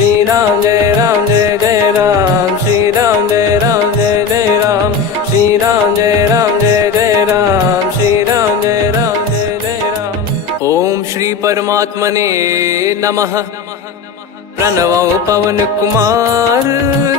श्री राम जय जय राम, श्री राम जय जय राम, श्री राम जय जय राम, श्री राम जय जय राम। ओम श्री परमात्मने नमः। प्रणवो पवन कुमार,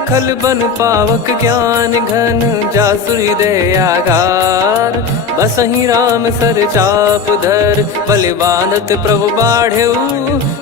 खल बन पावक ज्ञान घन, जासु हृदय आगार। बसहि राम सर चाप धर, बल बांधत प्रभु बाढ़ेऊ,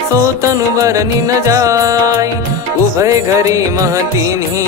सो तनु बरनि न जाय। उभय घरी मह दीन्ही,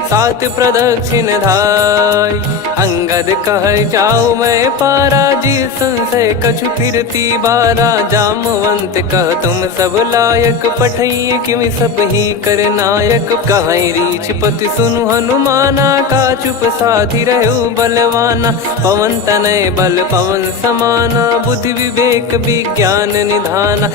सात प्रदक्षिण धाय। अंगद कह जाऊ मैं पारा, जी संशय कछु फिरती बारा। जामवंत कह तुम सब लायक, पठई किमि सब ही कर नायक। कहीं रीछ पति सुनु हनुमाना, का चुप साधि रहु बलवाना। पवन तनय बल पवन समाना, बुद्धि विवेक विज्ञान निधाना।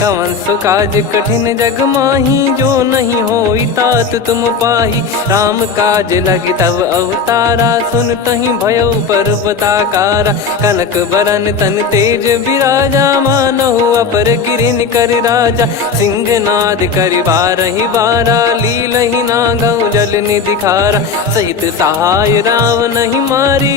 कवन सो काज कठिन जग माही, जो नहीं होई तात तुम पाही। राम काज लगी तब अवतारा, सुन तहि भयउ पर्वताकारा। कनक बरन तन तेज बिराजा, मानहु अपर गिरिन कर राजा। सिंहनाद करि बारहि बारा, लीलहि नागौ जल निधि खारा। सहित सहाय रावण ही मारी,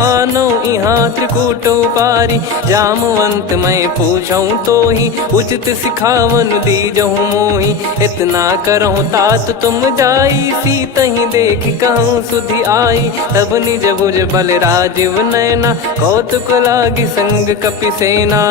आनो इहाँ त्रिकूट उपारी। जामवंत मैं पूछऊँ तो ही, उचित सिखावन दीजहु मोहि। इतना करहु तात तुम जाई, सीतहि देख कहूँ सुधि आई। तब निज भुज बल राजीव नैना, कौतुक लागी संग कपिसेना।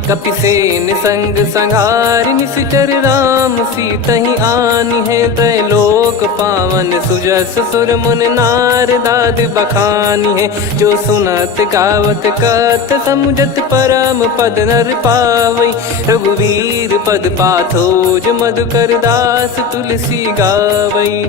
कपिसेन संग संहारि, निशिचर राम सीतहि आनि है। त्रैलोक पावन सुजस सुर मुन नार, दाद बखानी है। जो सुनत गावत कथ, समुझत परम पद नर पावई। रघुवीर पद पाथोज, मधुकर दास तुलसी गावई।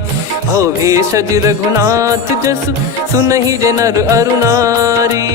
भव भेषज रघुनाथ जसु, सुनहि जे नर अरु नारी।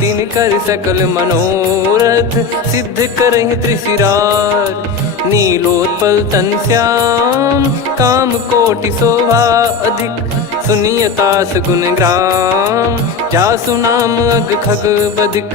तिन कर सकल मनोरथ, सिद्ध करहि त्रिशिरार। नीलोत्पल तन श्याम, काम कोटि शोभा अधिक। सुनियतास गुण ग्राम, जासु नाम अग खग बदिक।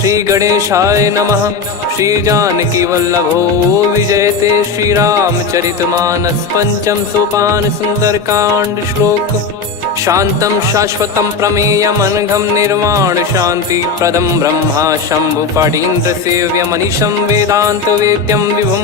श्री गणेशाय नमः। श्री जानकी वल्लभो विजयते, श्री रामचरित मानस। पंचम सोपान सुंदरकांड श्लोक। शांतं शाश्वतं प्रमेयमनघं, निर्वाण शांति प्रदं ब्रह्मा शंभु फणीन्द्र सेव्यमनिशं। वेदांत वेद्यं विभुं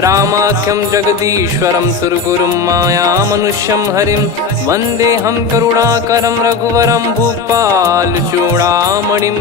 रामाख्यं जगदीश्वरं, सुरगुरुं माया मनुष्यं हरिं। वन्देऽहं करुणाकरं रघुवरं, भूपाल चूडामणिं।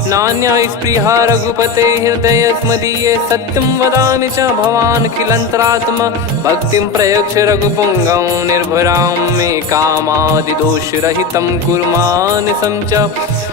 नान्या स्पृहा रघुपते हृदय स्मदीये, सत्यं वदामि च भवान् खिलन्तरात्मा। भक्तिं प्रयच्छ रघुपुङ्गं, निर्भरां मे कामादिदोषरहितं कुर्मानसं च।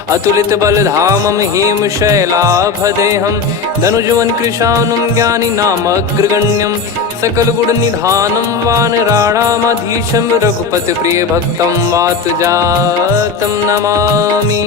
अतुलित बलधामं हेमशैलाभदेहं, धनुजवन कृशानुं ज्ञानी नामग्रगण्यं। सकल गुण निधानं वानराणामधीशं, रघुपति प्रिय भक्तं वात जातं नमामि।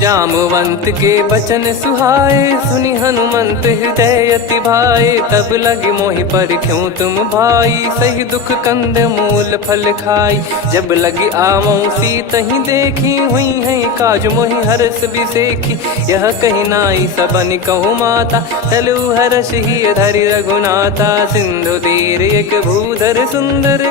जामवंत के बचन सुहाए, सुनि हनुमंत हृदय अति भाए। तब लगे मोहि परख्यूं तुम भाई, सही दुख कंद मूल फल खाई। जब लगे आवऊं सीतहि देखी, हुई है काज मोहि हरस बिसेखी। यह कही नाई सबन कहु माता, चलु हरष ही धरि रघुनाथा। सिंधु तीर एक भूधर सुंदर,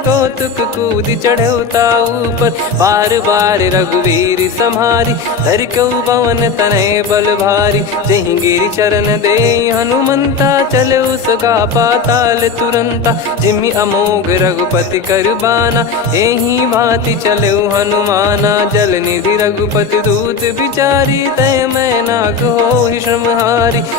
कौतुक कूदि चढ़ौता ऊपर। बार बार रघुवीर सम्हारी, धरि कऊ पवन तनय बल भारी। जहि गिरि चरण दे हनुमंता, चले उसका पाताल तुरंता। जिमि अमोघ रघुपति कर बाना, एहि भांति चले हनुमाना। जल निधि रघुपति दूत बिचारी, तय मैं नाक होहि श्रमहारी।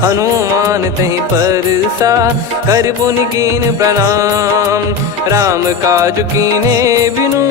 हनुमान तहि परसा, कर पुनि कीन प्रणाम। राम काज कीने बिनु,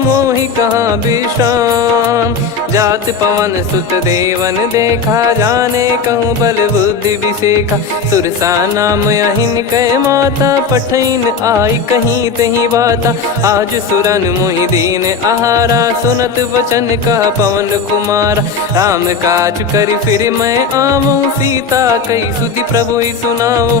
मोहि कहाँ विश्राम। जात पवन सुत देवन देखा, जाने कहूँ बल बुद्धि विसेखा। सुरसा नाम अहिन कै माता, पठैन आई कहीं तहीं बाता। आज सुरन मोहि दीन आहारा, सुनत वचन कह पवन कुमारा। राम काज करि फिर मैं आवऊं, सीता कई सुधि प्रभु ही सुनाऊं।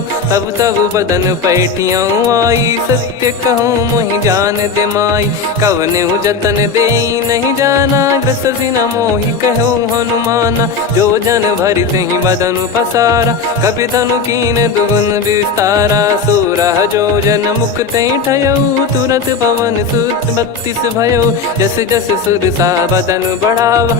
तब तब बदन पैठियाँ आई, सत्य कहूँ मोहि जान दे माई। कवने जतन दे नहीं जाना, ग्रसि न मोहि कहो हनुमाना। जो जन भरि तहि बदनु पसारा, कपि तनु कीन दुगुन विस्तारा। सोरह जो जन मुख तहि ठयऊ, तुरत पवन सुत 32 भयऊ। जस जस सुर सा बदन बढ़ावा,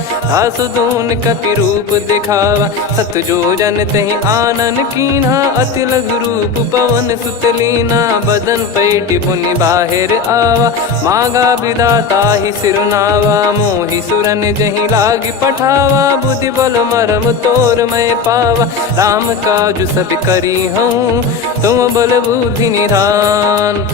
आसु दून कपि रूप दिखावा। सत जो जन तहि आनन कीन्हा, अति लघु रूप पवन सुत लीना। बदन पैटि पुनि बाहिर आवा, मागा विधाता ही सिरुनावा। मोहि सुरन जहि लागी पठावा, बुद्धि बल मरम तोर मैं पावा। राम काजु सब करी हूँ, तुम बल बुद्धि निधान।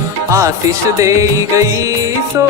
आशीष देई गई सो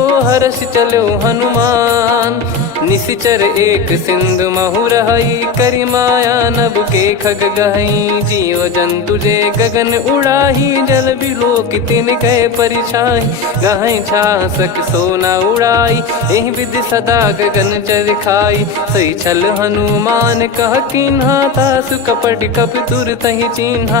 हर्ष चलो हनुमान। निशिचर एक सिंधु महु रहई, करि माया नभ के खग गहई। जीव जंतु जे गगन उड़ाही, जल बिलोक तिन कह परिछाई। गहई छासक सोना उड़ाई, एहि विधि सदा गगन चर खाई। सही छल हनुमान कह कीन्हा, तासु कपट कपि तुर तहि चिन्हा।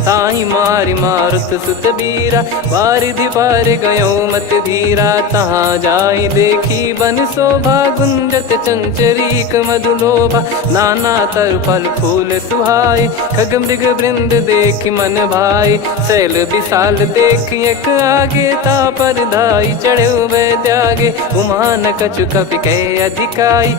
ताहि मारि मारुत सुत बीरा, वारिधि पार गयो मत धीरा। तहाँ जाई देखी बन शोभा, गुंजत चंचरीक मधुलोभा। नाना तर फल फूल सुहाई, खग मृग वृंद देखि मन भाई। शैल विशाल देखि एक आगे, तापर धाई चढ़े वै त्यागे। उमा न कछु कपि कह अधिकाई,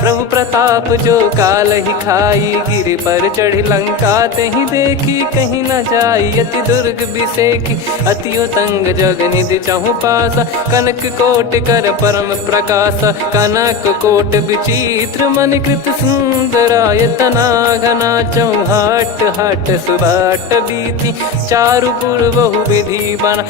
प्रभु प्रताप जो काल ही खाई। गिरि पर चढ़ी लंका तहि देखी, कहीं न जाई अति दुर्ग बिसेकी। अति उतंग जग निधि चहु पासा, कनक कोट कर परम प्रकाशा। कनक कोट विचित्र मन कृत सुंदरायतना। घना चौहाट हाट सुबाट बीती, चारुपुर बहु विधि बना।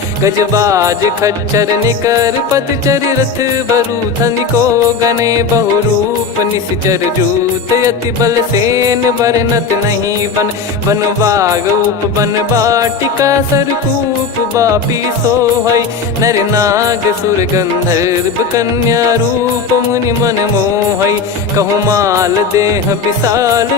गजबाज खच्चर निकर पतचर, रथ बरु धनिको गने। बहु रूप निशिचर जूत, अति बल सेन बरनत नहीं बन। बन बाग उप बन बाटिका, सरकूप बापी सोहई। नर नाग सुर गंधर्व कन्या, रूप मुनि मन मोहई। कहु माल देह विशाल,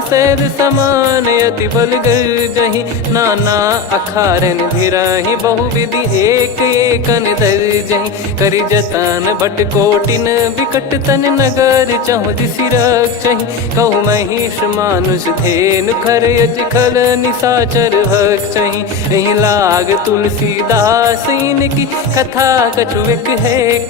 शैल समान अति बल गर्जहि। नाना अखारन भिरहि, बहु विधि एक एकन दर्जहि। करि जतन बट कोटिन, विकट तन नगर चहु दिसि रक्षहि। कहु महिष मानुष धेनु, खर यज खल निशाचर भक्षहि। एहि लाग तुलसीदास इनकी, कथा कछु एक है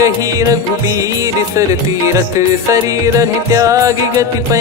कही। रघुबीर सर तीरथ शरीर, त्यागी गति पै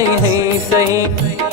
सही।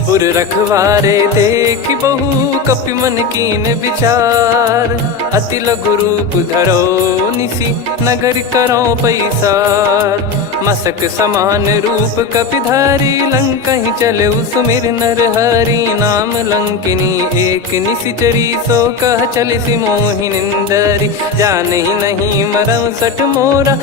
उर रखवारे देखि बहु, कपि मन कीन विचार। अति लघु रूप धरो निसी, नगर करो पैसार। मसक समान रूप कपि धारी, लंकहि चले सुमिर नर हरि। नाम लंकिनी एक निशिचरी, सो कह चलिसि मोहि निंदरी। जानहि नहीं मरम सठ मोरा,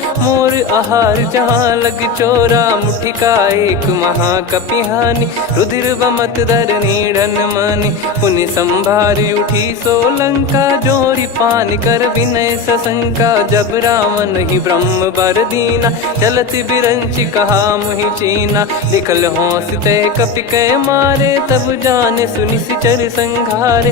मोर आहार जहाँ लग चोरा। मुठिका एक महाकपि हानि, रुधिर बमत धरनी ढन मानि। पुनि संभारी उठी सो लंका, जोरी पान कर विनय सशंका। जब रावण ही ब्रह्म बर दीना, चलति बिरंचि कहा मुहि चीना। लिखल होंस ते कपि कै मारे, तब जाने सुनि सिचर संघारे।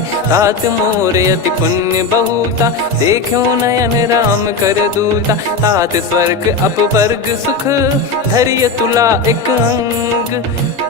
तात मोर अति पुण्य बहुता, देखो नयन राम कर दूता। तात स्वर्ग अपवर्ग सुख, धरिय तुला एक अंग।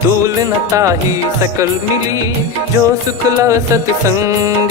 तूल न ताहि सकल मिली, जो सुख लव सतसंग।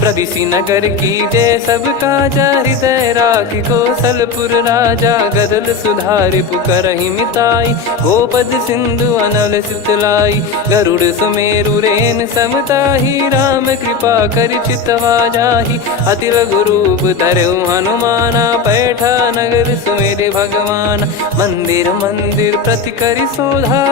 प्रदिशि नगर की जय सब काजा, हृदय राखि कौशलपुर राजा। गदल सुधारि पुकारहि मिताई, गोपद सिंधु अनल सितलाई। गरुड़ सुमेरु रेन समताहि, राम कृपा करि चितवा जाहि। अति लघु रूप धरऊ हनुमाना, पैठा नगर सुमेरे भगवान। मंदिर मंदिर प्रति करि शोधा,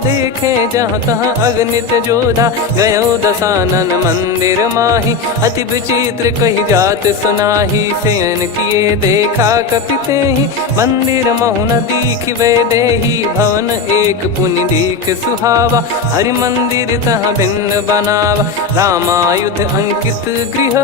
देखे जहाँ तहाँ अगणित जोधा। गयो दशानन मंदिर माही, अति विचित्र कही जात सुनाही। शयन किए देखा कपि तेहि, मंदिर महु न दीख वे देही। भवन एक पुनि दीख सुहावा, हरि मंदिर तहाँ भिन्न बनावा। रामायुध अंकित गृह,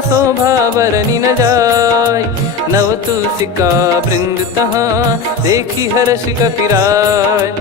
शोभा बरनि न जाय। नव तुलसी का वृंद तहाँ, देखी हर्ष कपिराय।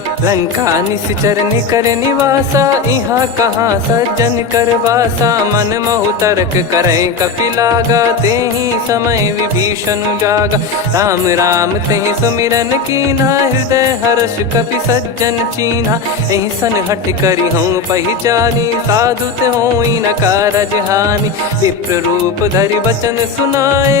लंका निश्चर निकर निवासा, इहाँ कहाँ सज्जन कर वासा। मन महु तर्क करें कपिलागा, तेहि समय विभीषण जागा। राम राम तेहि सुमिरन कीन्हा, हृदय हर्ष कपि सज्जन चीन्हा। एहि सन हट करी हूँ पहिचानी, साधु ते होई न कारज हानि। विप्र रूप धरि बचन सुनाए,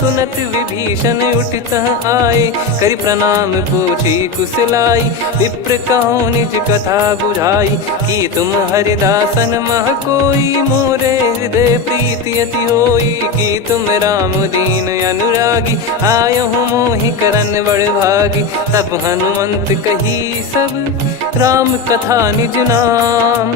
सुनत विभीषण उठित आए। करि प्रणाम पूछी कुशलाई, विप्र कहो निज कथा बुझाई। कि तुम हरिदासन मह कोई, मोरे हृदय प्रीति अति होई। कि तुम राम दीन अनुरागी, आयहु मोहि करन बड़ भागी। तब हनुमंत कही सब राम कथा निज नाम,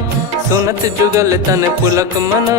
सुनत जुगल तन पुलक मना,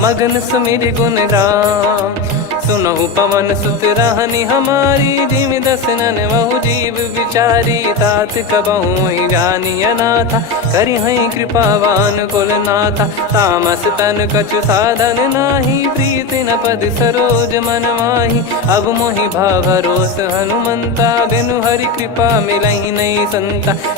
मगन सुमिर गुण राम। सुनहु पवन सुत रहनी हमारी, जिमि दसनन महु जीव विचारी। तात कबहु ही जानी अनाथा, करि हई कृपावान कुल नाथा। तामस तन कछु साधन नाही, प्रीति न पद सरोज मन माही। अब मोहि भाव भरोस हनुमंता, बिनु हरि कृपा मिलहि नहीं संता।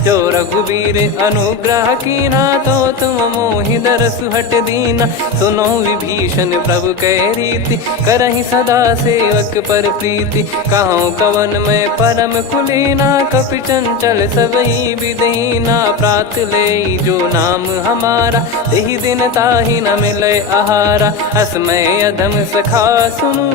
जो रघुबीर अनुग्रह कीना, तो तुम मोहि दरसु हट दीना। सुनो विभीषण प्रभु कह रीति, करहि सदा सेवक पर प्रीति। कहूँ कवन में परम कुलीना, कपि चंचल सबई विदहीना। प्रात ले जो नाम हमारा, तेहि दिन ताहि न मिले आहारा। असमय अधम सखा सुनु,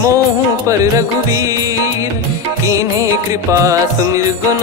मोहु पर रघुवीर। कीन्हे कृपा सुमिर गुण,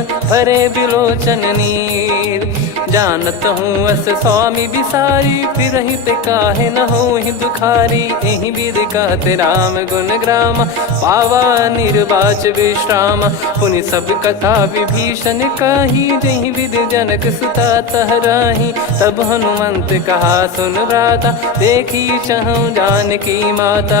भरे बिलोचन नीर। जानत हूँ अस स्वामी बिसारी, फिरहित काहे न होहि दुखारी। एहि विधि कहते राम गुण ग्राम, पावा निर्वाच विश्राम। पुनि सब कथा विभीषण काही, जहि विधि जनक सुता तहराही। तब हनुमंत कहा सुन भ्राता, देखी चहु जानकी माता।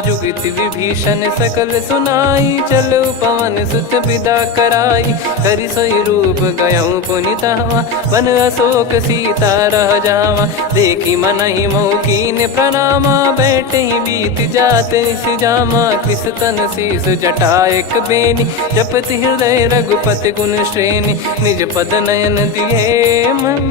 जुगित विभीषण सकल सुनाई, चलो पवन सुत विदा कराई। करि सोई रूप गयऊँ पुनितवा, बन अशोक सीता रह जावा। देखी मनहि मोह कीन्ह प्रणामा, बैठे ही बीत जात निस जामा। कृस तन शीस जटा एक बेनी, जपति हृदय रघुपति गुण श्रेणी। निज पद नयन दिए मन,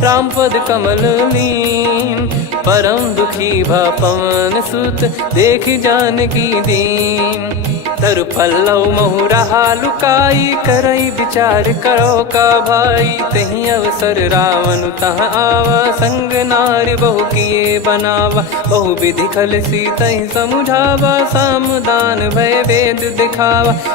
राम पद कमल लीन। परम दुखी भा पवन सुत, देखि जानकी दीन। तरु पल्लव महु रहा लुकाई, करई विचार करो का भाई। तही अवसर रावण तहाँ आवा, संग नारी बहु किए बनावा। बहु विधि खल सीतहि समुझावा, सामदान भय वेद दिखावा।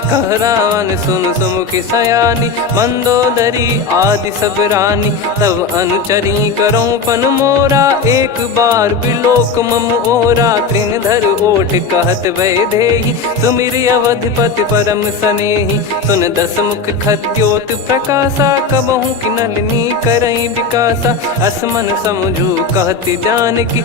कह रावण सुन सुमुखी सयानी, मंदोदरी आदि सब रानी। तब अनुचरी करो पन मोरा, एक बार बिलोक मम ओरा। तृण धर ओठ कहत भय देहि, सुमिरि अवधिपति परम सनेहि। सुन दस मुख खद्योत प्रकाशा, कबहु कि नलिनी करई विकासा। असमन समझू कहति जानकी,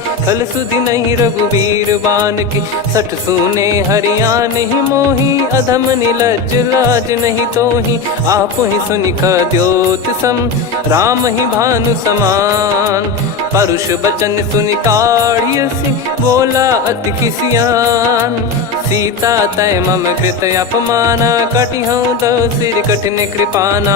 खल सुधि नहीं रघुबीर बानकी। सठ सूने हरियाण ही मोही, अधम निलज्ज लाज नहीं तोही। आप ही सुनि खद्योत सम, राम ही भानु समान। परुष बचन सुनि काढ़ियसि, बोला अति किसियान। सीता तय मम कृत अपमाना, कटिहऊँ तो सिर कठिन कृपाना।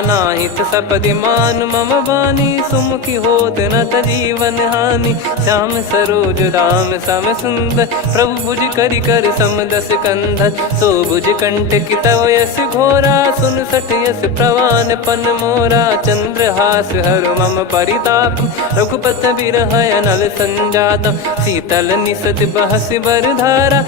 नाहित सपदि मान मम बानी, सुमुखी होत न जीवन हानि। श्याम सरोज राम सम सुंदर, प्रभु भुज करि कर सम दस कंधर। सो भुज कंठ की तव यस घोरा, सुन सठ यस प्रवान पन मोरा। चंद्रहास हर मम परिताप, रघुपत बिरह अनल संजात। शीतल निसत बहस बर धारा,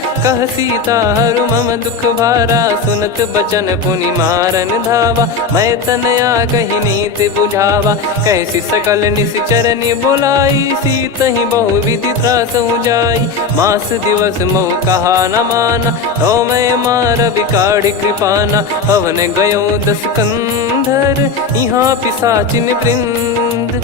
कह सीता हरु मम दुख भारा। सुनत बचन पुनि मारन धावा, मैं तनया कही नीति बुझावा। कैसी सकल निश्चरनि बुलाई, सीतहि बहु विधि त्रासहु जाई। मास दिवस मोह कहा न माना, तो मैं मार बिकाढ़ कृपाना। हवन गयो दस कंधर, यहाँ पिशाचिन वृंद।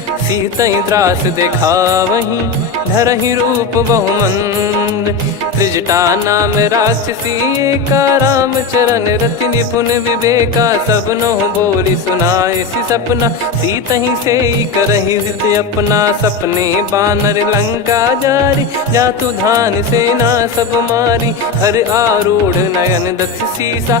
सीतहि त्रास देखावहीं, धरहि रूप बहुमंद। त्रिजटा नाम राक्षसी एका, राम चरण रति निपुण विवेका। सब नोह बोली सुनाए सी सपना, सीत ही से करही हित अपना। सपने बानर लंका जारी, जातु धान सेना सब मारी। हर आरूढ़ नयन दक्ष सीसा,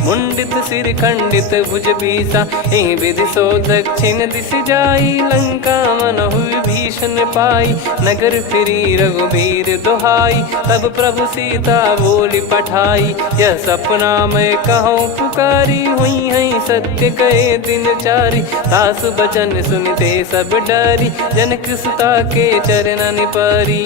मुंडित सिर खंडित भुज बीसा। एहि विधि सो दक्षिण दिश जाई, लंका मनहु विभीषण पाई। नगर फिरी रघुबीर दुहाई, तब प्रभु सीता बोली पठाई। यह सपना मैं कहूँ पुकारी, हुई है सत्य कहे दिन चारी। सासु बचन सुनते सब डरी, जनक सुता के चरण परी।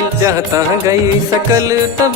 जहाँ तहाँ गई सकल तब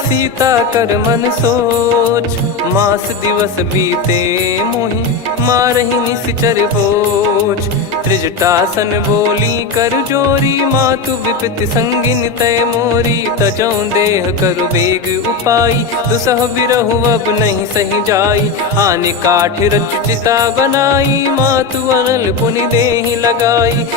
सीता कर मन सोच। मास दिवस बीते मोहि मारहि निश्चर भोज। त्रिजटासन बोली कर जोरी, मातु विपति संगिन तय मोरी। तजौ देह करु बेग उपाई, दुसह बिरहु अब नहीं सही जाई। आने काठ रचिता बनाई, मातु अनल पुनि देहि लगाई।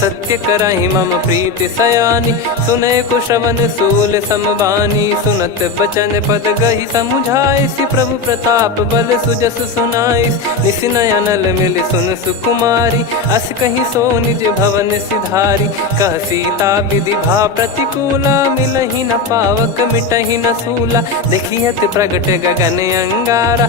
सत्य कराहि मम प्रीति सयानी, सुनै को श्रवण सूल समबानी। सुनत बचन पद गहि समुझाए, सि प्रभु प्रताप बल सुजस सुनाइस। निस नयनल मिल सुन सुकुमारी, अस कहि सो निज भवन सिधारी। कह सीता विधि भा प्रतिकूला, मिलहि न पावक मिटहि न सूला। देखियत प्रगट गगन अंगारा,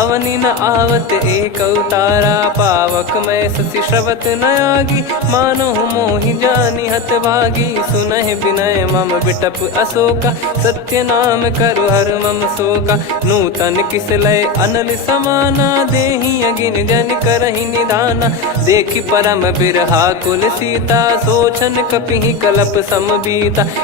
अवनि न आवत एक अवतारा। पावक मैं ससि श्रवत न आगी, मानो मोहि जानि हत भागी। सुनहि विनय मम बिटप अशोका, सत्य नाम करु हर मम शोका। नूतन किस लय अनल समाना, देहि अगिन जन करहि निधाना। देखि परम बिरहा कुल सीता, सोचन कपिहि कलप समबीता।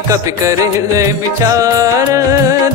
कपि कर हृदय विचार,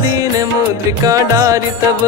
दीन मुद्रिका डारि तब।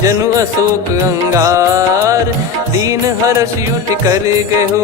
जनु अशोक अंगार, दीन हर्ष युट कर गहु।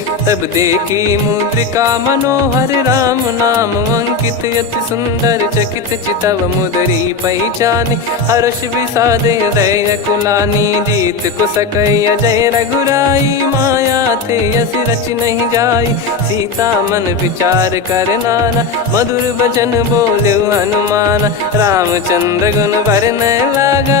तब देखी मुद्रिका मनोहर, राम नाम अंकित अति सुंदर। चकित चितव मुदरी पहचानी, हर्ष विषाद हृदय कुलानी। जीत को सकय अजय रघुराई, माया ते यस रच नहीं जाई। सीता मन विचार कर नाना, मधुर वचन बोले हनुमान। रामचंद्र गुण बरनय लागा,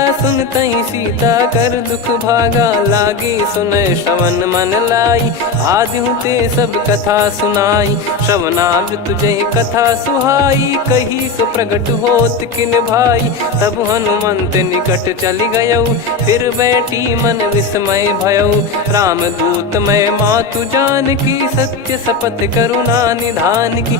सुनतहि सीता कर दुख भागा। लागी सुनय श्रवण मन लाई, आदिहु ते सब कथा सुनाई। श्रवणाब तुझे कथा सुहाई, कही सो प्रगट होत किन भाई। तब हनुमंत निकट चली गयौ, फिर बैठी मन विस्मय भयौ। राम दूत मैं मातु जान की, सत्य शपथ करुणा निधान की।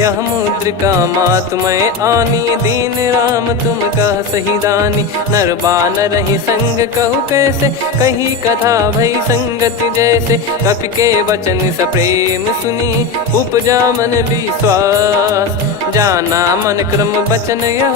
यह मुद्रिका मातु मैं आनी, दीन राम तुम कह सही दानी। नर बानर ही संग कहु कैसे, कही कथा भई संगति जैसे। कपि के वचन सप्रेम सुनी, उपजा मन विश्वास। जाना मन क्रम बचन यह,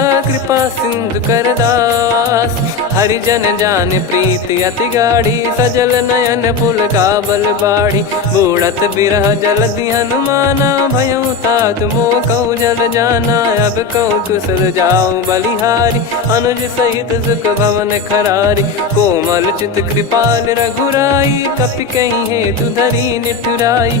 कृपा सिंधु कर दास। हरिजन जान प्रीति अति गाढ़ी, सजल नयन पुल काबल बाढ़ी। बूढ़त बिरह जलधि हनुमाना, भयउ तात मोह कहु जल जाना। अब कहु कुशल जाऊ बलिहारी, अनुज सहित सुख भवन खरारी। कोमल चित कृपाल रघुराई, कपि कहीं हेतु धरी निठुराई।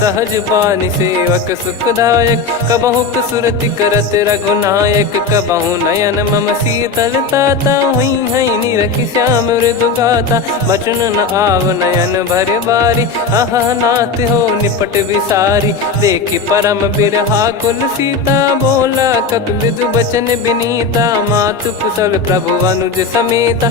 सहज पानि सेवक सुखदायक, कबहु सुरति करत रघुनायक। कबहु नयन मम शीतल ताता, हुई है निरखि श्याम मृदु गाता। बचन न आव नयन भर बारी, अह नाथ हो निपट विसारी। देखि परम बिरहा कुल सीता, बोला कपि मृदु बचन बिनीता। मातु कुशल प्रभु अनुज समेता,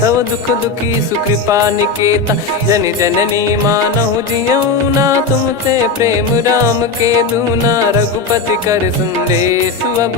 तव दुख दुखी सुकृपा निकेता। जन जननी मानहु जियऊ ना, तुम ते प्रेम राम के दूना। रघुपति कर सुंदेशु अब,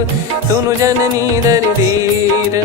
सुनु जननी दर धीर।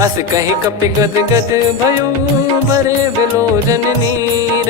अस कहि कपि गद गद भयो, भरे बिलोचन नीर।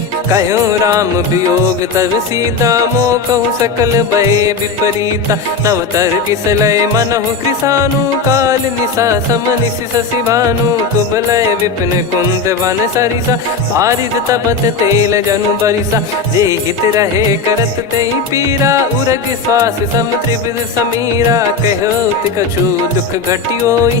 कहूँ राम वियोग तब सीता, मोह कहूँ सकल भय विपरीता। नवतर किसलय मनहु कृसानु, काल निशा समनिश शशि भानु। कुबलय विपिन कुंद वन सरिसा, पारिद तपत तेल जनु बरिसा। जे हित रहे करत ते पीरा, उरग श्वास सम त्रिविध समीरा। कहत कछु दुख घटियोई,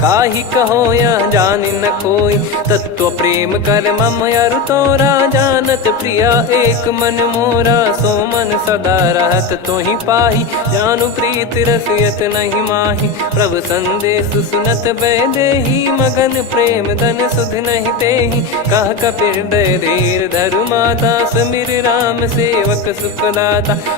काहि कहो या जानि न कोई। तत्व प्रेम कर मम अरु तोरा, जानत प्रिया एक मन मोरा, सो मन सदा रहत तो ही पाही। जानु प्रीत रसियत नहीं माही, प्रभु संदेश सुनत बैदेही। मगन प्रेम धन सुध नहीं तेही, कह कपिर दय धीर धरु माता। समीर राम सेवक सुखदाता,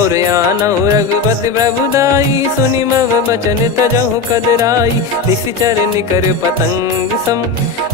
और आनौ रघुपति प्रभुदाई। सुनि मम बचन तजहु कदराई, निशिचर निकर पतंग सम।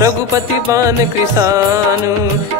रघुपति पान कृसानु,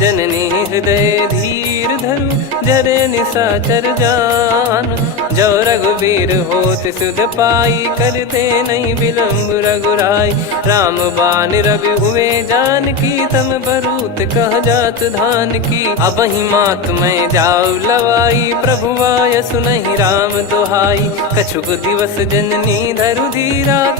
जननी हृदय धीर धरु। जरे निशाचर जान, जो रघुवीर होत सुध पाई। करते नहीं विलम्ब रघुराई, राम बान रवि हुए जानकी। तम बरूत कह जात धान की, अब ही मात मैं जाऊ लवाई। प्रभु आय सुनहि राम दुहाई, कछुक दिवस जननी धरु धीरा।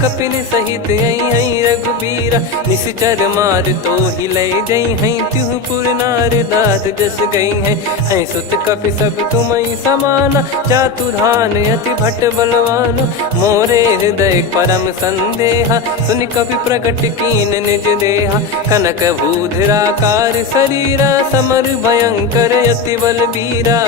कपिन सहित यही रघुबीरा, निश्चर मार तो ही लय जई हैं। त्युह पुर नार दात जस गई हैं, सुत कपि सब तुमई समाना। जातु धान अति भट बलवान, मोरे हृदय परम संदेहा। सुनि कपि प्रकट कीन निज देहा, कनक भूधराकार शरीरा। समर भयंकर अति बल बीरा,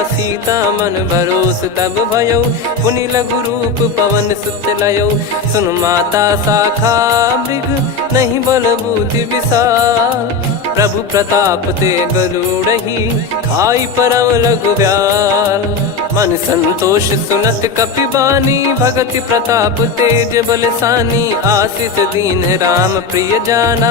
सीता मन भरोस तब भयो। पुनि लघु रूप पवन सुत लयो, सुन माता शाखा मृग नहीं बल बुद्धि विशाल। प्रभु प्रताप ते गरुड़ही, खाई परम लघु ब्याल। मन संतोष सुनत कपि बानी, भगति प्रताप तेज बलसानी। आशीष दीन राम प्रिय जाना,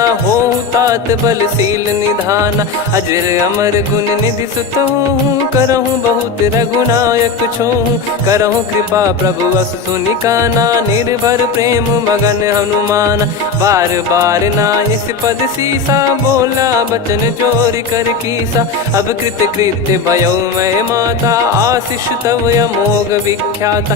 होहु तात बलशील निधाना। अजर अमर गुण निधि सुतहु, करहु बहुत रघुनायक छोहु। करहु कृपा प्रभु अस सुनि काना, निर्भर प्रेम मगन हनुमान। बार बार नायस पद सीसा, बोला बचन चोरी कर कीसा। अब कृत कृत्य भयो मैं माता, आशीष तव अमोघ विख्याता।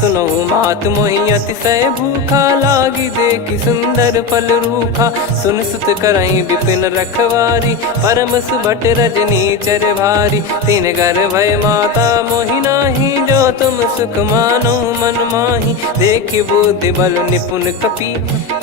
सुनहु मात मोहि अतिशय भूखा, लागी देखी सुंदर फल रूखा। सुन सुत करहीं विपिन रखवारी, परम सुभट रजनी चर भारी। तीन घर भय माता मोहि नाही, जो तुम सुख मानो मन माही। देखि बुद्धि बल निपुण कपि,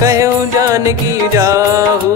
कहो जानकी जाहू।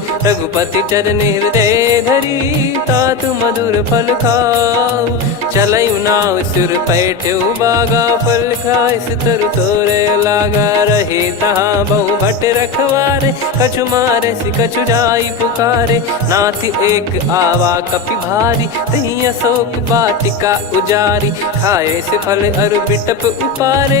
रघुपति चरण हृदय धरी, तात मधुर फल खाऊ। चलऊ नाव सुर पैठ्यु बागा, फल खाइस तरु तोरे लागा। रहे तहाँ बहु भट रखवारे, कछु मारे सि कछु जाई पुकारे। नाथ एक आवा कपि भारी, तही अशोक वाटिका उजारी। खाए से फल अर बिटप उपारे,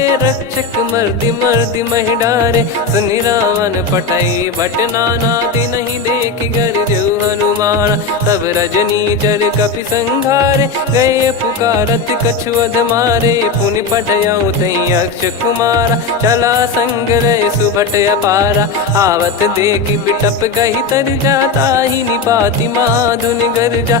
रक्षक मर्दि मर्दि महि डारे। सुनि रावण पटई भट नाना, तिनहि देख गर जो हनुमान। तब रजनी चर कपि संघारे, गए पुकारत कछु अध मारे। पुनि पटयऊ तई अक्ष कुमारा, चला संग रय सुभट अपारा। आवत देखि बिटप कही तर जाता, ही निपाति माधुनि गर्जा।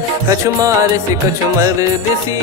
कछु मार से कछु मर दिसी,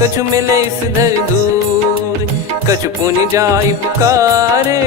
कछु मिले इस धर दूर। कछु पुनि जाई पुकारे,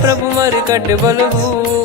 प्रभु मर कट बलभूर।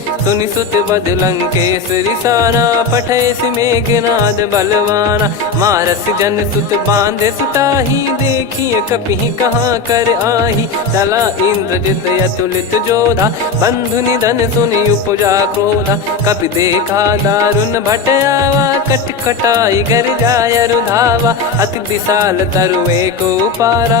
सुनि सुत बद लंकेश्वरी साना, पठय सि मेघनाद बलवाना। मारस जन सुत बांधे सुताही, देखिए कपि कहाँ कर आही। चला इंद्रजित अतुलित जोधा, बंधु निधन सुनि उपजा क्रोधा। कपि देखा दारुण भट आवा, कट कटाई घर जाय रुधावा। अति विशाल तरुए को पारा,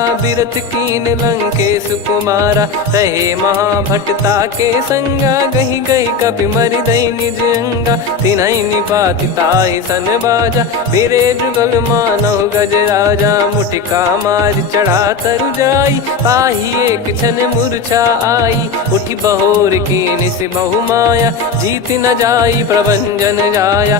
बिरथ कीन लंकेश कुमारा। रहे महाभटता के संगा, गही गही कपि मरि दई निज अंगा। तिन्हि निपाति ताहि सन बाजा, बिरे जुगल मानव गज राजा। मुटिका मार चढ़ा तरु जाई, पाही एक क्षण मूर्छा आई। उठी बहोर कीन से बहु माया, जीत न जाई प्रभंजन जाया।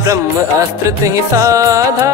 ब्रह्म अस्त्र तिहि साधा,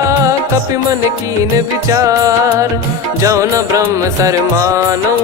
कपि मन कीन विचार। जौ न ब्रह्म सर मानौ,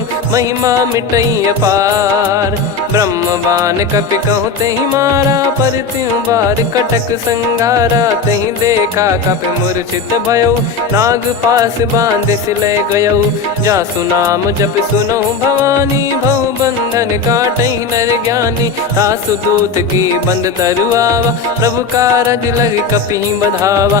महिमा मिटई अपार। ब्रह्म बान कपि कहु तहि मारा, पर त्यों बार कटक संगारा। तहि देखा कपि मूर्छित भयो, नाग पास बांध सिलय गयो। जासु नाम जप सुनहु भवानी, भव बंधन काटहि नर ज्ञानी। तासु दूत की बंद तरुआवा, प्रभु कारज लग कपि बधावा।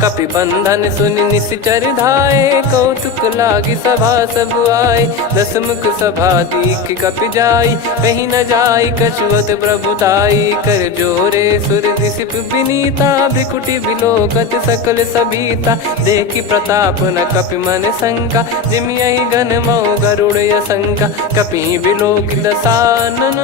कपि बंधन सुनि निश्चर धाये, कौतुक लागी सभा सब आए। दस मुख सभा दीख कपि जाई, कहीं न जाई कछुअत प्रभुताई कर जोरे सुर दिसिप विनीता भ्रिकुटी बिलोकत सकल सबीता देखी प्रताप न कपि मन शंका जिमि यही गण मऊ गरुड़ असंका कपि बिलोक दसानन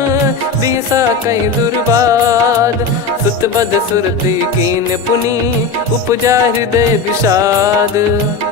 बिहसा कहीं दुर्बाद सुत बद सुरति कीन पुनी उपजा हृदय विषाद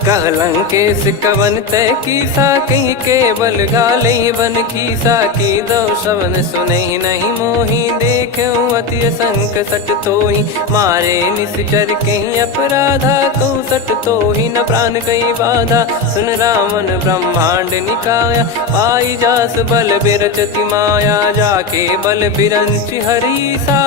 कहलंकेश कवन तय कीसा कहीं केवल गाले बन कीसा की दो श्रवण सुने नहीं मोही देखे अति संक सट तोही मारे निश्चर कहीं अपराधा कहूँ सट तोही न प्राण कहीं बाधा सुन रावण ब्रह्मांड निकाया पाई जास बल बिरचति माया जाके बल बिरंच हरीसा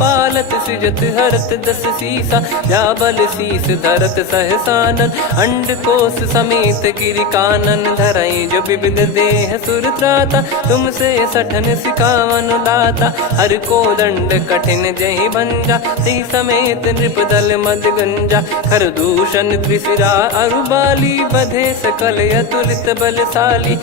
पालत सृजत हरत दस सीसा जा बल शीस धरत सहसानन अंड कोश समेत गिरि कानन धरई जो विविध देह सुर त्राता तुमसे सठन सिखावन दाता हर को दंड कठिन जहि बंजा ती समेत नृपदल मद गंजा खर दूषण त्रिशिरा अरुबाली बधे सकल अतुलित बलशाली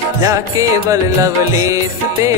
जाके बल लवलेस ते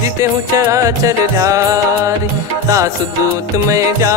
जिते हूँ चराचर झारी दास दूत में जा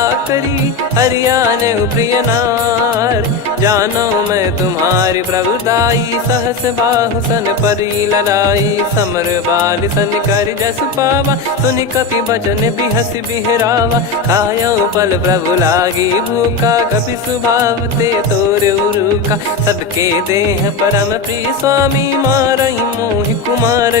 करी हरियाने प्रिय नार जानो मैं तुम्हारी प्रभुदाई सहस बाहु सन परी लड़ाई समर बाल सन कर जस पावा सुनि कपि भजन बिहस बिहरावा खायो पल प्रभु लागी भूखा कपि स्वभाव ते तोर उरुका सबके देह परम प्रिय स्वामी मारई मोहि कुमार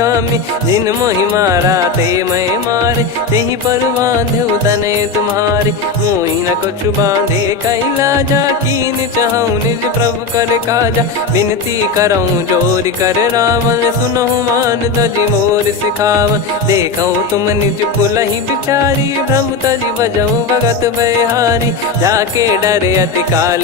गामी जिन मोहि मारा ते मैं मारे तेहि पर बांधे उदने तुम्हारे मोहि न कुछ बांधे कैला जा कीन चाहूं निज प्रभु कर काजा विनती करऊं जोर कर रावण सुनहु मान तजि मोर सिखावन देखऊं तुम निज कुलहि बिचारी भ्रम तजि बजऊं भगत बहारी जाके डरे अति काल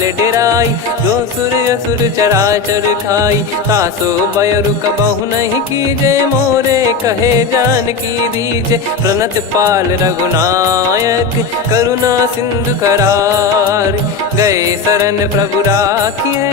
डेराई जो सुर असुर चराचर खाई तासो बयरु कबहु नहीं कीजे मोरे कहे जान की दीजे प्रणत पाल रघुनायक करुणा सिंधु करार गए शरण प्रभु राखिए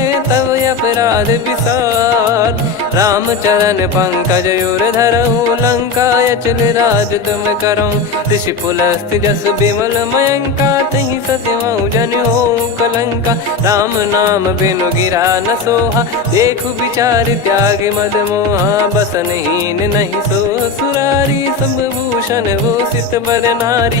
तब अपराध विसार राम चरण पंकज उर धरहु लंका अचल राज तुम करऊं ऋषि पुलस्त जस विमल मयंका तहि ससिमऊ जन हो कलंका राम नाम बिनु गिरा न सोहा देखु विचार त्याग मद मोहा बसनहीन नहीं सो सुरारी सब भूषण भूषित बर नारी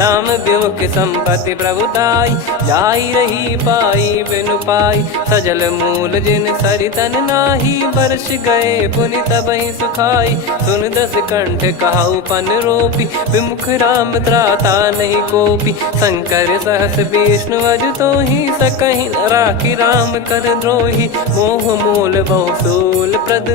राम विमुख संपत्ति प्रभुताई जाई रही पाई बिनु पाई सजल मूल जिन सरितन नाही वर्ष गए पुनि तबहि सुखाई सुन दस कंठ कहाऊ पन रोपी विमुख राम त्राता नहीं कोपी शंकर सहस विष्णु अज तो ही सकहि राखी राम कर द्रोही मोह मूल बहुसूल प्रद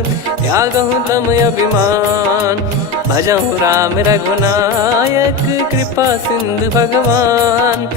त्यागहु तम अभिमान भजहु राम रघुनायक कृपा सिंधु भगवान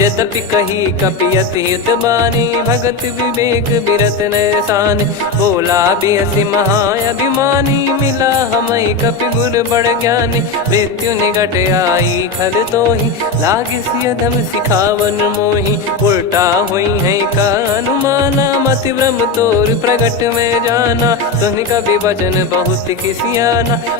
यद्यपि कही कपियति हित बानी भगत विवेक बिरत नैसान बोला बिहसी महाअभिमानी मिला हमई कपि गुर बड़ ज्ञानी मृत्यु निकट आई खल तो ही लागिस यधम सिखावन मोही उल्टा हुई है का अनुमाना मति ब्रह्म तोर प्रगट में जाना सुन कभी वचन बहुत किसियाना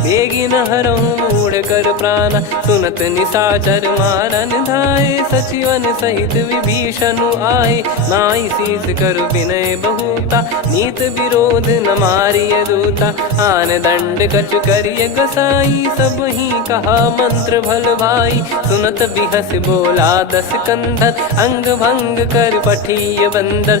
बेगी न हरहु मूढ़ कर प्राणा सुनत निशाचर मारन धाये सचिवन सहित विभीषणु आए नाई शीस कर विनय बहुता नीत विरोध न मारिय दूता आन दंड कछु करिय गसाई सब ही कहा मंत्र भल भाई सुनत बिहस बोला दस कंधर अंग भंग कर पठिय बंदर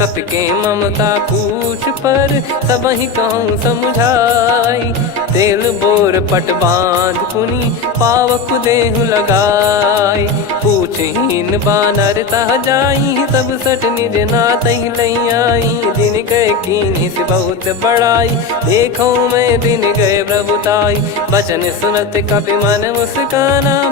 कपि के ममता पूछ पर सब ही कहूँ समझाई तेल बोर पट बांध पुनि पावक देहु लगाई पूछहीन बानर तह जाई तब सट निज नाथ लई आई दिन गए कीन्ही से बहुत बड़ाई देखो मैं दिन गए प्रभुताई बचन सुनत कपि मन मुस्काना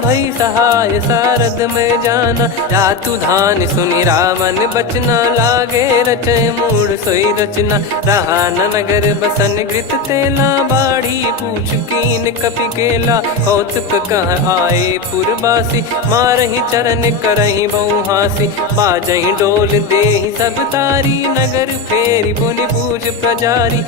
भई सहाय सारद में जाना जातु धान सुनि रावण बचना लागे रचय मूड सोई रचना रहा न नगर बसन कृत तेला बाड़ी पूछ कीन कपि केला, कौतुक कह आए पुरबासी, मारहि चरण करहि बहु हासी, बाजहि डोल देहि सब तारी, नगर फेरी पुनि पूज प्रजारी,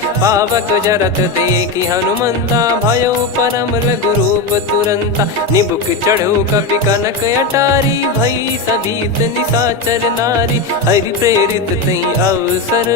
पावक जरत देखि हनुमंता, भयो परम लघु रूप तुरंता, निबुक चढ़ऊ कपि कनक अटारी, भई सभीत निशाचर नारी, हरि प्रेरित तई अवसर,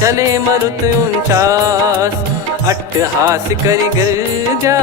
चले मरुत 49, अट्टहास करि गर्जा,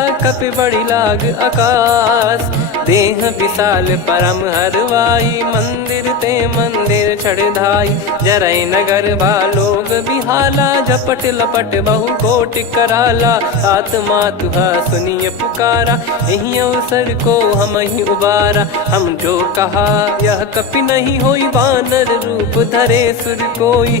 कपि बड़ी लाग आकाश, देह विशाल परम हरवाई, मंदिर ते मंदिर चढ़धाई, जरई नगर बालोग बिहाला, झपट लपट बहु कोटि कराला, सात मातुहा सुनिय पुकारा, यही अवसर को हम ही उबारा, हम जो कहा यह कपि नहीं होई, वानर रूप धरे सुर कोई,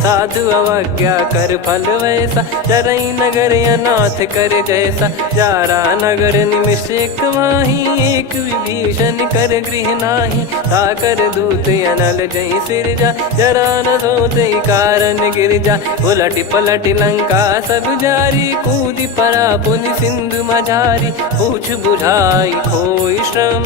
साधु अवज्ञा कर फल वैसा, जरई नगर अनाथ कर जैसा, जारा नगर निमिष एक माही, एक विभीषण कर गृह नाही, ताकर दूत अनल जय सिरजा, जरा न सोते कारण गिरजा, उलट पलट लंका सब जारी, कूदी परा पुनि सिंधु मझारी, पूछ बुझाई खोई श्रम,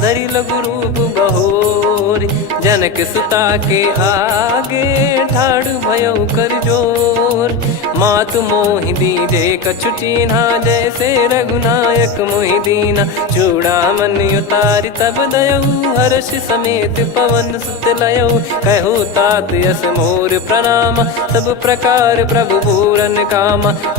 धरि लघु रूप बहोरी, जनक सुता के आगे, ठाड़ भयो कर जोर, मातु मोहि दीजे कछु चीन्हा, जैसे रघुनायक मोहि दीना, चूड़ामन उतारि तब दयऊ, हर्ष समेत पवन सुत लयऊ, कहो तात यस मोर प्रणाम, सब प्रकार प्रभु पूरन कामा,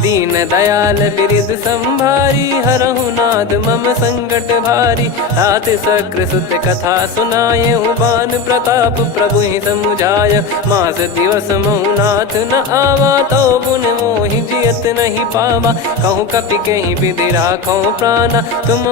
दीन दयाल बिरिद संभारी, हरहु नाद मम संकट भारी, तात सक्र सुत कथा सुनाये, बान प्रताप प्रभु ही समुझाय, मास दिवस महु नाथ न आवा, तो पुन मोहि जियत नहीं पावा, कहूँ कपि कहीं विधि राखो प्राणा, तुम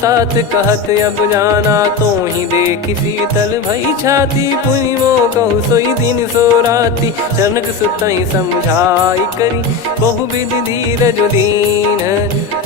तात कहत अब जाना, तो ही देखी शीतल भई छाती, पुनि मो कहु सोई दिन सो राती, जनक सुतहि समझाई करी, बहु विधि धीरज दीन,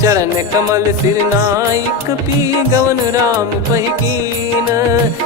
चरण कमल सिर नाई, कपि गवन राम पहि कीन,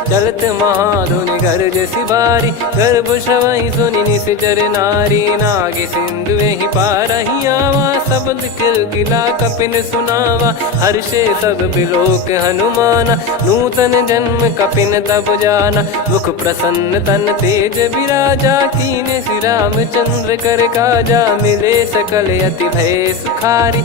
चलत महाधुनि गर्ज सिबारी, गर्भ श्रवहि सुनि निश्चर नारी, नागे सिंधु ही पारहि आवा, शब्द किलकिला कपिन सुनावा, हर्षे सब बिलोक हनुमाना, नूतन जन्म कपिन तब जाना, मुख प्रसन्न तन तेज विराजा, कीने श्री रामचंद्र कर काजा, मिले सकल अति भय सुखारी,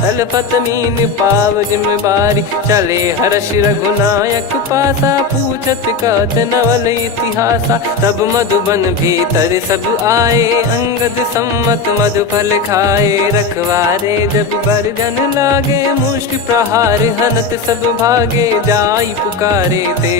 तलपत मीन पाव जिम बारी, चले हर्ष रघुनायक पासा, पूछत कहत नवल इतिहासा, तब मधुबन भीतर सब आए, अंगद सम्मत मधुफल खाए, रखवारे जब बरजन लागे, मुष्टि प्रहार हनत सब भागे, जाई पुकारे ते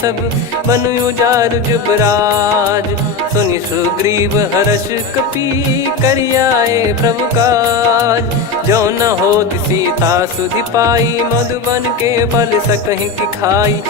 सब बन उजार जुबराज, सुनि सुग्रीव हर्ष कपि करियाए प्रभु काज, जो न होत सीता सुधि पाई, मधुबन के फल सकहि कि खाई,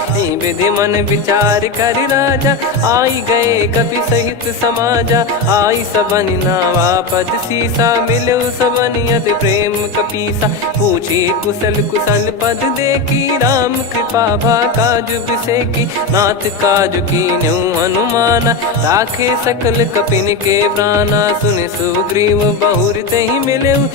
विधि मन विचार कर राजा, आई गए कपि सहित समाजा, आई सबन नावा पद सीसा, मिलो सबनियत प्रेम कपीसा, पूछी कुशल कुशल पद देखी, राम कृपा भा काज बिसेकी, नाथ काज कीन्हु हनुमाना, राखे सकल कपिन के प्राणा, सुन सुग्रीव बहुर तहि मिलेऊ,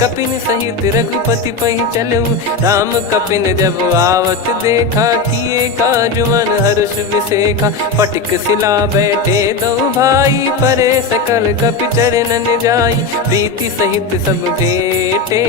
कपिन सहित रघुपति पहि चलेऊ, राम कपिन जब आवत देखा, किए काज मन हर्ष विसेखा, फटिक सिला बैठे दो भाई, परे सकल कपि चरणन जाई, प्रीति सहित सब भेटे,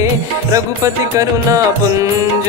रघुपति करुणा पुंज,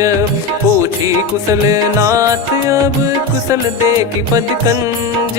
पूछी कुशल नाथ अब कुशल देखि पद कंज,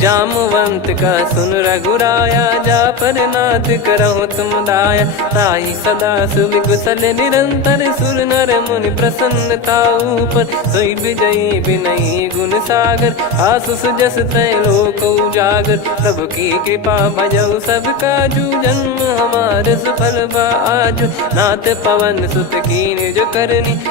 जामवंत का सुन रघुराया, जा पर नाथ करहु तुम दाया, ताहि सदा सुभि कुशल निरंतर, सुर नर मुनि प्रसन्नता ऊपर, सोई विजयी विनयी गुण सागर, आसु सुजस त्रैलोक उजागर, प्रभु की कृपा भजऊ सब काजू, जन्म हमार सफल बा आजु, नाथ पवन सुत कीन जो करनी,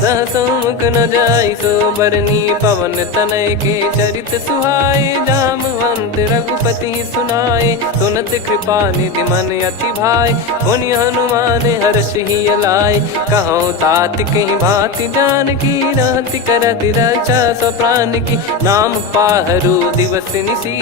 सहसो मुख न जाई सो बरनी, पवन तनय के चरित सुहाए, जामवंत रघुपति सुनाए, सुनत कृपा निधि मन अति भाई, पुनि हनुमान हर्ष ही लाए, कहो तात कहीं भांति जान की, रहति करति रक्षा सो प्राण की, नाम पाहरू दिवस निसी,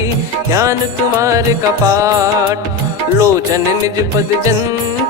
ज्ञान तुम्हारे कपाट, लोचन निज पद जन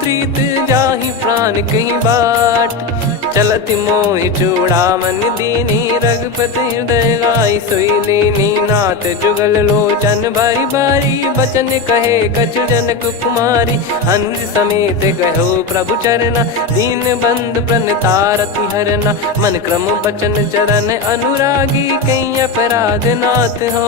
प्रीत जाहि प्राण कहीं बाट। चलत मोहि चूड़ामन दीनी रघुपति हृदय लाई सोई लीनी। नाथ जुगल लोचन बारी बारी बचन कहे कछु जनक कुमारी। अनुज समेत गयो प्रभु चरना दीन बंधु प्रणतारति हरना। मन क्रम बचन चरण अनुरागी कहीं अपराध नाथ हो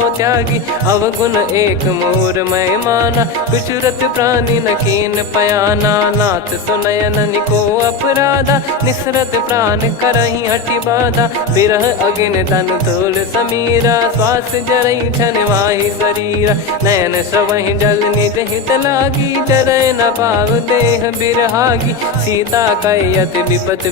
त्यागी। अवगुण एक मोर मैं माना विचुरत प्राणी न कीन पयाना। नाथ सुनयन निको अपराधा निसरत प्राण करही हटि बाधा। बिरह अगिन तन तोल समीरा श्वास जरई छन माही शरीरा। नयन सवहि जल निज हित लागी जरय न पाव देह बिरहागी। सीता कयत विपत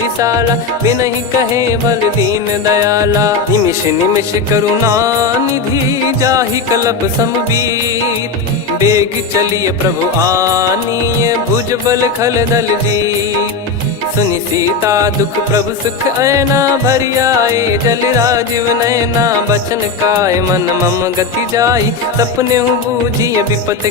विशाला बिनहि कहे बल दीन दयाला। निमिष निमिष करुणा निधि जाहि कलप समबीत। बेग चलिए प्रभु आनीय भुज बल खल दल जीत। सुनि सीता दुख प्रभु सुख ऐना भरि आए जल राजीव नैना। बचन काय मन मम गति जाई सपने हूँ बूझिए विपत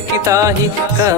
किताही।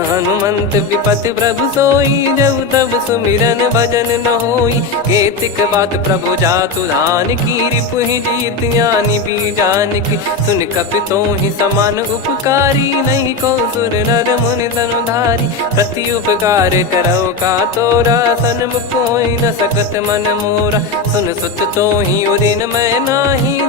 हनुमंत विपत प्रभु सोई जब तब सुमिरन भजन न होई। केतिक बात प्रभु जातु धान की रिपुहि जीत ज्ञानी बीजान की। सुन कपि तोहि समान उपकारी नहीं को सुर नर मुनि तनुधारी। प्रति उपकार करो का तोरा सन्मुख कोई न सकत मन मोरा। सुन सुत तो ही उदिन मैं नाही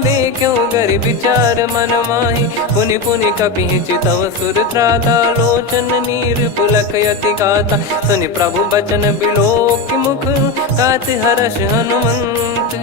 देखो गर विचार मन माही। पुनि पुनि कपि चितव सुर त्राता लोचन नीर पुलक यति गाता। सुनि प्रभु बचन बिलोक मुख गात हर्ष हनुमंत।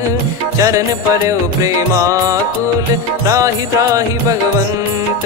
चरण परयो प्रेमाकुल त्राहि त्राहि भगवंत।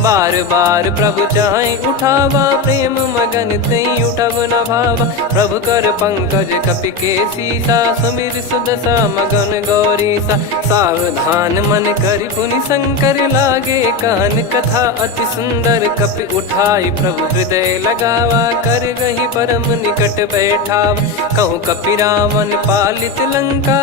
बार बार प्रभु चाहि उठावा प्रेम मगन तई उठब न भावा। प्रभु कर पंकज कपि के सीसा सुमिर सुदशा मगन गौरीसा। सावधान मन करि पुनि शंकर लागे कान कथा अति सुंदर। कपि उठाई प्रभु हृदय लगावा कर गही परम निकट बैठावा। कहूँ कपि रावण पालित लंका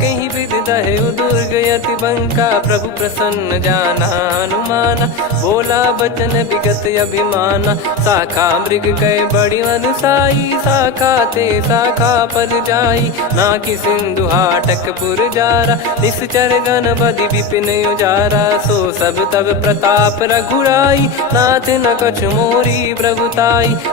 कहीं विद दहु दुर्ग यति बंका। प्रभु प्रसन्न जाना हनुमाना बोला बचन विगत अभिमाना। शाखा मृग गए बड़ी अनुसाई शाखा ते शाखा पर जाई। ना कि सिंधु हाटक पुर जारा निश्चर गण बदि विपिन उजारा। सो सब तब प्रताप रघुराई नाथ न कछु मोरी प्रभुताई।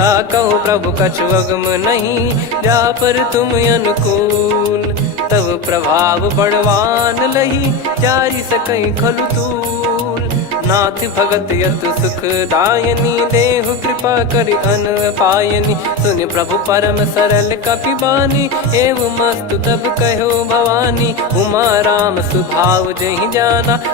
कहो प्रभु कछु अगम नहीं जा पर तुम अनुकूल। तब प्रभाव बड़वान लही जारी सकई खलु तूल। नाथ भगत यत सुख दायनी देहु कृपा करि अन पायनी। सुनि प्रभु परम सरल कपि बानी एवं मस्तु तब कहो भवानी। उमा राम सुभाव जहि जाना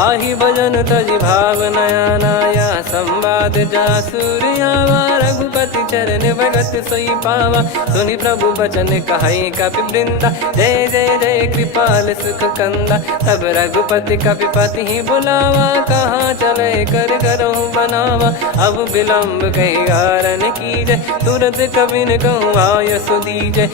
आहि भजन तजि भाव नयाना। या संवाद जासुर आवा रघुपति चरण भगत सोई पावा। सुनि प्रभु बचन कहै कपि वृंदा जय जय जय कृपाल सुख कंदा। तब रघुपति कपि पति ही बुलावा कहाँ चले कर करहु बनावा। अब विलम्ब कहीं कारण की जय तुरंत कवि न कहूँ आयस दीजय।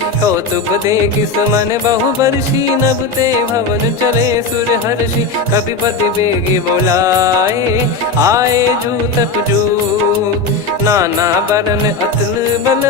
कौतुक देख सुमन बहु बरसी नभ ते भवन चले सुर हर्षि। कपिपति बेगी बोलाए आए जूतप जूत। नाना बरन अतुल बल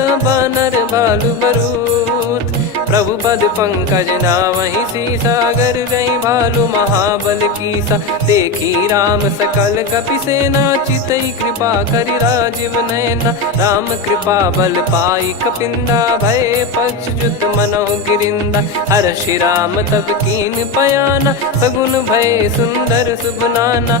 बानर बालु बरूत। प्रभु पद पंकज नावहि सीसागर गई भालु महाबल कीसा। देखी राम सकल कपि सेना चितई कृपा करि राजीव नयना। राम कृपा बल पाई कपिंदा भय पक्ष जुत मनोह गिरिंदा। हर्षि राम तब कीन पयाना सगुन भय सुंदर सुबनाना।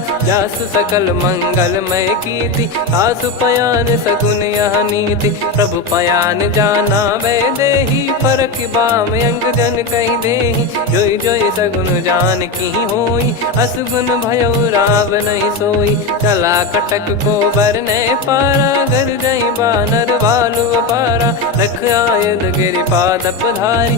जासु सकल मंगलमय कीर्ति आसु पयान सगुन यह नीति। प्रभु पयान जाना वै देहि फरक बाम अंग जन कहि देहि। जोई जोई सगुन जान की होई असगुन भयो राव नहीं सोई। चला कटक को बरने पारा घर जई बानर भालु अपारा। रख आयल गिरि पाद पधारी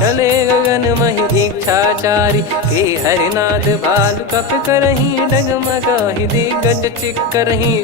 चले गगन महि इच्छाचारी। के हरिनाथ भालु कप करही डगमगाहि दिग्गज चिक्करही।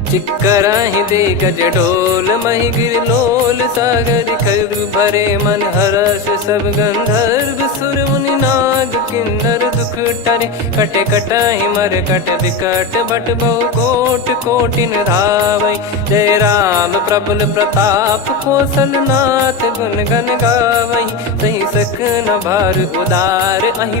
चिक्कराहि दे गज डोल महि गिर लोल सागर खरु भरे मन हर्ष सब गंधर्व सुर मुनि नाग किन्नर दुख टरे। कटे कटाहि मर कट विकट बट बहु कोट कोटिन धावई। जय राम प्रबल प्रताप कौशलनाथ गुण गण गावई। सही सक न भार उदार अहि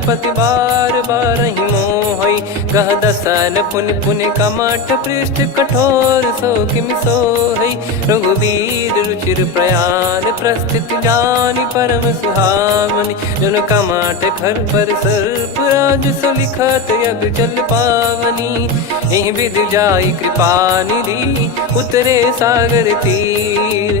पति बार बार ही मोहई। गह दसन पुन पुन कमठ पृष्ठ कठोर सो किम सोहई। रघुवीर रुचिर प्रयाण प्रस्थित जानि परम सुहावनी। जन कमठ खर पर सर्प राज सलिखत अब चल पावनी। एहि विध जाई कृपा निधि उतरे सागर तीर।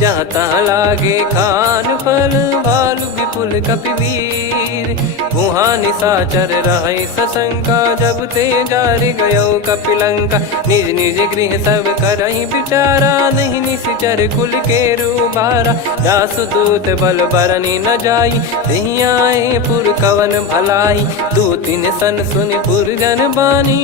जहाँ तहाँ लागे खान फल भालु विपुल कपिवीर। वहाँ निशाचर रहे सशंका जब ते जारि गयो कपिलंका। निज निज गृह सब करहि विचारा नहीं निश्चर कुल के रूबारा। जासु दूत बल बरनी न जाई तहि आए पुर कवन भलाई। दूतिन सन सुन पुर जन बानी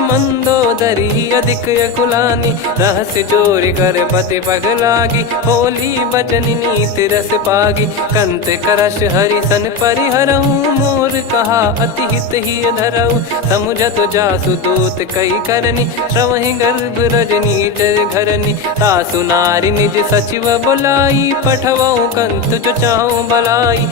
मंदोदरी अधिक अकुलानी। रहस्य चोरी कर पति पग लागी होली बचन नीत रस पागी। कंत करश हरि सन परिहरहु मोर कहा अति हित ही धरऊ। समुझत जासु दूत कई करनी श्रवहि गर्भ रजनी चर घरनी। तासु नारी निज सचिव बुलाई पठवऊ कंत जो चाहू बलाई।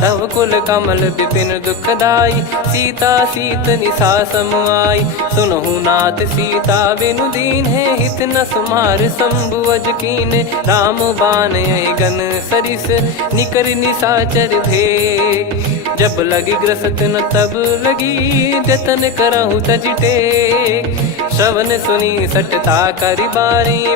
तब कुल कमल विपिन दुखदाई सीता सीत निशा समुआई। सुनहु नाथ सीता बिनु दीन है हित न सुमार शंभु अज कीन। राम बान गन सरिस निकर निशाचर भेग। जब लगी ग्रसत न तब लगी जतन करहु तज टेक। श्रवण सुनी सटता करि बारी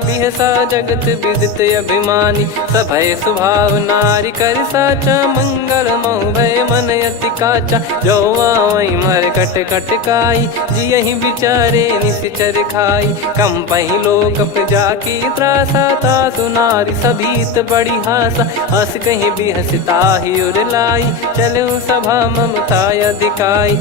बिहसा जगत विदित अभिमानी। सभय स्वभाव नारी कर साचा मंगल मऊ भय मन अति काचा। जो आवई मर कट कट काई जियहि विचारे निश्चर खाई। कम पही लोक प्रजा की त्रासा तासु नारी सभीत बड़ी हासा। हस कहीं बिहसता ही उर लाई चलऊ सभा ममता अधिकाई।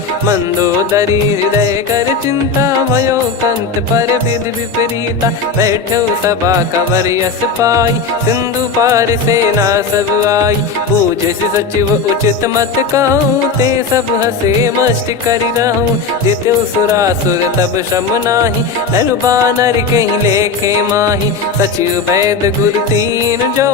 मंदोदरी हृदय कर चिंता भयो कंत पर विधि विपरीता। बैठो सभा कवर यस पाई सिंधु पार सेना सब आई। पूजे सचिव उचित मत कहूँ ते सब हसे मस्त करि रहूँ। जित्यो सुरासुर तब श्रम नाही नर बानर कहीं लेखे माही। सचिव वैद गुरु तीन जो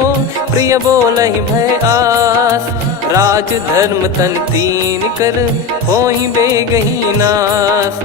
प्रिय बोलहि भय आस। राज धर्म तन तीन कर होहि बेगही नास।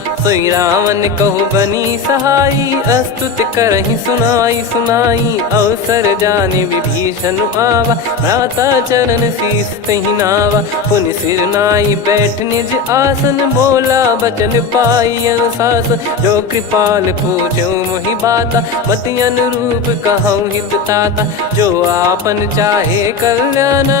सोई रावण कहु बनी सहाई अस्तुत करहि सुनाई सुनाई। अवसर जाने विभीषण आवा भ्राता चरण शीस तहि नावा। पुनि सिर नाई बैठ निज आसन बोला बचन पाई अनुशासन। जो कृपाल पूछो मोहि बाता मति अनुरूप कहूँ हित ताता। जो आपन चाहे कल्याणा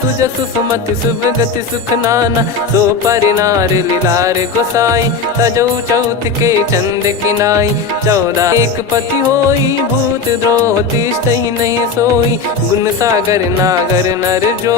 सुजसु सुमति शुभ गति सुख नाना। सो परिनार लीलार गोसाई तजौ चौथ के चंद किनाई। 14 एक पति होई भूत द्रोह तिष्ठहि नहीं सोई। गुण सागर नागर नर जो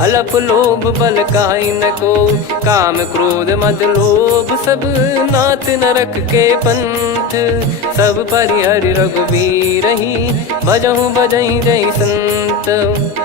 अलप लोभ बल काई न को। काम क्रोध मद लोभ सब नाथ नरक के पंथ। सब परिहर रघुबीर ही भजहु भजहि जय संत।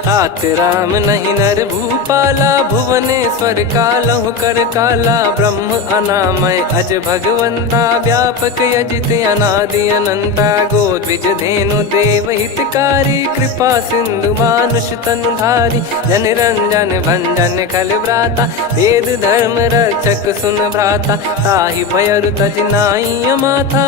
तात राम नहीं नर भूपाला भुवनेश्वर कालहु कर काला। ब्रह्म अनामय अज भगवंता व्यापक यजित अनादि अनंता। गोद्विज धेनु देव हितकारी कृपा सिंधु मानुष तनुधारी। जन रंजन भंजन खल भ्राता वेद धर्म रक्षक सुन भ्राता। ताहि भयरु तज नाई माथा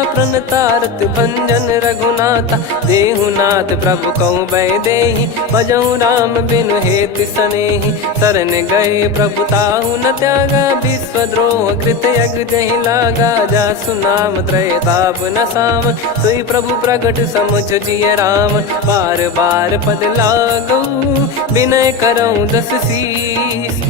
प्रणतारत भंजन रघुनाथा। देहुनाथ प्रभु कहु भय देहि भजहु राम बिनु हेतु सनेहि। शरण गए प्रभु ताहु न त्यागा विश्वद्रोह कृत यज्ञ जहि लागा। जासु नाम त्रय ताप न साम सोई प्रभु प्रगट समुझ जिय राम। बार बार पद लागऊ विनय करऊँ दस शीस।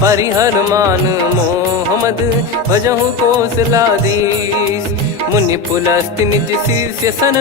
परिहर मान मोह मद भजहु कौशलाधीश। मुनि पुलस्त्य निज शीर्ष सन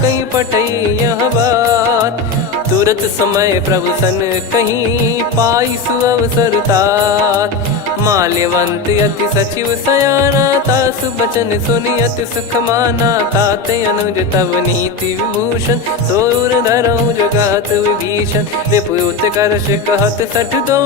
कहीं पटई यह बात। तुरत समय प्रभु सन कहीं पाई सुअवसर तात। माल्यवंत अति सचिव सयाना तासु बचन सुनि अति सुख माना। तात कहत अनुज तव नीति विभूषण, सोर धरऊ जगत विभीषण। रिपुत करश कहत सठ दो,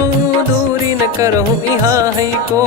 दूरी न करहु यहाँ है को।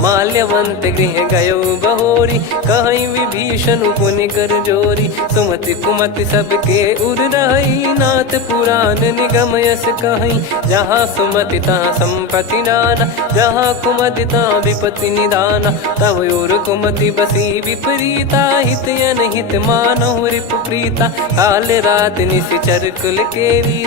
माल्यवंत गृह गयो बहोरी, कहीं विभीषण पुनि कर जोरी। सुमति कुमति सबके उर रही, नाथ पुराण निगम यस कहीं। जहाँ सुमति तहाँ संपत्ति नाना, जहाँ कुमति तहाँ विपत्ति निदाना। तव और कुमति बसी विपरीता, हित अनहित मानहु रिपु प्रीता। काल रात निश्चर कुल केरी,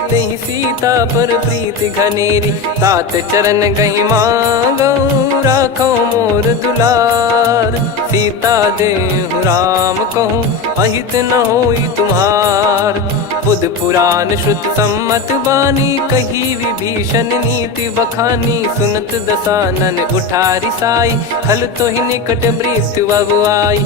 तहि सीता पर प्रीति घनेरी। तात चरण गही मांगऊ, राखो मोर दुलार। सीता देहु राम कहूँ, अहित न होई तुम्हार। बुध पुराण श्रुत सम्मत वाणी, कही विभीषण नीति बखानी। सुनत दसानन उठारी साई, खल तो ही निकट मृत्यु अब आई।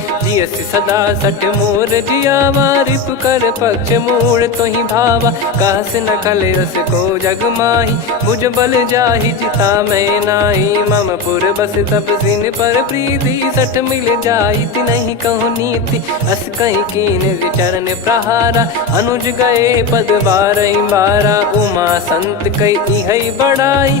जियसि सदा सट मोर जियावा, रिप कर पक्ष मूड़ तो ही भावा। कहस न खल रस को जग माही, भुज बल जाहि जिता मैं नाही। मम पुर बस तब सिन पर प्रीति, सठ मिल जाई तिनहि कहूँ नीति। अस कहीं कीन विचरण प्रहारा, अनुज गए पद बारही बारा। उमा संत कई इहै बड़ाई,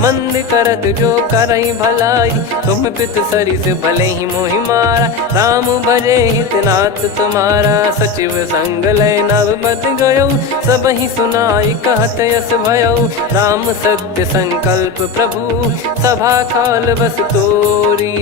मंद करत जो करई भलाई। तुम पित सरिस भले ही मोहि मारा, राम भजे हित नाथ तुम्हारा। सचिव संग लय नव बद गयो, सब ही सुनाई कहत यस भयो। राम सत्य संकल्प प्रभु, सभा काल बस तोरी।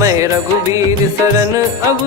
मैं रघुबीर शरण अब,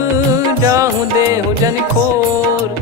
जाहूँ देहु जन खोर।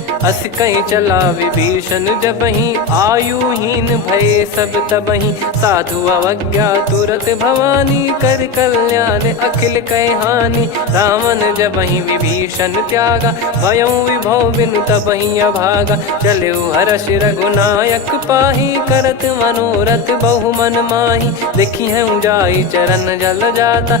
अस कहीं चला विभीषण जबहि, आयुहीन भय सब तबहि। साधु अवज्ञा तुरत भवानी, कर कल्याण अखिल कह हानि। रावण जबहि विभीषण त्यागा, भयउ विभव बिनु तबहि अभागा। चलऊ हर्ष रघुनायक पाही, करत मनोरथ बहु मन माही। देखी है जाई चरण जल जाता,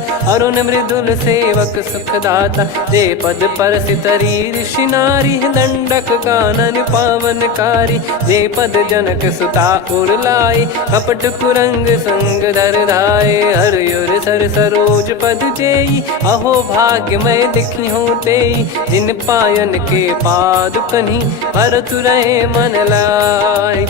अरुण मृदुल सेवक सुखदाता। जे पद परसि तरी ऋषि नारी, दंडक कानन पावनकारी। जे पद जनक सुता उर लाए, कपट कुरंग संग धर धाये। हरियुर सर सरोज पद जेई, अहो भाग्य मैं दिखी हूँ तेई। जिन पायन के पाद कन्ही, भरतु रहे मन लाय।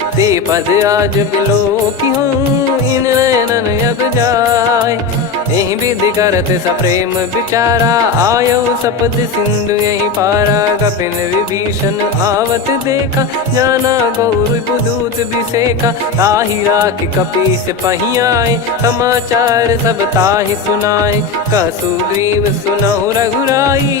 ते पद आज बिलो की हूँ, इन नयनन अब जाय। यही विधि करत सप्रेम विचारा, आयो सपद सिंधु यही पारा। कपिन विभीषण आवत देखा, जाना गौर बुदूत बिसेखा। ताहि राख कपीस पही आए, समाचार सब ताहि सुनाए। कह सुग्रीव सुनहु रघुराई,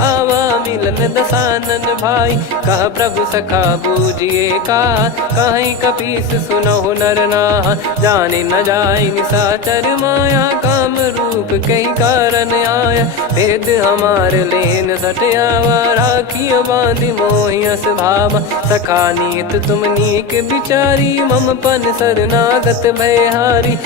आवा मिलन दसानन भाई। कह प्रभु सखा बूझिए का, कहीं कपीस सुनहु नर नाहा। जाने न जाय निशाचर माया, काम रूप कई कारण आया। भेद हमार लेन सटयावा, राखियो बांधि मोहियस भावा। सखा नीत तुम नीक बिचारी, मम पन शरणागत भयहारी।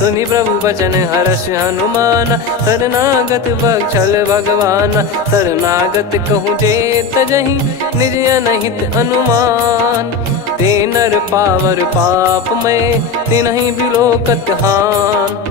सुनि प्रभु बचन हर्ष हनुमाना, शरणागत बक्षल भगवाना। शरणागत कहूँ जे तजहि, निज अनहित अनुमान। ते नर पावर पाप में, तिन्हि बिलोकत हान।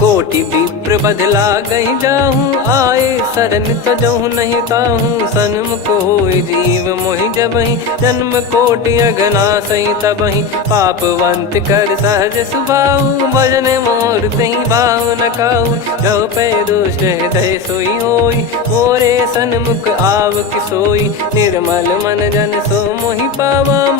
कोटि विप्र बदला गई जाहूँ, आए शरण तजहु नहीं ताहूँ। सन्मुख होय जीव मोहि जबहि, जन्म कोटि अगना सही तबहि। पापवंत कर सहज सुभाऊ, भजन मोर तहि भाव न काऊ। जो पै दुष्ट हृदय सोई होई, मोरे सन्मुख आव किसोई। निर्मल मन जन सो मोहि पावा,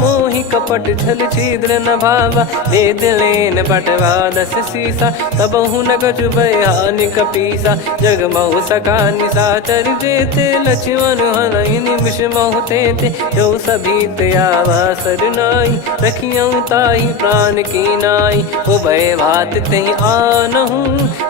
मोहि कपट छल छिद्र न भावा। वेद लेन बटवा दस सीसा, तबहु न कछु बयानि कपीसा। जग महु सखा निशाचर जेते, लक्ष्मण हनहि निमिष महु तेते। जो सभी त्यावा सरनाई, रखियऊ ताहि प्राण की नाई। उभय भात तहि आनहु,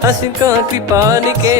हस कह कृपाल के।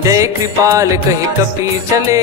जय कृपाल कहि कपी चले,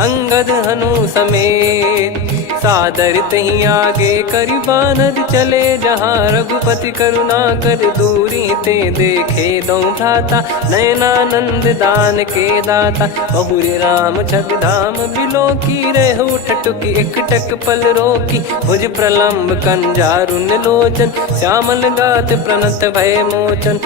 अंगद हनु समेत। सादर तहीं आगे करी बानर चले जहाँ रघुपति करुणा कर दूरी ते देखे दो भ्राता नयनानंद दान के दाता बहुरे राम छवि धाम बिलो की रेहू ठटुकी एक टक पल रोकी भुज प्रलम्ब कंजारुन लोचन श्यामल गात प्रणत भय मोचन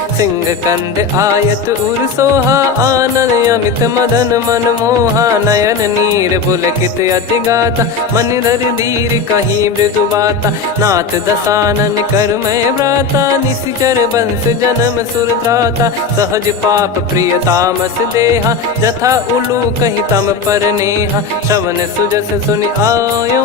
सिंह कंध आयत उर सोहा आनन अमित मदन मन मोहा नयन नीर पुलकित अति गाता मन धर धीर कहीं मृदु बाता नाथ दसानन कर मैं व्राता निशिचर बंस जन्म सुरत्राता सहज पाप प्रिय तामस देहा जथा उलू कही तम पर नेहा श्रवण सुजस सुनि आयो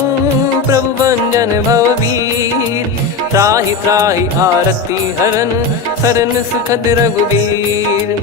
प्रभु भंजन भववीर त्राहि त्राहि आरती हरन सरन सुखद रघुवीर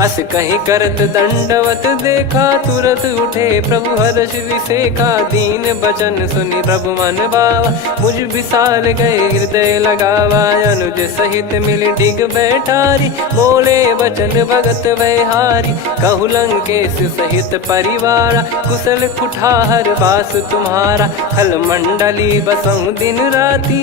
अस कहीं करत दंडवत देखा तुरत उठे प्रभु हर्ष विसेखा दीन बचन सुनि प्रभु मन भावा मुझ विशाल गए हृदय लगावा अनुज सहित मिल डिग बैठारी बोले बचन भगत वैहारी कहु लंकेश सहित परिवारा कुशल कुठार बास तुम्हारा खल मंडली बसऊं दिन राती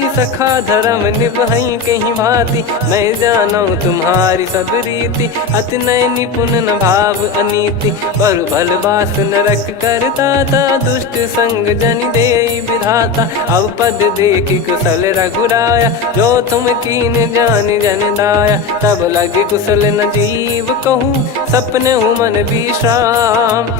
सखा धर्म निभई कहीं भांति मैं जानू तुम्हारी सब रीति अति नय निपुण न भाव अनीति पर भल बास नरक करता था दुष्ट संग जन दे विधाता अब पद देखी कुशल रघुराया जो तुम कीन जान जन दाया तब लगे कुशल न जीव कहूँ सपने हूँ मन विश्राम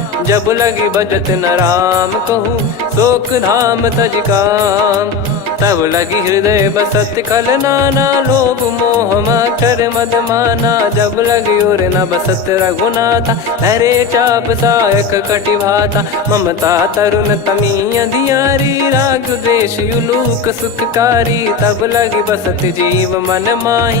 जब लगी बजत न राम कहूँ शोक धाम तज काम तब लगी हृदय बसत खल नाना लोभ मोह मक्षर मद माना जब लगी उर न बसत रघुनाथा हरे चाप सायक कटि भाता ममता तरुण तमी अधियारी राग द्वेष युलूक सुखकारी तब लगी बसत जीव मन माही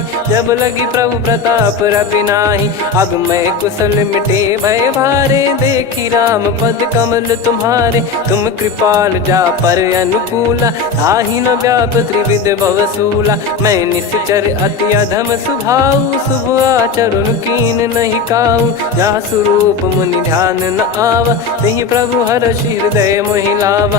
जब लगी प्रभु प्रताप रवि नाही अब मैं कुशल मिटे भय भारे देखी राम पद कमल तुम्हारे तुम कृपाल जा पर अनुकूला ताहि न व्याप त्रिविध भवसूला मैं निश्चर अति अधम सुभाऊ शुभ आचरण कीन नहीं काऊ जा स्वरूप मुनि ध्यान न आवा नहीं प्रभु हर्ष हृदय मोहिलावा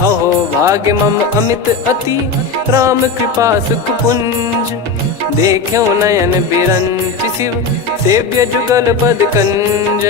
अहो भाग्य मम अमित अति राम कृपा सुख पुंज देखो नयन बिरंच शिव सेव्य जुगल पद कंज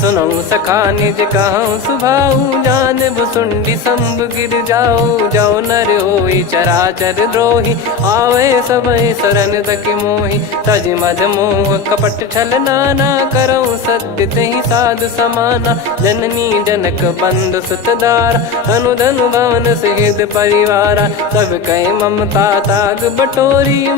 सुनऊ सखा निज कहूँ सुभाऊ जान भुसुंडी संभ गिर जाओ जाओ नर होई चराचर द्रोही आवे सबय शरण तक मोहि तज मद मोह कपट छल नाना करऊँ सत्य तहि साधु समाना जननी जनक बंधु सुतदारा धनु धनु भवन सहित परिवारा सब कहे ममता ताग बटोरी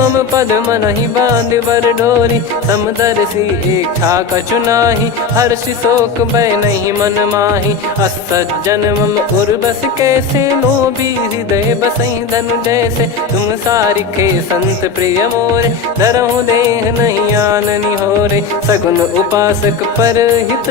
मम पद मन ही बांध बर डोरी समदर्शी इच्छा कछु नाही हर्ष शोक भय नहीं मन माही असज्जन मम उर्बस कैसे लोभी हृदय बसई धनु जैसे तुम सारिखे संत प्रिय मोरे धरहु देह नहीं आननि होरे सगुन उपासक पर हित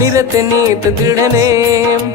निरत नीत दृढ़ नेम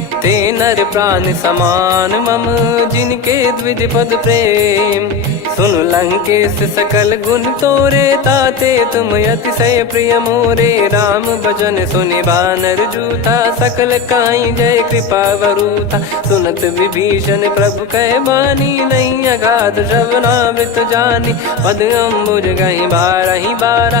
ते नर प्राण समान मम जिनके द्विज पद प्रेम सुन लंकेश सकल गुण तोरे ताते तुम अतिशय प्रिय मोरे राम भजन सुनि बानर जूथा सकल काई जय कृपा वरूथा सुनत विभीषण प्रभु कह बानी नहीं अगाध श्रवणामृत जानी पद अम्बुज गही बारा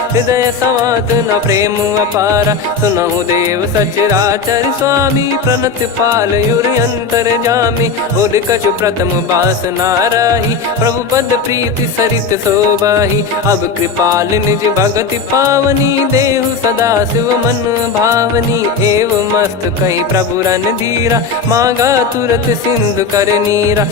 हृदय समात न प्रेम अपारा सुनहु देव सचराचर स्वामी प्रणत पाल युर अंतर जामी उर कछु प्रथम बास नाराही प्रभु पद प्रीति सरित शोभाही अब कृपाल निज भगति पावनी देहु सदा शिव मन भावनी एव मस्त कही प्रभु रन धीरा मांगा तुरत सिंधु कर नीरा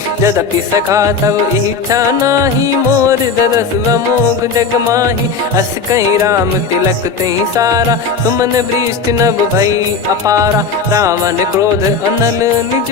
यद्यपि सखा तब इच्छा नाही मोर दरस मोग जग माही अस कहीं राम तिलक तही सारा सुमन वृष्टि नभ भई अपारा रावण क्रोध अनल निज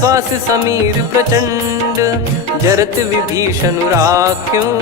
श्वास समीर प्रचंड जरत विभीषण राख्यों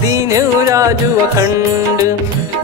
दीन राजु अखंड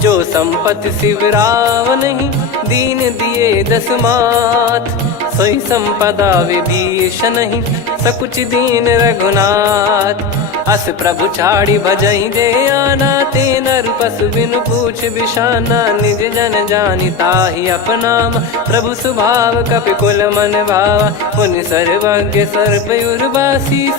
जो संपत्ति शिव रावण ही दीन दिए दस मात सोई संपदा विभीषण ही सकुच दीन रघुनाथ अस प्रभु छाड़ी भजई जे आना, ते नर पशु बिनु पूछ बिशाना। निज जन जानी ताहि अपनाम, प्रभु स्वभाव कपि कुल मन भावा। मुनि सर्वज्ञ सर्वयुर्वासी,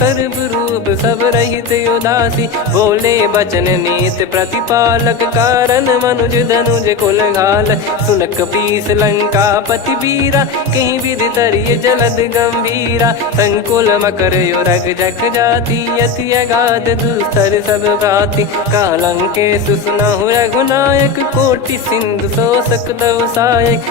सर्व रूप सब रहित उदासी। बोले बचन नीत प्रतिपालक, कारण मनुज धनुज कुल घाल। सुन कपीस लंका पति वीरा, कहीं विधि तरिय जलद गंभीरा। संकुल मकर युरग जग जाति, यति अगाध दुस्तर सब भांति। कालंके सुसुनहु रघुनायक, कोटि सिंधु शोषक तव सहायक।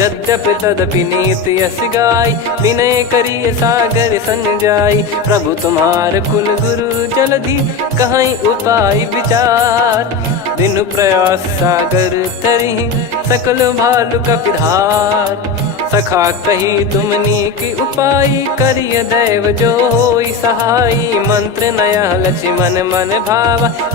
यद्यपि तदपि नीति यस गाय, विनय करिय सागर सन जाई। प्रभु तुम्हार कुल गुरु जलधि, कहीं उपाय विचार। बिनु प्रयास सागर तरिहि, सकल भालु कपिधार। सखा कही तुमनी की उपाय, करिय दैव जो होई सहाई। मंत्र नया लक्ष्मण मन भावा,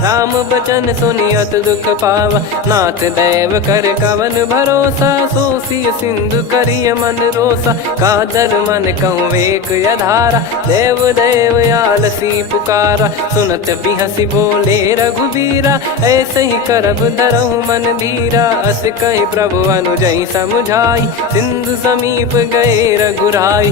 राम बचन सुनियत दुख पावा। नाथ दैव कर कवन भरोसा, सोसिय सिंधु करिय मन रोसा। कादर मन कहूँ एक यधारा, देव देव आलसी पुकारा। सुनत बिहसी बोले रघुबीरा, ऐसे ही करब धरहु मन धीरा। अस कही प्रभु अनुजई समुझाई, सिंधु समीप गए रघुराई।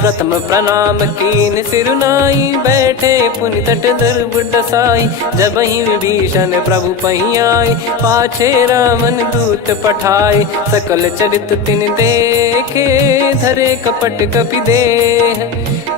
प्रथम प्रणाम कीन सिरुनाई, बैठे पुनि तट दर्ब डसाई। जब ही विभीषण प्रभु पही आई, पाछे रामन दूत पठाए। सकल चरित तिन देखे, धरे कपट कपि देह।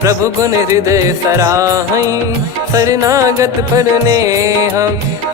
प्रभु गुण हृदय सराहई, शरणागत पर नेह।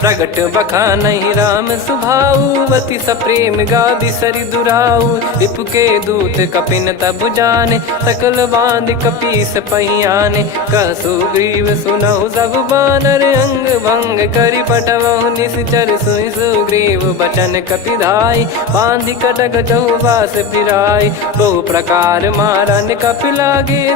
प्रगट बखानहि राम सुभाऊ, बति सप्रेम गादि सरि दुराऊ। रिपु के दूत कपिन तब जाने, सकल बांध कपीस पहियाने। कह सुग्रीव सुनहु सब बानर, अंग भंग करि पटवहु निश्चर। सुनि सुग्रीव बचन कपिधाई, बांधि कटक चौबास फिराई। बहु प्रकार मारन कपि लागे,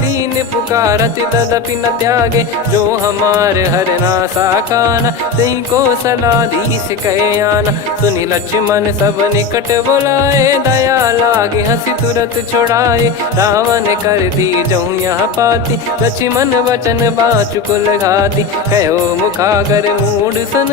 दीन पुकारत तदपि न त्यागे। जो हमार हरना साकाना, तही को सलाधीश कहे आना। सुनि लक्ष्मण सब निकट बुलाए, दया लागे हंसी तुरत छुड़ाए। रावण कर दी जहूँ यहाँ पाती, लक्ष्मण वचन बाचु कुल घाती। कहो मुखागर मूढ़ सन,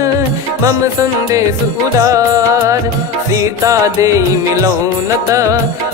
मम संदेश उदार। सीता देई मिलहु नता,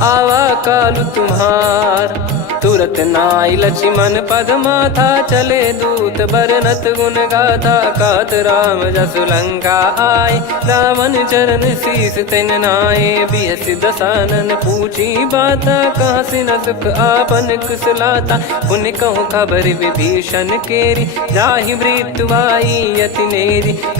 आवा कालु तुम्हार। तुरत नाई लक्ष्मण पद माथा, चले दूत बरनत गुण गाथा। कहत राम जसु लंका आए, रावण चरण शीस तिन नाये। बिहस दसानन पूछी बाता, कहाँ से न सुख आपन कुशलाता। पुन कहूँ खबर विभीषण केरी, जाहि मृत्यु आई यति नेरी।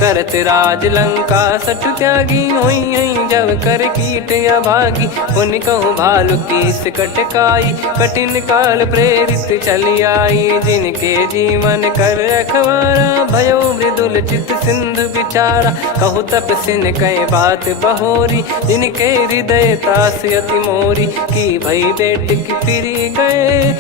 करत राज लंका सठ त्यागी, होई जब कर कीट अभागी। पुन कहूँ भालु कीस कटकाई, कठिन काल प्रेरित चली आई। जिनके जीवन कर रखवारा, भयो मृदुल चित सिंधु विचारा। कहु तपसिन कई बात बहोरी, जिनके हृदय तास अति मोरी। की भई बेट की फिरी गए,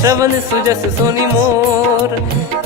श्रवण सुजस सुनि मोर।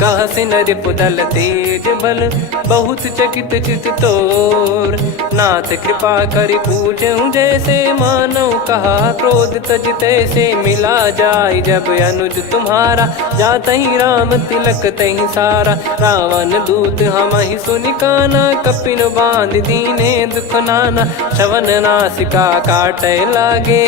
कह सिन रिपुदल तेज बल, बहुत चकित चित तोर। नाथ कृपा करि पूछऊँ जैसे, मानव कहा क्रोध तज तैसे। मिला जाय जब अनुज तुम्हारा, जातहि राम तिलक तहि सारा। रावण दूत हमहि सुनि काना, कपिन बांध दीने दुख नाना। श्रवण नासिका काटै लागे,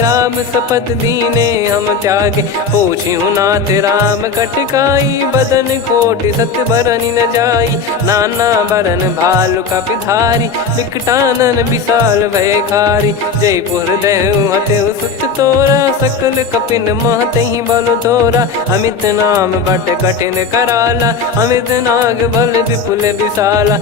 राम शपथ दीने हम त्यागे। पूछिहु नाथ राम कटकाई, बदन कोटि सत बरनि न जाई। नाना बरन भालु कपिधारी, विकटानन विशाल भयखारी। जयपुर देहु हतेउ सुत तोरा, सकल कपिन महतहि बल तोरा। अमित नाम बट कठिन कराला, अमित नाग बल विपुल विशाला।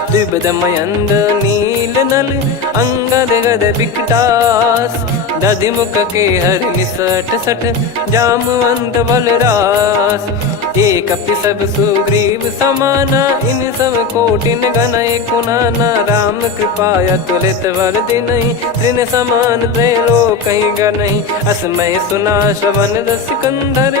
द्विविध मयंद नील नल, अंगद गद विकटास। दधिमुख के हर निसठ सठ, जामवंत बलरास। एक अपि सब सुग्रीव समाना, इन सब कोटिन गनय कुनाना। राम कृपा अतुलित बल दिनहि, त्रिन समान त्रैलोकहि गनहि। असमय सुना श्रवण रस कंधर,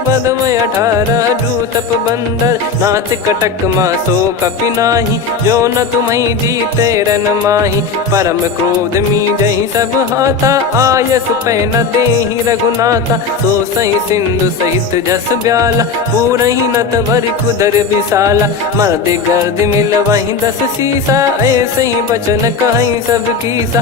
बदमय 18 जूतप बंदर। नाथ कटक मासो कपि नाही, जो न तुम्हि जीते रन माही। परम क्रोध मी जहि सब हाथा, आयस पै न देहि रघुनाथा। सो सही सिंधु सहित जस ब्याला, पूरहि कीनत भर कुदर विशाला, मर्द गर्द मिल वहीं 10 शीशा, ऐसे ही बचन कहीं सब कीसा।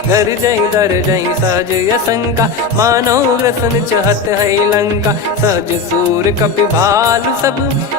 घर जई दर जई सहज यसंका, मानो ग्रसन चहत है लंका। सहज सूर कपि भालु सब,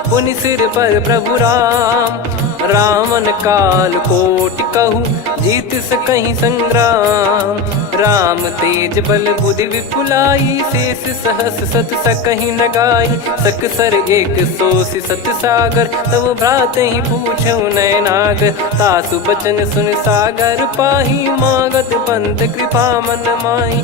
पुनि सिर पर प्रभु राम। रामन काल कोटि कहू, जीत सकहीं संग्राम। राम तेज बल बुद्धि विपुलाई, शेष सहस सत सकहीं न गाई। सकसर 100 सत सागर, तब भ्राते ही पूछौ नयनागर। तासु बचन सुन सागर पाही, मागत पंथ कृपा मन माही।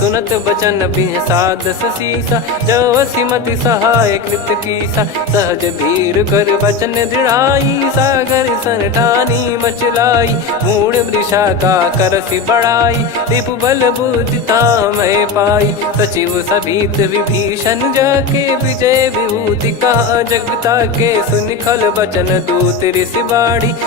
सुनत बचन बिहसादस शीसा, जो सिमति सहाय कृत कीसा। सहज भीर कर बचन दृढ़ाई, सागर सन ठानी मचलाई। मूढ़ वृषा का करसि बढ़ाई, रिपु बल बुद्धि तामय पाई। सचिव सभीत विभीषण जाके, विजय विभूति कहा जगता के। सुनि खल बचन दूत ऋषि बाड़ी,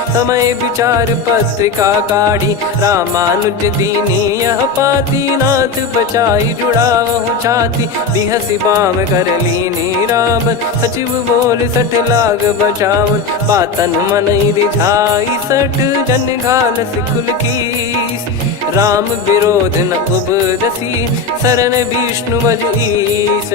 समय विचार पत्रिका काढ़ी। रामानुज दीनी यह पाती, नाथ बचाई जुड़ावहु छाती। बिहसि बाम कर लीनी रावण, सचिव बोल 60 लाग बचावन। बातन मनई रिझाई 60, जन घाल सिकुल कीस। राम विरोध न उपदसी, शरण विष्णु बज ईस।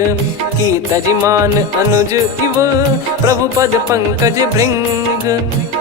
की तजिमान अनुज इव, प्रभु पद पंकज भृंग।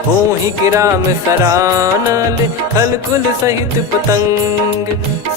होहि कि राम सरानल, खल कुल सहित पतंग।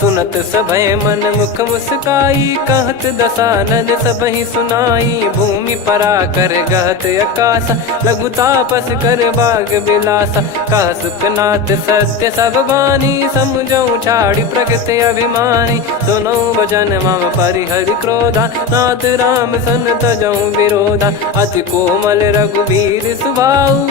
सुनत सभय मन मुख मुस्काई, कहत दसानन सबहि सुनाई। भूमि परा कर गहत आकाशा, लघु तापस कर बाग बिलासा। कह सुखनाथ सत्य सब बानी, समझौ छाड़ी प्रकृति अभिमानी। सुनो वचन मम परिहरि क्रोधा, नाथ राम सन तजौ विरोधा। अति कोमल रघुवीर सुभाऊ,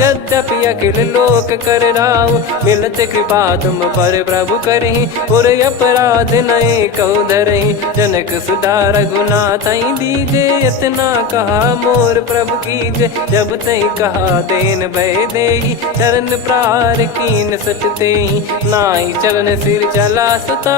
यद्यपि अखिल लोक कर राऊ। मिलत कृपा तुम पर प्रभु करहि, और अपराध नये कौ धरहि। जनक सुता रघुनाथ दीजे, इतना कहा मोर प्रभु कीजे। जब तई कहा देन भय देहि, चरण प्रार कीन सटतेहि। नाई चरण सिर चला सता,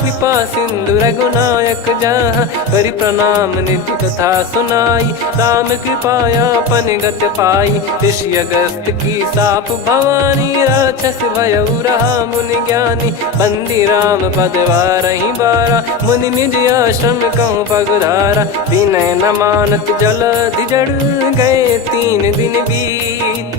कृपा सिंधु रघुनायक जहाँ। करि प्रणाम निज कथा सुनाई, राम कृपाया पन गत पाई। ऋषि अगस्त की साप भवानी, राक्षस भयउ रहा मुनि ज्ञानी। बंदी राम पद वारहि बारा, मुनि निज आश्रम कहूँ पगधारा। विनय न मानत जलधि जड़, गए 3 दिन बीत।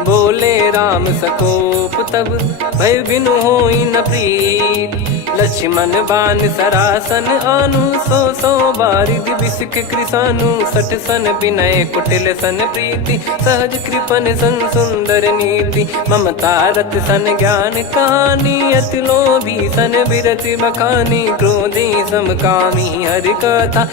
बोले राम सकोप तब, भय बिनु होई न प्रीत। लक्ष्मण बान सरासन आनु, 100 बारिधि बिसिक कृसानु। 60 सन विनय कुटिल सन प्रीति, सहज कृपन सन सुंदर नीति। ममता रत सन ज्ञान कहानी, अति लोभी सन बिरति बखानी। क्रोधी समकामी हरि कथा,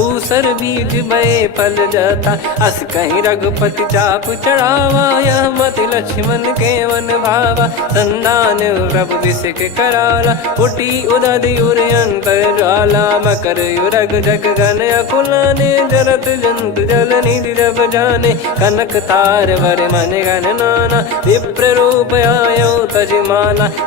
ऊसर बीज भय फल जथा। अस कहीं रघुपति चाप चढ़ावा, यह मति लक्ष्मण के वन भावा। संधान प्रभु बिसिक कराला, उठी उदधि उर अंतर ज्वाला। मकर युरग जग गन अकुलाने, जरत जंतु जल निधि जब जाने। कनक तार वर मन गन नाना, विप्र रूप आयो तजमाना।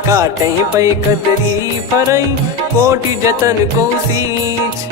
काटहि पै कदरी फरई, कोटि जतन को सींच।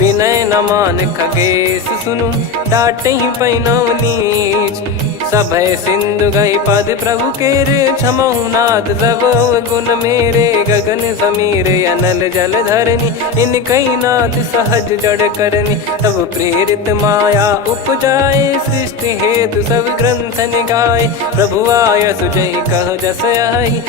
विनय न मान खगेश सुनु, डांटहि पै नव नीच। सभय सिंधु गई पद प्रभु केरे, क्षमहु नाथ सब गुण मेरे। गगन समीर अनल जल धरनी, इनकई नाथ सहज जड़ करनी। तब प्रेरित माया उपजाए, सृष्टि हेतु सब ग्रंथ निगाए। प्रभु आय सुजई कह जस आई,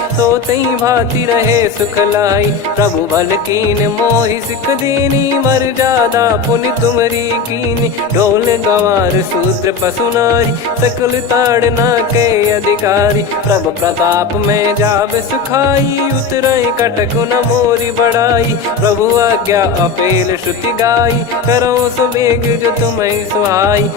सोतई भांति रहे सुख लाई। प्रभु बल कीन मोहि सिख दीनी, मर्यादा पुनि तुमरी कीनी। ढोल गवार शूद्र पशु नारी, सकल ताड़ना के अधिकारी। प्रभु प्रताप में जाब सुखाई, उतरई कटक न मोरी बढ़ाई। प्रभु आज्ञा अपेल श्रुति गाई, करो सुबेग जो तुम्हें सुहाई।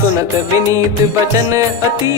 सुनत विनीत बचन अति,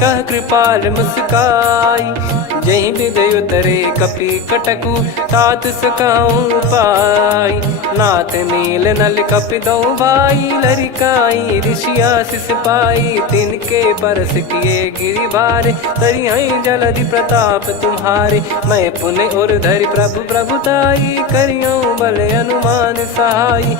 कह कृपाल मुस्काई। जही विदय उतरे कपि कटकु, तात सकाऊं पाई। नाथ नील नल कपि दो भाई, लरिकाई ऋषि आशीष पाई। तिनके परस किए गिरिबारे, तरियई जलधि प्रताप तुम्हारे। मैं पुण्य और धरि प्रभु प्रभुताई, करियऊँ बल अनुमान सहाई।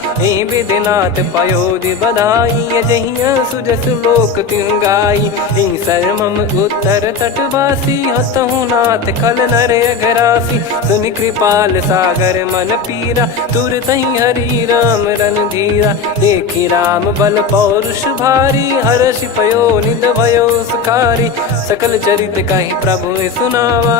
ए विधिनाथ पयोधि बधाई, जहिया सुजस लोक तिहुँ गाई। ए सरमम उत्तर तटवासी, हतहु नाथ खल नर अघरासी। सुनि कृपाल सागर मन पीरा, तुरतहि हरि राम रणधीरा। देखि राम बल पौरुष भारी, हर्षि पयो निध भयो सुखारी। सकल चरित कहि प्रभु सुनावा,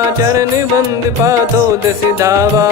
चरण बंद पाथो सिधावा।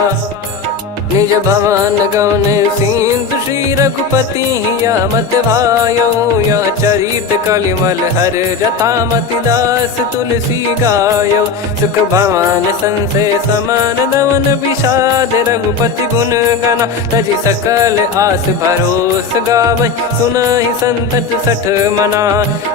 निज भवन गवन सिंधु श्री रघुपति, या मत भायो या चरित कलिमल हर जथामति दास तुलसी गायो। सुख भवन संशय समान दवन, विषाद रघुपति गुण गना। तजि सकल आस भरोस गावै, सुनहि संतत सठ मना।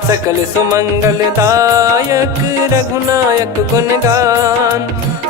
सकल सुमंगल दायक रघुनायक गुण गान,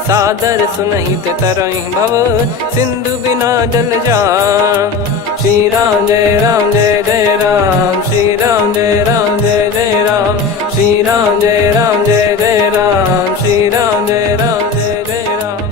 सादर सुनहित तरहि भव सिंधु बिना जल जान। श्री राम जय राम जय जय राम, श्री राम जय राम जय जय राम। श्री राम जय राम जय जय राम, श्री राम जय राम जय जय राम।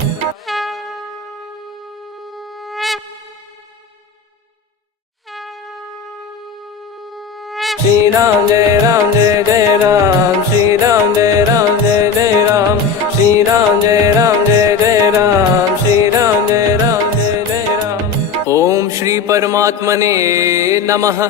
श्री राम जय राम जय जय राम, श्री राम जय राम जय जय राम। श्री राम जय राम जय जय राम, श्री राम जय राम जय जय राम। ओम श्री परमात्मने नमः।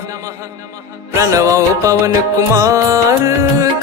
प्रणवो पवन कुमार,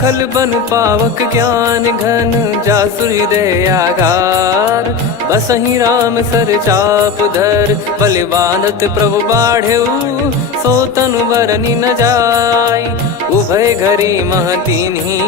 खल बन पावक ज्ञान घन। जासु हृदय आगार, बसहि राम सर चाप धर। बलि बांधत प्रभु बाढ़ऊ, सो तनु बरनि न जाय। उभय घरी मह दीन्ही,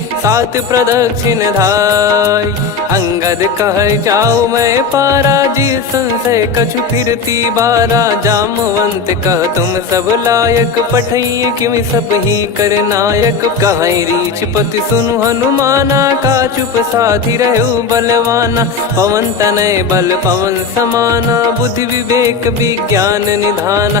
सात प्रदक्षिण धाय। अंगद कह जाऊ मैं पारा, जी संशय कछु फिरती बारा। जामवंत कह तुम सब लायक, पठई किमि सब ही कर नायक। कहीं रीछ पति सुनु हनुमाना, का चुप साधि रहु बलवाना। पवन तनय बल पवन समाना, बुद्धि विवेक विज्ञान निधाना।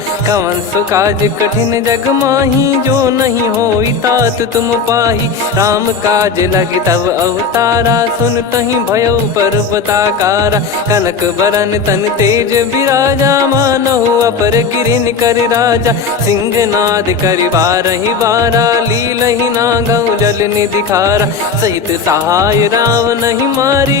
कवन सु काज कठिन जग माही, जो नहीं होई तात तुम पाही। राम काज लगी तब अवतारा, सुन तहि भयो पर्वताकारा। कनक बरन तन तेज बिराजा, मानहु अपर गिरिन कर राजा। सिंहनाद करि बारहि बारा, लीलहि नागौ जल निधि खारा। सहित सहाय रावण ही मारी,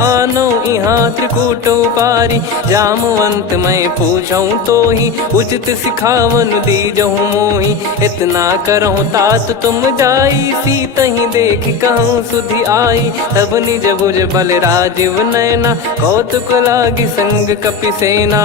आनो इहाँ त्रिकूट उपारी। जामवंत मैं पूछऊँ तो ही, उचित सिखावन दीजहु मोहि। इतना करहु तात तुम जाई, सीतहि देख कहूँ सुधि आई। तब निज भुज बल राजीव नयना, कौतुक लागी संग कपिसेना।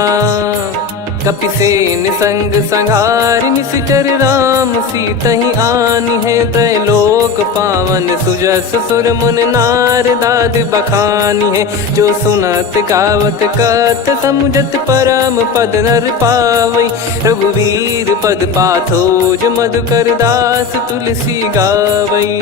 कपिसेन संग संहारि निशिचर राम, सीतहि आनि है त्रैलोक पावन। सुजस सुर मुन नार दाद बखानी है, जो सुनत गावत कथ समुझत परम पद नर पावई। रघुवीर पद पाथोज मधुकर दास तुलसी गावई।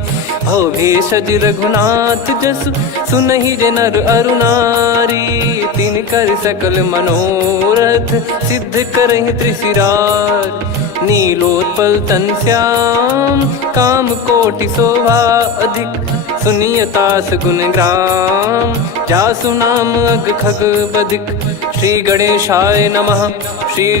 हो भेषज रघुनाथ जसु, सुनहि जे नर अरु नारी। तिन कर सकल मनोरथ, सिद्ध करहि त्रिशिरार। नीलोत्पल तन श्याम, काम कोटि शोभा अधिक। सुनियतास गुण ग्राम, जासु नाम अग खग बधिक। श्री गणेशाय नमः। श्री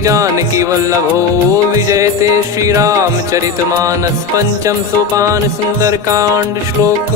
जानकी वल्लभो विजयते, श्री रामचरित मानस। पंचम सोपान सुंदरकांड श्लोक।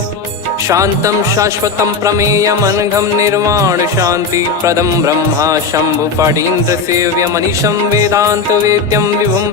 शांतं शाश्वतं प्रमेयमनघं निर्वाण शांति प्रदं ब्रह्मा शंभु फणीन्द्र सेव्य मनीषं वेदांत वेद्यं विभुं।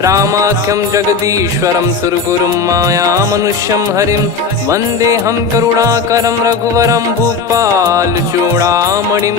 रामाख्यं जगदीश्वरं सुरगुरुं माया मनुष्यं हरिं। वन्देऽहं करुणाकरं रघुवरं भूपाल चूडामणिं।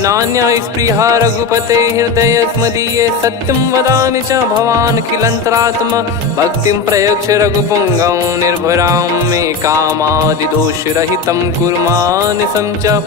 नान्या स्पृहा रघुपते हृदय स्मदीये, सत्यं वदामि च भवान् किलन्तरात्मा। भक्तिं प्रयच्छ रघुपुङ्गं निर्भरां मे कामादिदोषरहितं कुर्मानिशं च।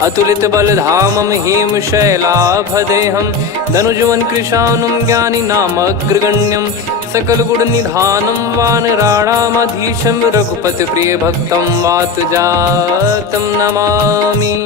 अतुलित बलधामं हेमशैलाभदेहं, धनुजवन कृशानुं ज्ञानी नामग्रगण्यं। सकल गुण निधानं वानराणामधीशं, रघुपति प्रिय भक्तं वात जातं नमामि।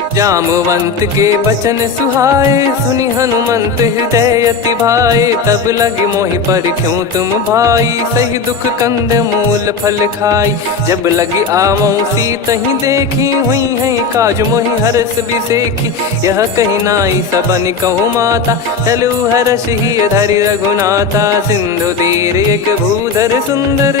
जामवंत के बचन सुहाए, सुनि हनुमंत हृदय अति भाए। तब लगे मोहि पर क्यों तुम भाई, सही दुख कंद मूल फल खाई। जब लगी आवऊं सीतहि देखी, हुई है काज मोहि हरस बिसेखी। यह कही नाई सबन कहु माता, चलु हरष ही धरि रघुनाथा। सिंधु तीर एक भूधर सुंदर,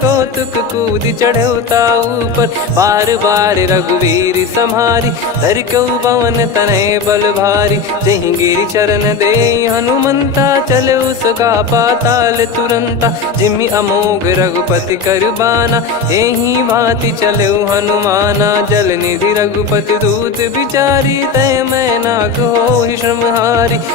कौतुक कूद चढ़ौता ऊपर। बार बार रघुवीर सम्हारी, धरि कऊ पवन तनय बल भारी। जहि गिरि चरण दे हनुमंता, चले उसका पाताल तुरंता। जिमि अमोघ रघुपति कर बाना, एहि भांति चले हनुमाना। जल निधि रघुपति दूत बिचारी, तय मैं नाक होहि श्रमहारी।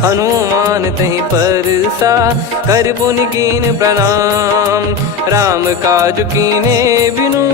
हनुमान तहि परसा, कर पुनि कीन प्रणाम। राम काज कीने बिनु,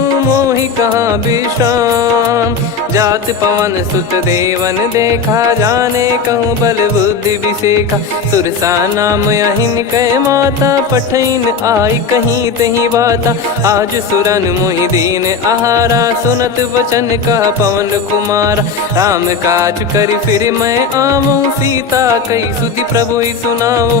मोहि कहाँ विश्राम। जात पवन सुत देवन देखा, जाने कहूँ बल बुद्धि विसेखा। सुरसा नाम अहिन कै माता, पठैन आई कहीं तहीं बाता। आज सुरन मोहि दीन आहारा, सुनत वचन कह पवन कुमारा। राम काज करि फिर मैं आवऊं, सीता कई सुधि प्रभु ही सुनाओ।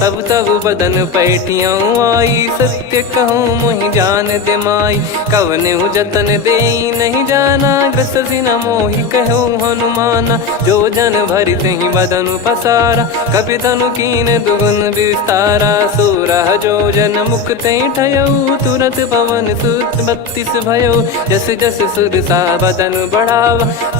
तब तब बदन पैठियाँ आई, सत्य कहूँ मोहि जान दे माई। कवने जतन दे नहीं जाना, ग्रसि न मोहि कहूँ हनुमाना। जो जन भरि तहि बदनु पसारा, कपि तनु कीन दुगुन विस्तारा। सोरह जो जन मुख तहि ठयऊ, तुरत पवन सुत 32 भयऊ। जस जस सुरसा बदन बढ़ावा,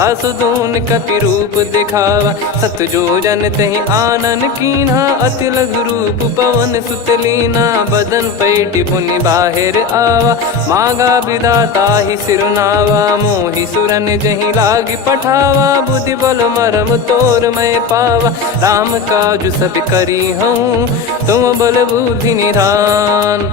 आसु दून कपि रूप दिखावा। सत जो जन तहि आनन कीन्हा, अति लघु रूप पवन सुत लीना। बदन पैटि पुनि बाहिर आवा, मांगा विधाता ही सिरुनावा। मोहि सुरन जहि लागी पठावा, बुद्धि बल मरम तोर मैं पावा। राम काज सब करी हूँ, तुम बल बुद्धि निधान।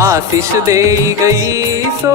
आशीष दे गई सो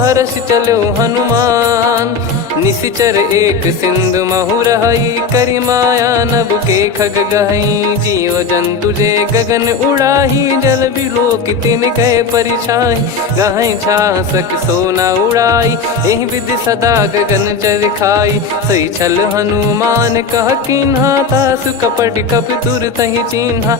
हर्ष चलो हनुमान। निशिचर एक सिंधु महु रहई, करि माया नभ के खग गहई। जीव जंतु जे गगन उड़ाही, जल बिलोक तिन कह परिछाई। गहई छासक सोना उड़ाई, एहि विधि सदा गगन चर खाई। सही छल हनुमान कह किन्हा, तासु कपट कपि तुर तहि चिन्हा।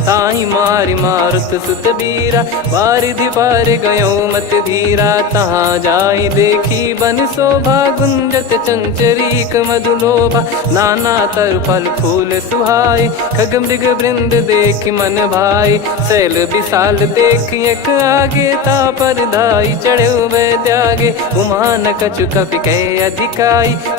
ताहि मारि मारुत सुत बीरा, बारिधि पार गयो मत धीरा। तहाँ जाई देखी बन शोभा, गुंजत चंचरीक मधुलोभा। नाना तर फल फूल सुहाए, खग मृग वृंद देख मन भाई। शैल विशाल देख एक आगे, तापर धाई चढ़े वै त्यागे। उमा न कछु कपि कह अधिकाई,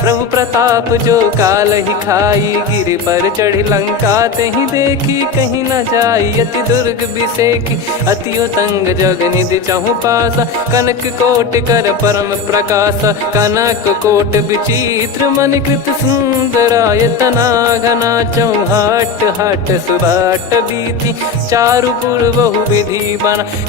प्रभु प्रताप जो काल ही खाई। गिर पर चढ़ी लंका तहि देखी, कहीं न जाई अति दुर्ग बिसेखी। अति उतंग जग निधि चहु पासा, कनक कोट कर परम प्रकाशा। कनक कोट विचित्र मन कृत सुंदरायतना। घना चौहाट हाट सुबाट बीती, चारु पुर बहु विधि बना।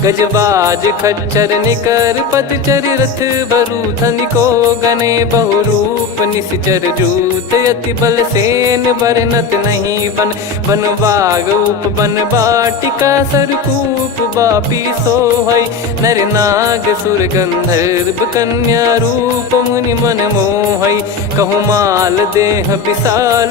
गजबाज खच्चर निकर पतचर, रथ बरूथन को गने। बहु रूप निश्चर जूत, अति बल सेन बरनत नहीं बन। बन बाग उप बन बाटिका, सरकूप बापी सोहई। नर नाग सुर गंधर्व कन्या, रूप मुनि मन मोहई। कहु माल देह विशाल,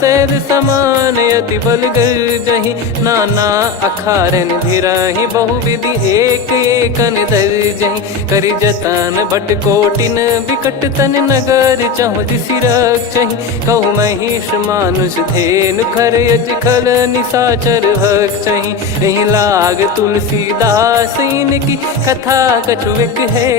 शैल समान अति बल गर्जहि। नाना अखारन भिरहि, बहु विधि एक एकन दर्जहि। करि जतन भट कोटिन, विकट तन नगर चहु दिसि रक्षहि। कहु महिष मानुष धेनु, खर यज खल निशाचर भक्षहि। एहि लाग तुलसीदास इनकी, कथा कछु एक है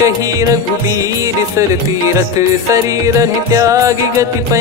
कही। रघुबीर सर तीरथ शरीर, त्यागी गति पै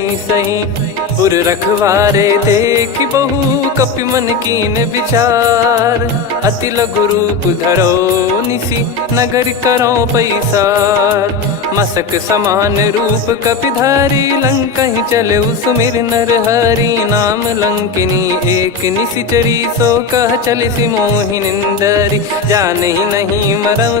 सही। पुर रखवारे देख बहु, कपि मन कीन विचार। अति लघु रूप धरो निसी, नगर करो पैसार। मसक समान रूप कपिधारी, लंकहि चले सुमिर नर हरि। नाम लंकिनी एक निशिचरी, सो कह चलिसि मोहि निंदरी। जानहि नहीं मरम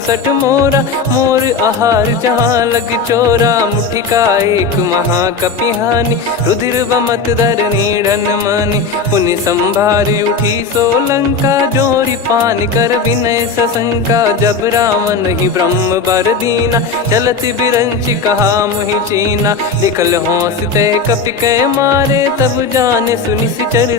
सठ मोरा, मोर आहार जहाँ लग चोरा। मुठिका एक महाकपिहानि, रुधिर बमत धरनी ढन मानी। पुनि संभारी उठी सो लंका, जोरी पान कर विनय सशंका। जब रावण ही ब्रह्म बर दीना, चलत बिरंच कहा मुहि चीना। लिखल होंस ते कपि कै मारे, तब जाने सुनि सिचर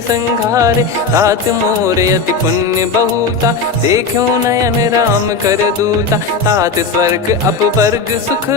संघारे। तात मोरे अति पुण्य बहुता, देखो नयन राम कर दूता। तात स्वर्ग अपवर्ग सुख,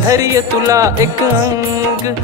धैर्य तुला एक अंग।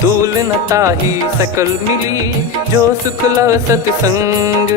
तूल न ताहि सकल मिली, जो सुख लव सतसंग।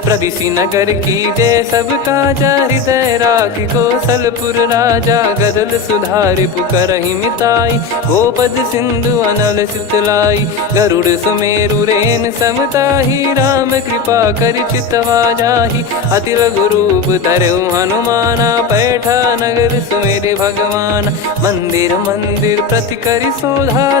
प्रविशि नगर की जय सब काजा, हृदय राखि कौशलपुर राजा। गदल सुधारि पुकारहि मिताई, गोपद सिंधु अनल सितलाई। गरुड़ सुमेरु रेन समताहि, राम कृपा करि चितवा जाहि। अति लघु रूप धरऊ हनुमाना, पैठा नगर सुमेरे भगवान। मंदिर मंदिर प्रति करि शोधा,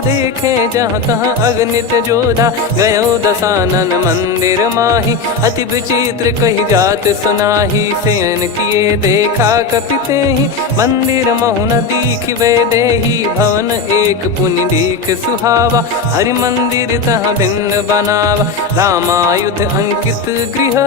देखे जहाँ तहाँ अगणित जोधा। गयो दशानन मंदिर माही, अति विचित्र कही जात सुनाही। शयन किए देखा कपिते ही, मंदिर महु न दीखिबे देही। भवन एक पुनि दीख सुहावा, हरि मंदिर तहाँ भिन्न बनावा। रामायुध अंकित गृह,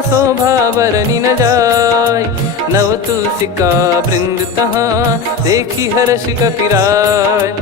शोभा बरनि न जाय। नव तुलसिका वृंद तहाँ, देखी हर्ष कपिराय।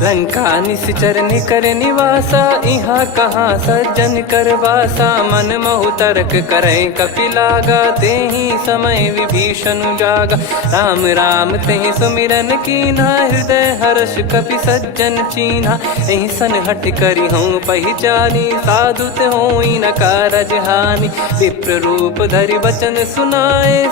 लंका निश्चर निकर निवासा, इहाँ कहाँ सज्जन कर वासा। मन महु तर्क करें कपिलागा, तेहि समय विभीषण जागा। राम राम तेहि सुमिरन कीन्हा, हृदय हर्ष कपि सज्जन चीन्हा। एहि सन हट करि हूँ पहिचानी, साधु ते होई न कारज हानि। विप्र रूप धरि वचन सुनाए,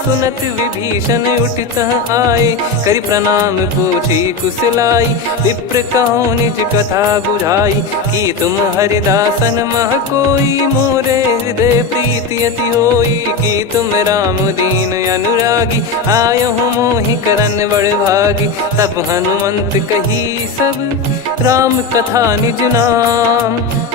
सुनत विभीषण उठित आए। करि प्रणाम पूछी कुशलाई, विप्र कहो निज कथा बुझाई। कि तुम हरिदासन मह कोई, मोरे हृदय प्रीति अति होई। कि तुम राम दीन अनुरागी, आयहु मोहि करन बड़ भागी। तब हनुमंत कही सब राम कथा निज नाम।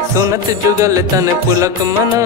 सुनत जुगल तन पुलक मना,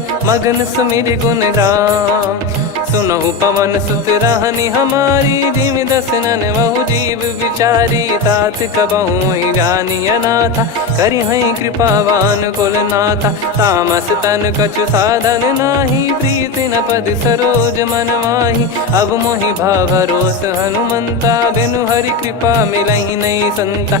मगन सुमिर गुण राम। सुनहु पवन सुत रहनि हमारी, जिमि दसनन बहु जीव विचारी। तात कबहु ही जानी अनाथा, करिहहि कृपावान कुल नाथा। तामस तन कछु साधन नाही, प्रीति न पद सरोज मन माही। अब मोहि भाव भरोस हनुमंता, बिनु हरि कृपा मिलहि नहीं संता।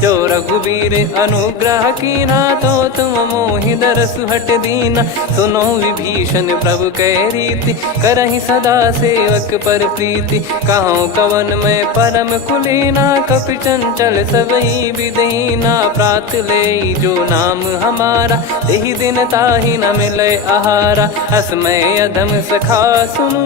जो रघुबीर अनुग्रह कीना, तो तुम मोहि दरसु हट दीना। सुनो विभीषण प्रभु कह रीति, करहि सदा सेवक पर प्रीति। कहूँ कवन में परम कुलीना, कपि चंचल सबई विदहीना। प्रात ले जो नाम हमारा, तेहि दिन ताहि न मिले आहारा। असमय अधम सखा सुनु,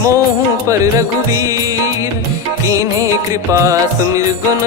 मोहु पर रघुवीर। कीन्हे कृपा सुमिर गुण,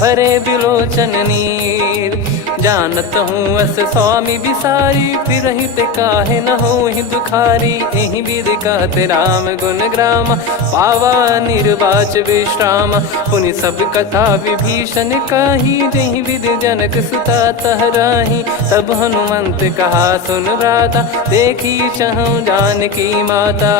भरे बिलोचन नीर। जानत हूँ अस स्वामी बिसारी, फिर ते काहे न होहि दुखारी। एहि विधि कहते राम गुण ग्राम, पावा निर्वाच विश्राम। पुनि सब कथा विभीषण काही, जहि विधि जनक सुता तहराही। तब हनुमंत कहा सुन भ्राता, देखी चहु जानकी माता।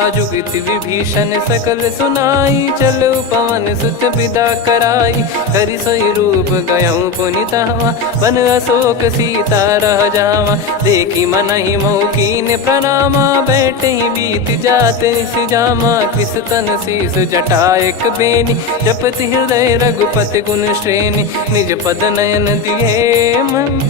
जुगित विभीषण सकल सुनाई, चलो पवन सुत विदा कराई। करि सोई रूप गयऊँ पुनि तहवा, बन अशोक सीता रह जावा। देखी मनहि मौकीन प्रणामा, बैठे ही बीत जात निस जामा। किस तन शीस जटा एक बेनी, जपति हृदय रघुपति गुण श्रेणी। निज पद नयन दिए मन,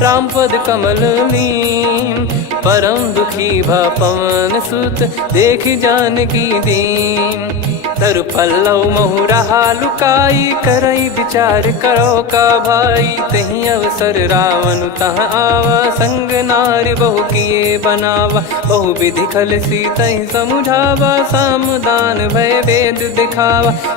राम पद कमल लीन। परम दुखी भा पवन सुत, देखि जानकी दीन। तरु पल्लव महु रहा लुकाई, करई विचार करो का भाई। तही अवसर रावण तहाँ आवा, संग नारी बहु किए बनावा। बहु विधि खल सीतहि समुझावा, सामदान भय वेद दिखावा।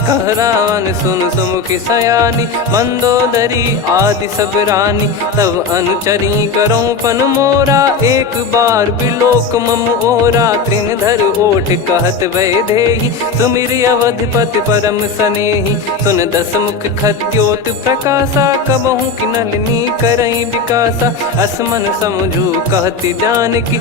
कह रावण सुन सुमुखि सयानी, मंदोदरी आदि सब रानी। तब अनुचरी करो पन मोरा, एक बार बिलोक मम ओरा। तृण धर ओठ कहत वै देहि, सुमिर अवधिपति परम सनेही। सुन दस मुख खद्योत प्रकाशा, कबहू की नलिनी करई विकासा। असमन समझू कहती जान की,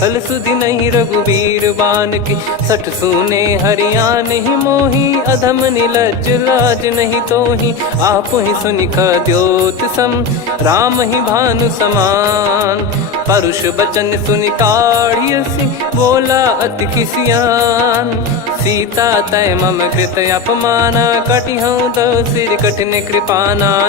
कल सुधि नहीं रघुबीर बान की। सठ सुने हरियाण ही मोही, अधम निलज लाज नहीं तोही। आप ही सुनि खद्योत सम, राम ही भानु समान। परुष बचन सुनि काढ़ियसि, बोला अति किसियान। सीता तय मम कृत अपमाना, कटिहऊँ तो सिर कठिन कृपाना।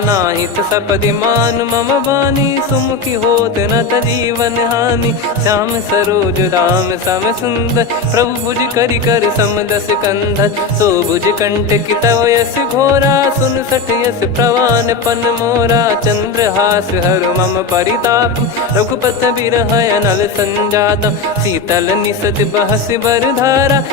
नाहित सपदि मान मम बानी, सुमुखी होत न जीवन हानि। श्याम सरोज राम सम सुंदर, प्रभु भुज करि कर सम दस कंधर। सो भुज कंटक तव यस घोरा, सुन सठ यस प्रवान पन मोरा। चंद्रहास हर मम परिताप, रघुपत बिरह अनल संजात। शीतल निसत बहस बर धारा,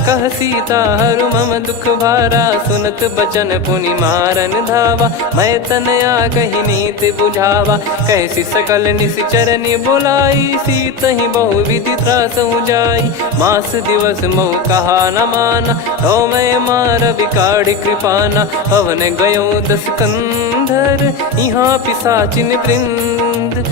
कह सीता हरु मम दुख भारा। सुनत बचन पुनि मारन धावा, मैं तनया कही नीति बुझावा। कैसी सकल निश्चरनि बुलाई, सीत ही बहु विधि त्रासहु जाई। मास दिवस मोह कहा न माना, तो मैं मार बिकाढ़ कृपाना। पवन गयो दस कंधर, यहाँ पिशाचिन वृंद।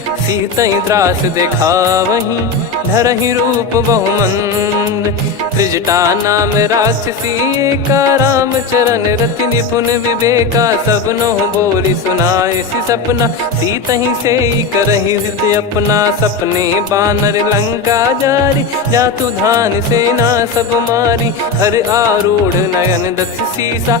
सीतई त्रास देखावहीं, धरहि रूप बहुमंद। त्रिजटा नाम राक्षसी एका, राम चरण रति निपुण विवेका। सब नोह बोली सुनाए सि सपना, सीतहि से करहि हृदय अपना। सपने बानर लंका जारी, जातु धान सेना सब मारी। हर आरूढ़ नयन दस सीसा,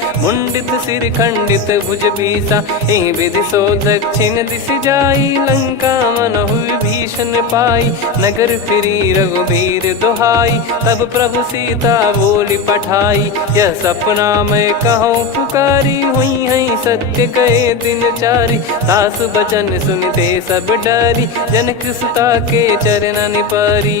मुंडित सिर खंडित भुज बीसा। एहि विधि सो दक्षिण दिश जाई, लंका मनहु भीषण पाई। नगर फिरी रघुबीर दोहाई, तब प्रभु सीता बोली पठाई। यह सपना मैं कहूँ पुकारी, हुई है सत्य कहे दिन चारी। सासु बचन सुनते सब डरी, जनक सुता के चरण पारी।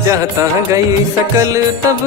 जहाँ तहाँ गई सकल तब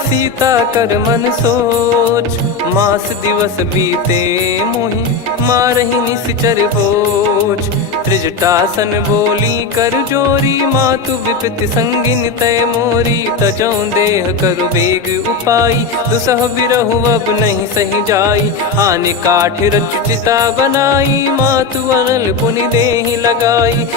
सीता कर मन सोच। मास दिवस बीते मोहि, मारहि निश्चर बोझ। त्रिजटासन बोली कर जोरी, मातु विपति संगिन तय मोरी। तजौ देह करु बेग उपाई, दुसह बिरहु अब नहीं सही जाई। आने काठ रचिता बनाई, मातु अनल पुनि देहि लगाई।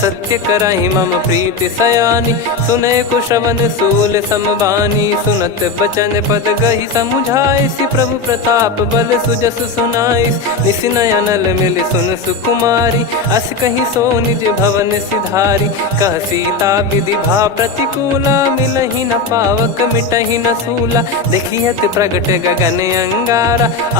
सत्य कराई मम प्रीति सयानी, सुनय को श्रवण सूल समबानी। सुनत बचन पद गही समुझाए, सि प्रभु प्रताप बल सुजस सुनाइस। निसिनय अनल मिल सुन सुकुमारी, अस कहीं सो निज भवन सिधारी। कह सीता विधि भा प्रतिकूला, मिलहि न पावक मिटहि न सूला। देखियत प्रगट गगन अंगारा,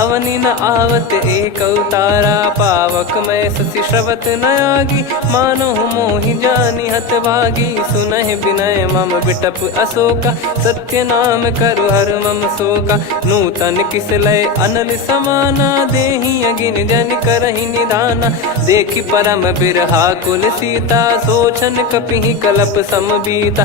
अवनि न आवत एक अवतारा। पावक मैं ससि श्रवत न आगी, मानो मोहि जानि हत भागी। सुनहि विनय मम बिटप अशोका, सत्य नाम करु हर मम शोका। नूतन किस लय अनल समाना, देहि अगिन जन करहि निधाना। देखि परम बिरहा कुल सीता, सोचन कपिहि कलप समबीता।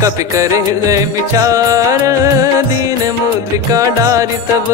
कपि कर हृदय विचार, दीन मुद्रिका डारि तब।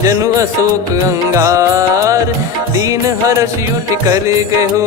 जनु अशोक अंगार, दीन हर्ष उठ कर गहु।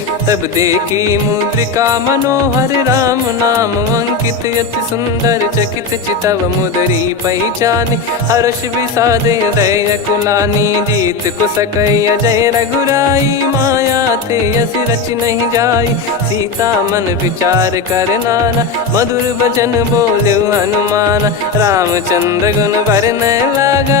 तब देखी मुद्रिका मनोहर, राम नाम अंकित अति सुंदर। चकित चितव मुदरी पहचान, हर्ष विषाद हृदय कुलानी। जीत को सकई अजय रघुराई, माया थे यस रच नहीं जाई। सीता मन विचार कर नाना, मधुर बचन बोले हनुमान। रामचंद्र गुण भरने लागा,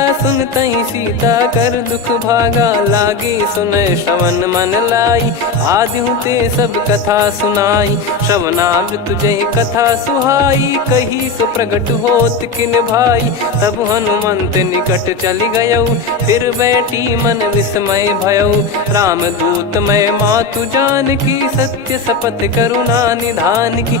सुनतहि सीता कर दुख भागा। लागी सुनय श्रवण मन लाई, आदिहु ते सब कथा सुनाई। श्रवणाव तुझे कथा सुहाई, कही सो प्रगट होत किन भाई। तब हनुमंत निकट चली गयौ, फिर बैठी मन विस्मय भयौ। राम दूत मैं मातु जान की, सत्य शपथ करुणा निधान की।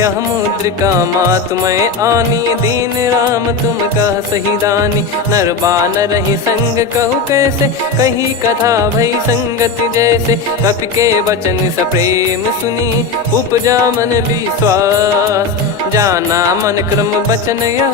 यह मुद्रिका मातु मैं आनी, दीन राम तुम कह सही दानी। नर बानर ही संग कहु कैसे, कही कथा भई संगति जैसे। कपि के वचन सप्रेम सुनी, उपजा मन विश्वास। जाना मन क्रम बचन यह,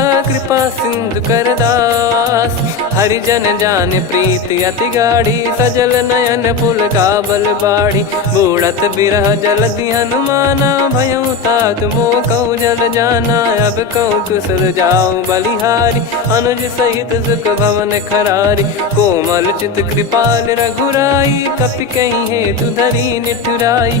कृपा सिंधु कर दास। हरिजन जान प्रीति अति गाढ़ी, सजल नयन पुल काबल बाढ़ी। बूढ़त बिरह जलधि हनुमाना, भयउ तात मोह कहु जल जाना। अब कहु कुशल जाऊं बलिहारी, अनुज सहित सुख भवन खरारी। कोमल चित कृपाल रघुराई, कपि कहीं हेतु धरी निठुराई।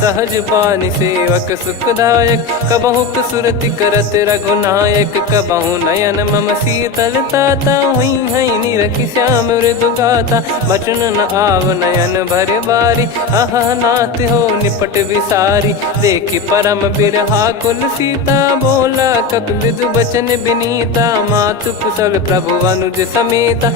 सहज पानि सेवक सुखदायक, कबहु सुरति करत रघुनायक। कबहु नयन मम शीतल ताता, हुई हई निरखि श्याम मृदु गाता। बचन न आव नयन भर बारी, अह नाथ हो निपट विसारी। देखि परम बिरहा कुल सीता, बोला कपि मृदु बचन बिनीता। मातु कुशल प्रभु अनुज समेता,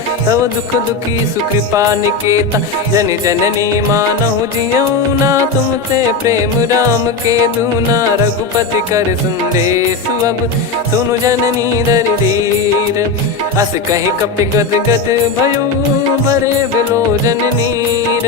तव दुख दुखी सुकृपा निकेता। जन जननी मानहु जियऊ ना, तुम ते प्रेम राम के दूना। रघुपति कर संदेश अब, सुनु जननी दर धीर। अस कहि कपि गद गद भयो, भरे बिलोचन नीर।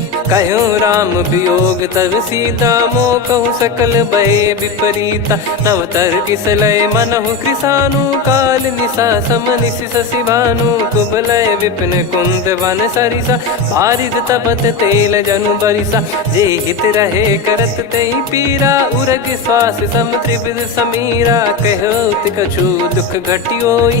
कहूँ राम वियोग तब सीता, मोह कहूँ सकल भय विपरीता। नवतर किसलय मनहु कृसानु, काल निशा समनिश शशि भानु। कुबलय विपिन कुंद वन सरिसा, बारिद तपत तेल जनु बरिसा। जे हित रहे करत तई पीरा, उरग श्वास सम त्रिविध समीरा। कहो कछु दुख घटियोई,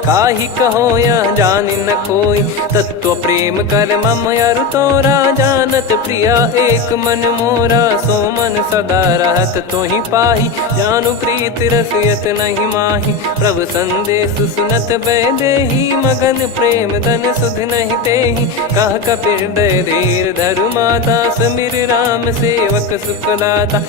काहि कहो या जानि न कोई। तत्व प्रेम कर मम अरु तोरा, जानत प्रिया एक मन मोरा। सो मन सदा रहत तोहि पाही, जानु प्रीत रसियत नहीं माही। प्रभु संदेश सुनत बैदेही, मगन प्रेम धन सुध नहीं तेहि। कह कपि हृदय धीर धरु माता, समीर राम सेवक सुखदाता।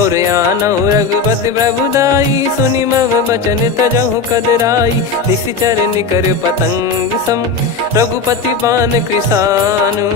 और आनहु रघुपति प्रभुदाई, सुनि मम बचन तजहु कदराई। निशिचर निकर पतंग सम, रघुपति बान कृसानु।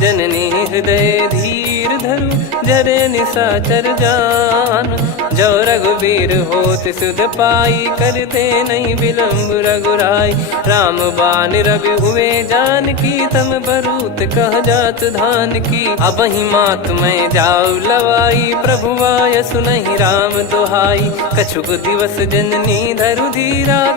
जननी हृदय धीर धरु, जरे निशाचर जान। जो रघुवीर होत सुध पाई, कर दे नहीं विलम्ब रघुराई। राम बान रवि हुए जानकी, तम बरूत कह जात धान की। अब ही मात मैं जाऊ लवाई, प्रभु आय सुनहि राम दुहाई। कछुक दिवस जननी धरु धीरा,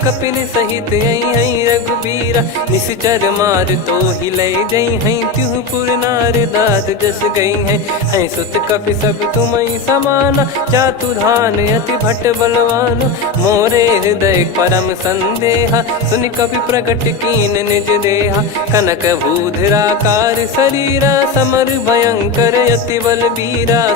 कपिन सहित यही रघुबीरा। निश्चर मार तो ही लय जई हैं, त्यों पुर नार दाद जस गई हैं। सुत कपि सब तुमई समाना, जातु धान अति भट बलवान। मोरे हृदय परम संदेहा, सुनि कपि प्रकट कीन निज देहा। कनक भूधराकार शरीरा, समर भयंकर अति बल बीरा।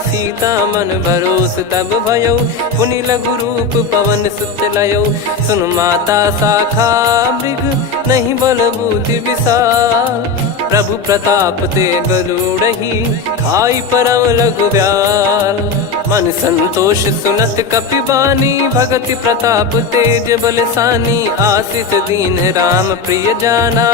सीता मन भरोस तब भयउ, पुनि लघु रूप पवन सुत लयउ। सुन माता शाखा मृग, नहीं बल बुद्धि विशाल। प्रभु प्रताप ते गरुड़हि, खाई परम लघु ब्याल। मन संतोष सुनत कपि बानी, भगति प्रताप तेज बलसानी। आशीष दीन राम प्रिय जाना,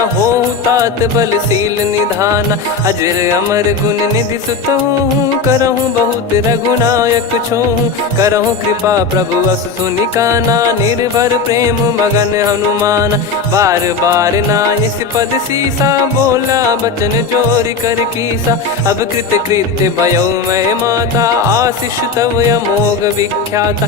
होहु तात बलशील निधाना। अजर अमर गुण निधि सुतहु, करहु बहुत रघुनायक छोहु। करहु कृपा प्रभु अस सुनि काना, निर्भर प्रेम मगन हनुमान। बार बार नायस पद सीसा, बोला बचन चोरी कर कीसा। अब कृत कृत्य भयो मैं माता, आशीष तव अमोघ विख्याता।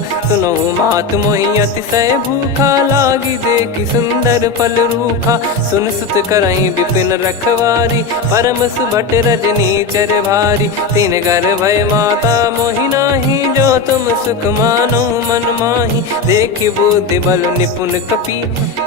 सुनहु मात मोहि अतिशय भूखा, लागी देखि सुंदर फल रूखा। सुन सुत करहि विपिन रखवारी, परम सुभट रजनी चर भारी। तीन घर भय माता मोहि नाही, जो तुम सुख मानो मन माही। देखि बुद्धि बल निपुण कपि,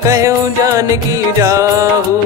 कहो जानकी जाहू।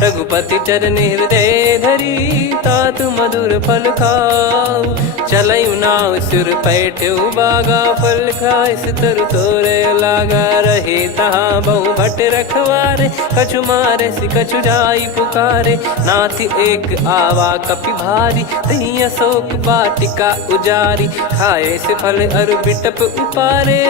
रघुपति चरण हृदय धरी, तात मधुर फल खाऊ। चलऊ नाव सिर पैठ्यऊ बागा, फल खाइस तरु तोरे लागा। रहे तहाँ बहु भट रखवारे, कछु मारे सि कछु जाई पुकारे। नाथ एक आवा कपि भारी, तही अशोक वाटिका उजारी। खाए से फल अरु बिटप उपारे,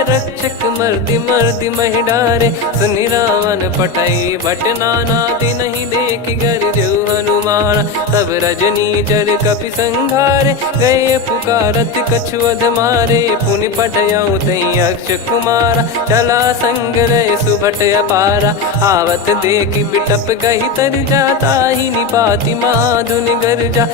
रक्षक मर्दि मर्दि महि डारे। सुनि रावण पटई भट नाना, दिनहि देख गर जो हनुमान। तब रजनी चर कपि संघारे, गए पुकारत कछु अध मारे। पुनि पटयऊ तई अक्ष कुमारा, चला संग रहे सुभट अपारा। आवत देखि बिटप कही तर जाता, ही निपाति माधुनि गर्जा।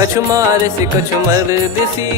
कछु मार से कछु मर दिसी,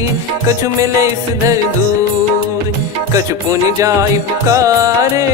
कछु मिले इस धर दूर। कछु पुनि जाई पुकारे,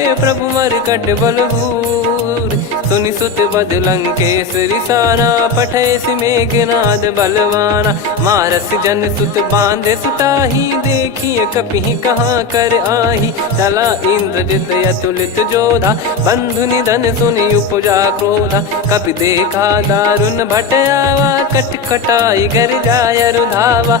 प्रभु मर कट बलभूर। सुनि सुत बद लंकेश्वरी साना, पठैसि मेघनाद बलवाना। मारस जन सुत बांधे सुताही, देखिए कपिहि कहाँ कर आही। चला इंद्रजित अतुलित जोधा, बंधु निधन सुनि उपजा क्रोधा। कपि देखा दारुण भट आवा, कट कटाई घर जाय रुधावा।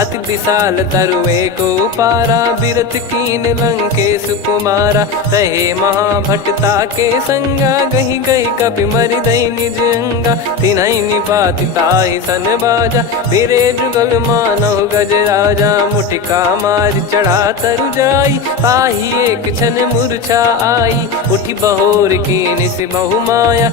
अति विशाल तरुए को पारा, बिरत कीन लंकेश कुमारा। रहे महाभटता के संगा, गही गई कपि मरि दई निज अंगा। तिन्हि निपाति ताहि सन बाजा, बिरे जुगल मानव गज राजा। मुटिका मार चढ़ा तरु जाई, पाही एक क्षण मूर्छा आई। उठी बहोर कीन से बहु माया,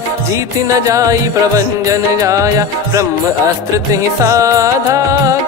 जीत न जाई प्रभंजन जाया। ब्रह्म अस्त्र तिहि साधा,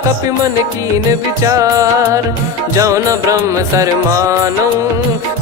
कपि मन कीन विचार। जौन ब्रह्म सर मानौ,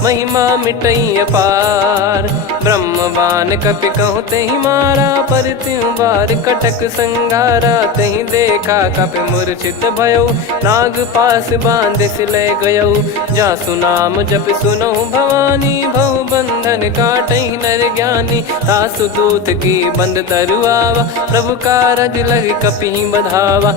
महिमा मिटई अपार। ब्रह्मवान कपि कहूँ तेहि मारा, पर त्यों बार कटक संगारा। तेहि देखा कपि मूर्छित भयौ, नाग पास बांध सिले गयौ। जासु नाम जप सुनौ भवानी, भव बंधन काटहि नर ज्ञानी। तासु दूत की बंद तरुआवा, प्रभु कारज लग कपि बधावा।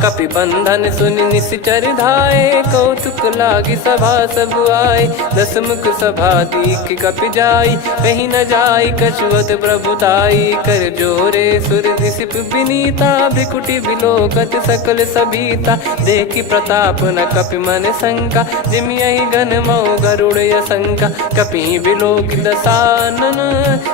कपि बंधन सुनि निश्चर धाये, कौतुक लागी सभा सब आए। दस मुख सभा दीख कपि जाई, कहीं न जाई कछुअत प्रभुताई। कर जोरे सुर दिसिप विनीता, भ्रिकुटि बिलोकत सकल सबीता। देखि प्रताप न कपि मन शंका, जिमियहि गन मऊ गरुड़ असंका। कपि बिलोक दसानन,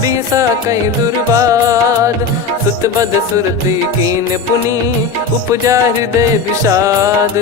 बिहसा कहि दुर्बाद। सुत बद सुरति कीन पुनि, उपजा हृदय विषाद।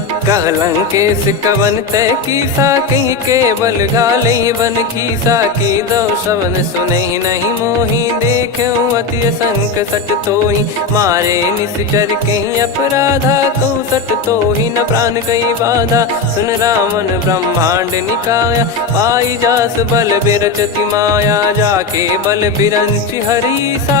कह लंकेश कवन तय कीसा, कहीं केवल घाले बन खीसा। की दो श्रवण सुनहि नहीं मोही, देखऊं अति संक सट तोहि। मारे निश्चर कहीं अपराधा, कहूँ सट तोहि न प्राण कहीं बाधा। सुन रावण ब्रह्मांड निकाया, पाई जास बल बिरचति माया। जाके बल बिरंच हरीसा,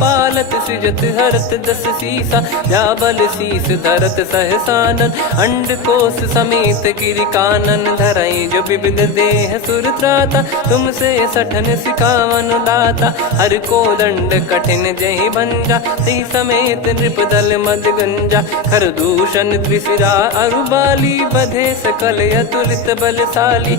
पालत सृजत हरत दस सीसा। जा बल शीस धरत सहसानन, अंड कोश समेत गिरि कानन। धरई जो विविध देह सुर त्राता, तुमसे सठन सिखावन दाता। हर को दंड कठिन जहि भंजा, ती समेत नृप दल मद गंजा। खर दूषण त्रिशिरा अरुबाली, बधे सकल अतुलित बलशाली।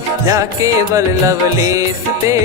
जाके बल लवलेस ते,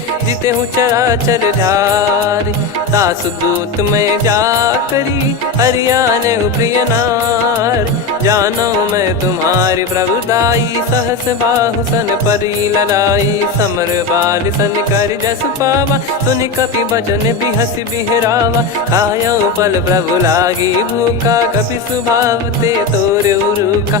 जिते हूँ चराचर झार। तासु दूत में जा करी, हरियाने प्रिय नार। जानो मैं तुम्हारी प्रभुताई, सहस बाहु सन परी लड़ाई। समर बाल सन कर जस पावा, सुनि कपि बचन बिहस बिहरावा। खायऊ पल प्रभु लागी भूखा, कपि स्वभाव ते तोर उरुखा।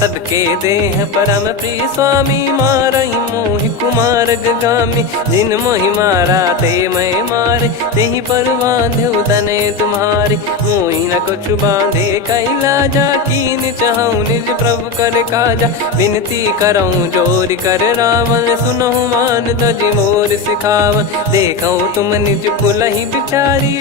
सबके देह परम प्रिय स्वामी, मारई मोहि कुमार गामी। जिन मोहि मारा ते मैं मारे, तेहि पर बांधे तने तुम्हारे। मोहि न कुछ बांधे कैलाजा, कीन चाहूं निज प्रभु कर काजा। विनती करऊं जोर कर रावण, सुनहु मान तजि मोर सिखावन। देखऊं तुम निज कुलहि बिचारी,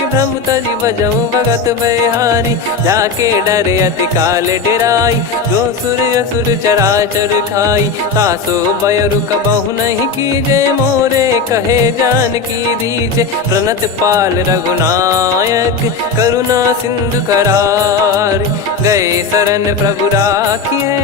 भ्रम तजि बजऊं भगत बहारी। जाके डरे अति काल डेराई, जो सुर असुर चराचर खाई। तासो बयरु कबहु नहीं कीजे, मोरे कहे जान की दीजे। प्रणत पाल रघुनायक, करुणा सिंधु करार। गए शरण प्रभु राखिए,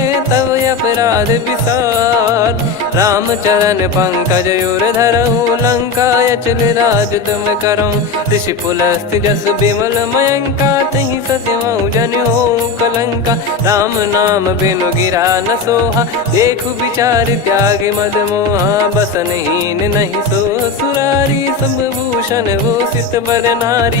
तब अपराध विसार। राम चरण पंकज उर धरहु, लंका अचल राज तुम करऊं। ऋषि पुलस्त जस बिमल मयंका, तहि ससिमऊ जन हो कलंका। राम नाम बिनु गिरा न सोहा, देखु विचार त्याग मद मोहा। बसनहीन नहीं सो सुरारी, सब भूषण वो सित बर नारी।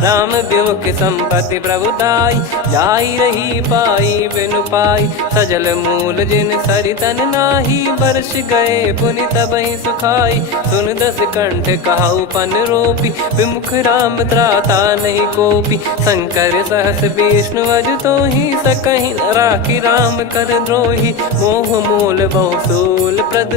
राम विमुख संपत्ति प्रभुताई, जाई रही पाई बिनु पाई। सजल मूल जिन सरितन नाही, बरस गए पुनि तबहि सुखाई। सुन दस कंठ कहाऊ पन रोपी, विमुख राम त्राता नहीं कोपी। शंकर सहस विष्णु अजतो ही, सकहि राखी राम कर द्रोही। मोह मूल बहु सूल प्रद,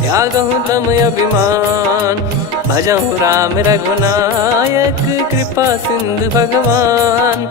त्यागहु तम अभिमान। भजहु राम रघुनायक, कृपा सिंधु भगवान।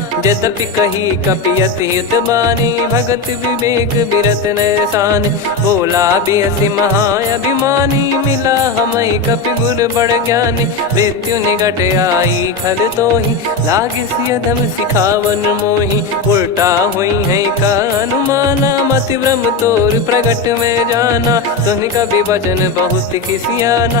यद्यपि कही कपि अति हित बानी, भगत विवेक बिरत नैसान। बोला बिहसी अति महाअभिमानी, मिला हमें कपि गुर बड़ ज्ञानी। मृत्यु निकट आई खल तो ही, लागे सियधम सिखावन मोही। उल्टा हुई है का अनुमाना, मति भ्रम तोर प्रगट में जाना। सुन कभी वचन बहुत खिसियाना,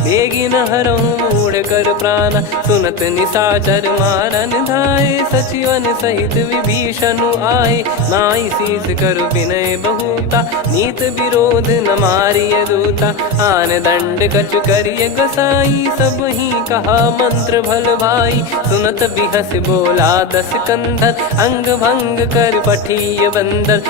बेगी न हरहूँ मूढ़ कर प्राण। सुनत निशाचर मारन धाये, सचिवन सहित विभीषण आए। नाई शीस कर विनय बहुता, नीत विरोध न मारिय दूता। आन दंड कछु करिय गोसाई, सब ही कहा मंत्र भल भाई। सुनत बिहस बोला दस कंधर, अंग भंग कर पठिय बंदर।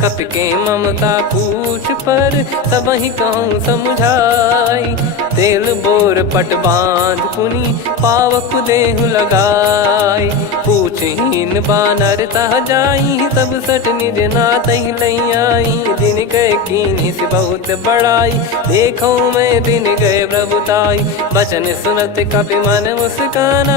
कपि के ममता पूछ पर, सब ही कहूँ समझाई। तेल बोर पट बांध पुनि, पावक देहु लगाई। पूछहीन बानर तह जाई, तब सट निज नाथ ही लई आई। दिन गए कीन्ही से बहुत बड़ाई, देखो मैं दिन गए प्रभुताई। बचन सुनत कपि मन मुस्काना,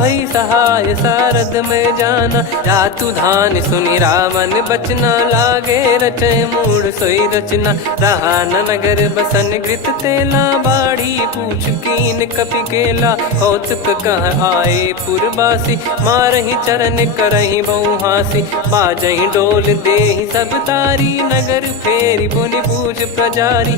भई सहाय सारद में जाना। जातु धान सुनि रावण बचना, लागे रचे मूड सोई रचना। रहा न नगर बसन कृत तेला, बाड़ी पूछ कीन कपि केला। कौतुक कह आए पुरबासी, मारहि चरण करहि बहु हासी। बाजहि डोल देहि सब तारी, नगर फेरी पुनि पूछ प्रजारी।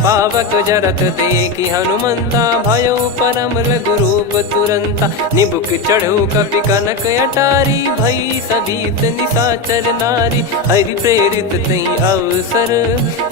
पावक जरत देखि हनुमंता, भयो परम लघु रूप तुरंता। निबुक चढ़ऊ कपि कनक अटारी, भई सभीत निशाचर नारी। हरि प्रेरित तई अवसर,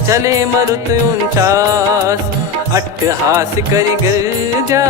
चले मरुत 49। अट्टहास करि गिरजा,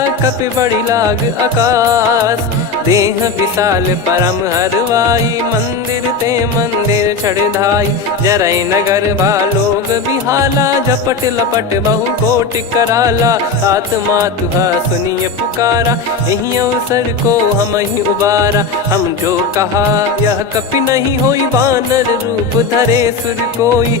कपि बड़ी लाग आकाश। देह विशाल परम हरवाई, मंदिर ते मंदिर चढ़धाई। जरई नगर बालोग बिहाला, झपट लपट बहु कोटि कराला। सात मातुहा सुनिय पुकारा, यही अवसर को हम ही उबारा। हम जो कहा यह कपि नहीं होई, वानर रूप धरे सुर कोई।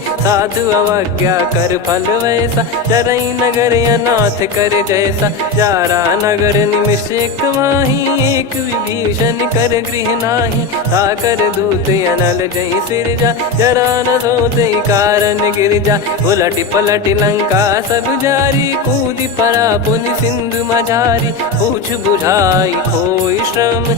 साधु अवज्ञा कर फल वैसा, जरई नगर अनाथ कर जैसा। जारा नगर निमिष एक माही, एक विभीषण कर गृह नाही। ताकर दूत अनल जय सिरजा, जरा न सोते कारण गिरजा। उलट पलट लंका सब जारी, कूद परा पुनि सिंधु मझारी। पूछ बुझाई खोई श्रम,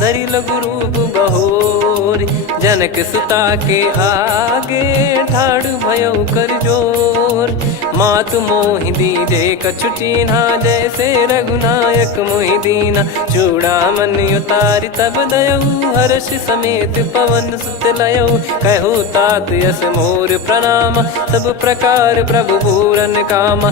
धरि लघु रूप बहोरी। जनक सुता के आगे, ठाड़ भयउ कर जोर। मातु मोहि दीजे कछु चीन्हा, जैसे रघुनायक मोहि दीना। चूड़ामन उतारि तब दयऊ, हर्ष समेत पवन सुत लयऊ। कहु तात यस मोर प्रणाम, सब प्रकार प्रभु पूरन कामा।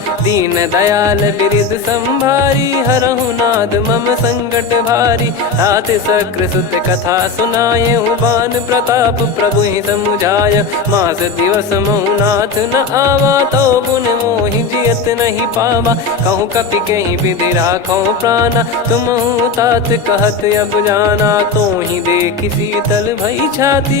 दीन दयाल बिरिद संभारी, हरहु नाद मम संकट भारी। तात सक्र सुत कथा सुनायहु, बान प्रताप प्रभु ही समुझाय। मास दिवस महु नाथ न आवा, तो पुन मोहि जियत नहीं पावा। कहूँ कपि कहीं विधि राखो प्राणा, तुम तात कहत अब जाना। तो ही देखी शीतल भई छाती,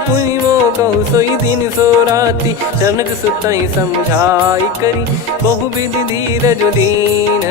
पुनि मो कहु सोई दिन सो राती। जनक सुतहि समझाई करी, बहु विधि धीरज दीन।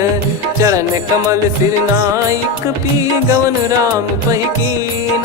चरण कमल सिर नाई, कपि गवन राम पहि कीन।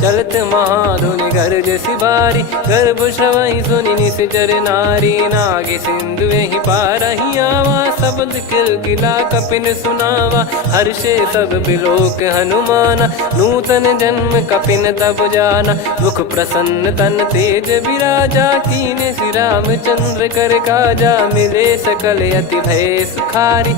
चलत महाधुनि गर्ज सिबारी, गर्भ श्रवहि सुनि निश्चर नारी। नागे सिंधु ही पारहि आवा, शब्द किलकिला कपिन सुनावा। हर्षे सब बिलोक हनुमाना, नूतन जन्म कपिन तब जाना। मुख प्रसन्न तन तेज विराजा, कीने श्री रामचंद्र कर काजा। मिले सकल अति भय सुखारी,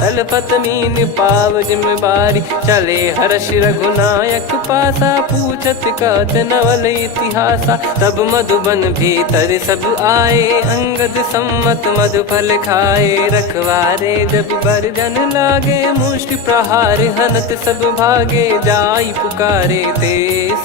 तलपत मीन पाव जिम बारी। चले हर्ष रघुनायक पासा, पूछत कहत नवल इतिहासा। तब मधुबन भीतर सब आए, अंगद सम्मत मधुफल खाए। रखवारे जब बरजन लागे, मुष्टि प्रहार हनत सब भागे। जाई पुकारे ते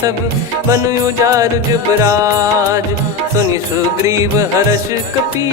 सब, बन उजारु जुबराज। सुनि सुग्रीव हर्ष कपि,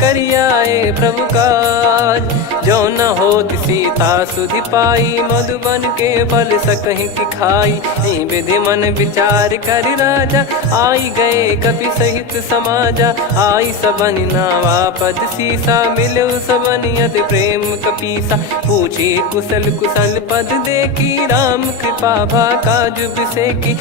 करियाए प्रभु काज। काज। जो न होत सीता सुधि पाई, मधुबन के फल सकहि की खाई। नहीं विधि मन विचार कर राजा, आई गए कपि सहित समाजा। आई सबनि नावा पद सीसा, मिलो सबनि अति प्रेम कपीसा। पूछी कुशल कुशल पद देखी, राम कृपा भा काज बिसेकी।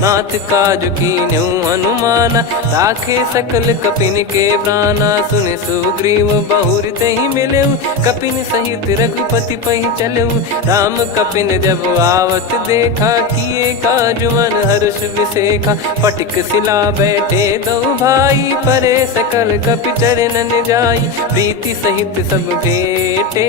नाथ काज कीन्हु हनुमाना, राखे सकल कपिन के प्राणा। सुन सुग्रीव बहुर तेहि मिलेउ, कपिन सहित रघुपति पहि चलेउ। राम कपिन जब आवत देखा, किए काज मन हर्ष विसेखा। फटिक सिला बैठे दो भाई, परे सकल कपि चरणन जाई। प्रीति सहित सब भेटे,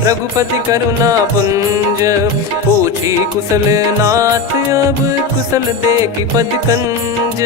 रघुपति करुणा पुंज। पूछी कुशल नाथ, अब कुशल देखि पद कंज।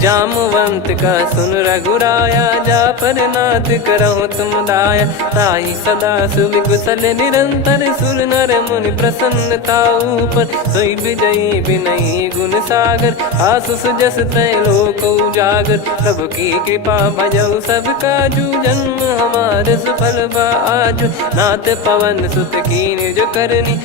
जामवंत का सुन रघुराया, जा पर नाथ करहु तुम दाया। ताहि सदा सुभि कुशल निरंतर, सुर नर मुनि प्रसन्नता ऊपर। सोई विजयी विनयी गुण सागर, आसु सुजस त्रैलोक उजागर। प्रभु की कृपा भजऊ सब काजू, जन्म हमार सफल बा आजु। नाथ पवन सुत कीन्ह जो करनी,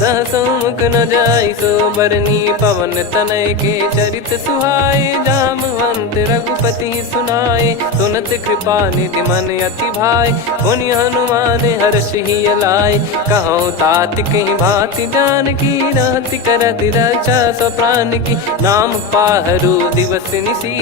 सहसो मुख न जाई सो बरनी। पवन तनय के चरित सुहाए, जामवंत रघुपति सुनाए। सुनत कृपा निधि मन अति भाई, पुनि हनुमान हर्ष ही लाए। कहूँ तात कहीं भांति जानकी, रहति करति रक्षा सो प्राण की। नाम पाहरु दिवस निसी,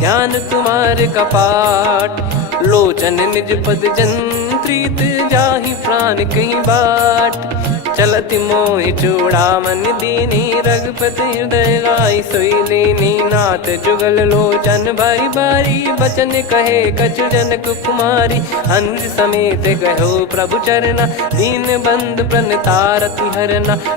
ध्यान तुम्हारे कपाट। लोचन निज पद जंत्रित, जाहि प्राण कहीं बाट। चलति मोहि चूड़ामन दीनी, रघुपति हृदय लाई सोई लीनी। नाथ जुगल लोचन भारी भारी, बचन कहे कछु जनक कुमारी। अनुज समेत गयो प्रभु चरना, दीन बंधु प्रणतारति हरना।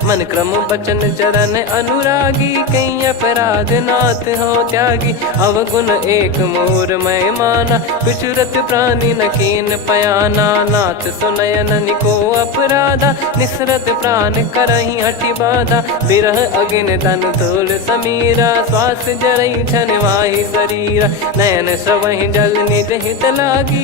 मन क्रम बचन चरण अनुरागी, कहीं अपराध नाथ हो त्यागी। अवगुण एक मोर मैं माना, विचुरत प्राणी न कीन पयाना। नाथ सुनयन निको अपराधा, निसरत प्राण करही हटि बाधा। बिरह अगिन तन तोल समीरा, श्वास जरई छन वाहि शरीरा। नयन श्रवहि जल निज हित लागी,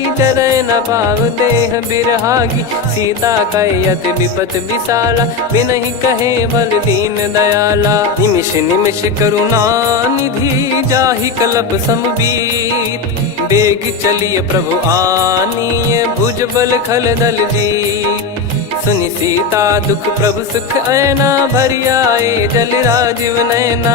जरय न पाव देह बिरहागी। सीता कहि अति विपत विशाला, बिनहि कहे बल दीन दयाला। निमिष निमिष करुणा निधि, जाहि कल्प समबीत। बेग चलिए प्रभु आनीय, भुज बल खल दल जीत। सुनि सीता दुख प्रभु सुख ऐना, भरि आए जल राजीव नैना।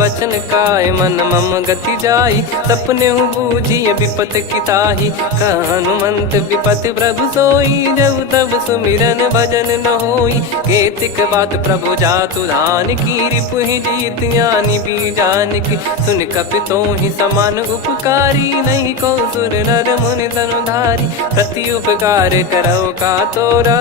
बचन काय मन मम गति जाई, सपने हूँ बूझी विपत किताही। हनुमंत विपत प्रभु सोई, जब तब सुमिरन भजन न होई। केतिक बात प्रभु जातु धान की, रिपुहि जीत ज्ञानी बीजान की। सुन कपि तोहि समान उपकारी, नहीं को सुर नर मुनि धनुधारी। प्रति उपकार करो का तोरा,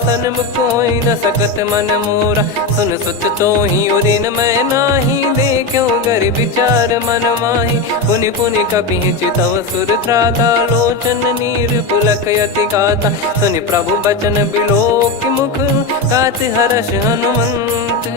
सन्मुख कोई न सकत मन मोरा। सुन सुत तो ही उदिन मैं नाही, देखो गर विचार मन माही। पुनि पुनि कपि चितव सुर त्राता, लोचन नीर पुलक यति गाता। सुनि प्रभु बचन बिलोक मुख, गात हर्ष हनुमंत।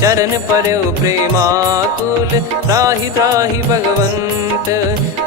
चरण परउ प्रेमाकुल, त्राहि त्राहि भगवंत।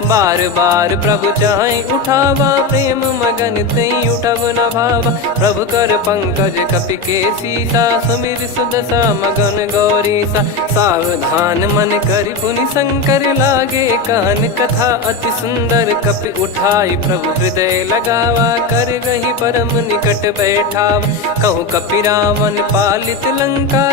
बार बार प्रभु चाहि उठावा, प्रेम मगन तई उठब न भावा। प्रभु कर पंकज कपि के सीसा, सुमिर सुदशा मगन गौरीसा। सावधान मन करि पुनि शंकर, लागे कहन कथा अति सुंदर। कपि उठाई प्रभु हृदय लगावा, कर गही परम निकट बैठावा। कहूँ कपि रावण पालित लंका,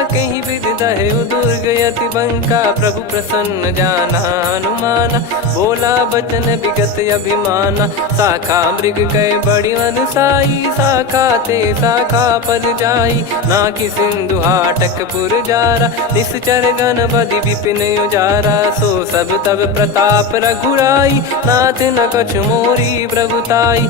कहीं विधि दहेउ दुर्ग यति बंका। प्रभु प्रसन्न जाना हनुमाना, बोला बचन विगत अभिमाना। शाखा मृग कह बड़ी अनुसाई, शाखा ते शाखा पर जाई। नाकि सिंधु हाटक पुर जारा, निश्चर गण बदि विपिन उजारा। सो सब तब प्रताप रघुराई, नाथ न कछु मोरी प्रभुताई।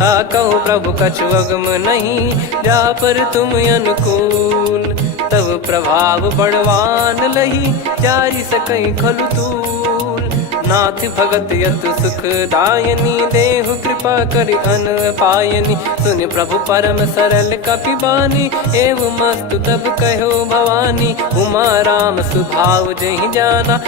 कहो प्रभु कछु अगम नहीं, जा पर तुम अनुकूल। तब प्रभाव बड़वान लही, जारी सकई खलु तूल। नाथ भगत यत सुख दायनी, देहु कृपा करि अन पायनी। सुन प्रभु परम सरल कपिबानी, एव मस्तु तब कहो भवानी। उमा राम सुभाव जहि जाना,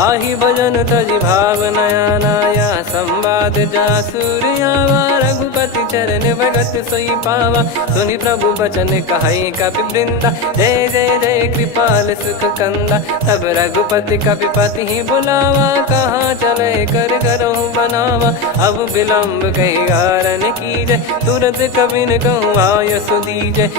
आहि भजन तजि भाव नयाना। या संवाद जासुर आवा, रघुपति चरण भगत सोई पावा। सुनि प्रभु बचन कहै कपि वृंदा, जय जय जय कृपाल सुख कंदा। तब रघुपति कपिपति ही बुलावा, कहाँ चले कर करहु बनावा। अब विलम्ब कही कारण कीजय, तुरत कविन कहूँ आय सुदीजय।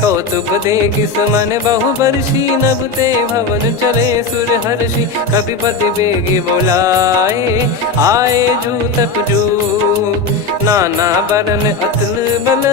कौतुक देखि सुमन बहु बरसी, नभ ते भवन चले सुर हर्षि। कपिपति बेगी बोलाए, आए जूतप जूत। नाना बरन अतुल बल,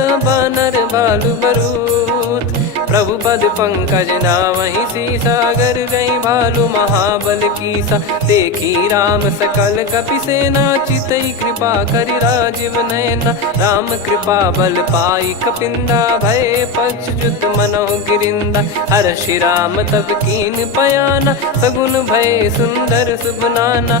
बानर बालु बरूत। प्रभु पद पंकज नामहि सीसा, गर गई भालु महाबल कीसा। देखी राम सकल कपि सेना, चितई कृपा करि राजीव नयना। राम कृपा बल पाई कपिंदा, भय पक्षजुत मनोह गिरिंदा। हर्षि राम तब कीन पयाना, सगुन भय सुंदर शुभ नाना।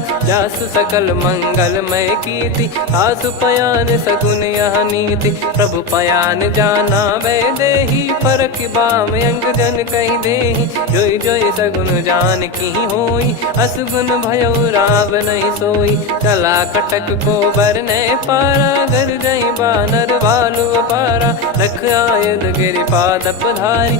जासु सकल मंगलमय कीर्ति, आसु पयान सगुन यह नीति। प्रभु पयान जाना वै देहि, फरक बाम अंग जन कहि देहि। जोई जोई सगुन जान की होई, असगुन भयो राव नहीं सोई। चला कटक को बरने पारा, घर जई बानर भालु अपारा। रख आयद गिरिपाद पधारी,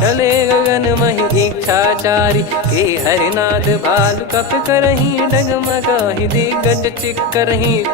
चले गगन महि इच्छाचारी। के हरिनाद भालु कप करही, डगमगाहि दिग्गज चिक्करही।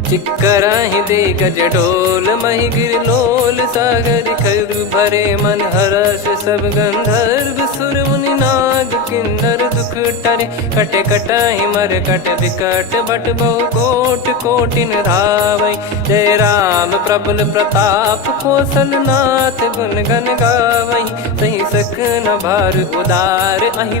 चिक्कराहि दिग्गज डोल, महि गिर लोल। सागर खरु भरे मन हर्ष, सब गंधर्व सुर मुनि नाग किन्नर दुख टरे। कटे कटाहि मर कट विकट, बट बहु कोट कोटिन धावै। जय राम प्रबल प्रताप, कौशल नाथ गुण गन गावै। सही सख न भार उदार, अहि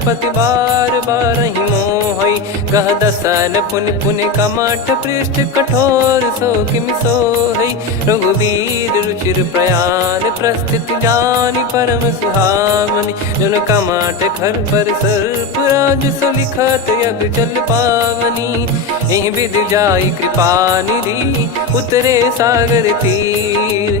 पति बार बारहि मोहै। गह दसन पुनि पुनि कमठ, पृष्ठ कठोर सो किमि सोहै। रघुवीर रुचिर प्रयाण, प्रस्थित जानि परम सुहावनी। जन कमाट खर पर सर्प, राज सलिखत अब चल पावनी। एहि विध जाई कृपा निधि, उतरे सागर तीर।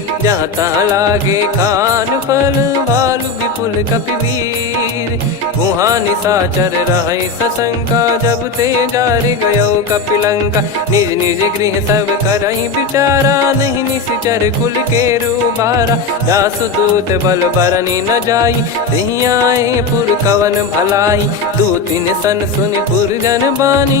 जहाँ तहाँ लागे खान फल, भालु विपुल कपिवीर। वहाँ निशाचर रहै सशंका, जब ते जारि गयो कपिलंका। निज निज गृह सब करहि विचारा, नहीं निश्चर कुल के रूबारा। जासु दूत बल बरनी न जाई, तेहि आए पुर कवन भलाई। दूतिन सन सुनि पुर जन बानी,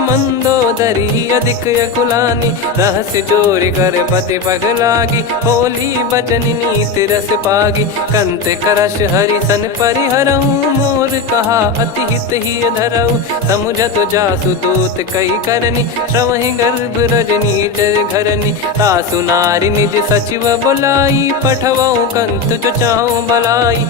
मंदोदरी अधिक अकुलानी। रहस्य चोरी कर पति पग लागी, होली बचन नीत रस पागी। कंत करश हरि सन परिहरहु, मोर कहा अति हित ही धरऊ। समुझत जासु दूत कई करनी, श्रवहि गर्भ रजनी चर घरनी। तासु नारी निज सचिव बुलाई, पठवऊ कंत जो चाहूं भलाई।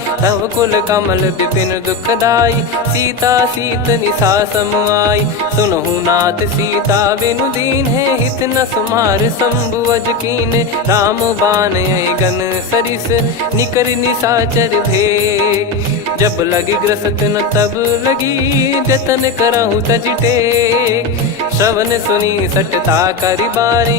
तव कुल कमल विपिन दुखदाई, सीता सीत निशा समुआई। सुनहु नाथ सीता बिनु दीन है, हित न सुमार शंभुअज कीने। राम बान यही गन सरिस, निकर निशाचर भेग। जब लगी ग्रसत न तब लगी, जतन करहु तज टेक। श्रवण सुनी सटता करि बारी,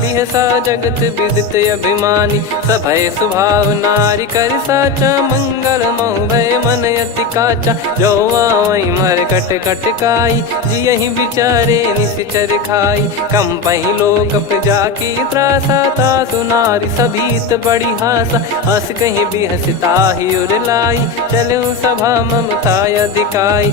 बिहसा जगत विदित अभिमानी। सभय स्वभाव नारी कर साचा, मंगल मोह भय मन अति काचा। जो आवै मर कट कट काई, जियहि विचारे निश्चर खाई। कंपहि लोक प्रजा की त्रासा, तासु नारी सभीत बड़ी हासा। हस कहीं बिहसता ही उर लाई, चलूं सभा ममता अधिकाई।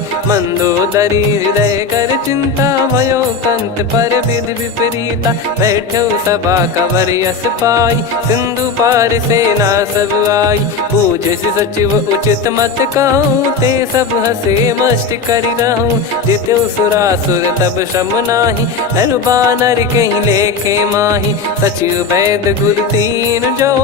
मंदोदरी हृदय कर चिंता, भयो कंत पर विधि विपरीता। बैठो सभा कवर यस पाई, सिंधु पार सेना सब आई। पूज्य सचिव उचित मत कहूँ, ते सब हसे मस्त करि रहूं। जित्यु सुरासुर तब श्रम नाही, नर बानर कहीं लेखे माही। सचिव वैद गुरु तीन जो,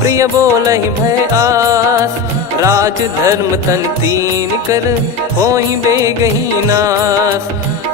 प्रिय बोलहि भय आस। राज धर्म तन तीन कर, होहि बेगहि नास।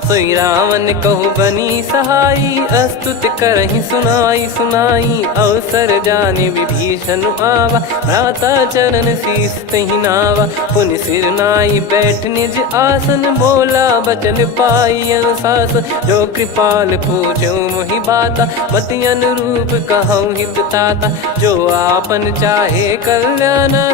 सोई रावण कहु बनी सहाई, अस्तुत करहि सुनाई सुनाई। अवसर जाने विभीषण आवा, भ्राता चरण शीस तहि नावा। पुनि सिर नाई बैठ निज आसन, बोला बचन पाई अनुशासन। जो कृपाल पूछो मोहि बाता, मति अनुरूप कहूँ हित ताता। जो आपन चाहे कल्याणा,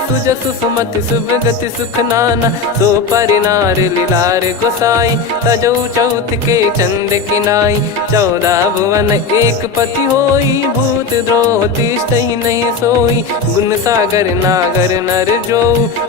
सुजसु सुमति सुभगति सुख नाना। सो परिनार लीलार गोसाई, तजौ चौथ के चंद किनाई। 14 भुवन एक पति होई, भूत द्रोह तिष्ठहि नहीं सोई। गुण सागर नागर नर जो,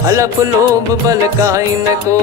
अलप लोभ बल काई न को।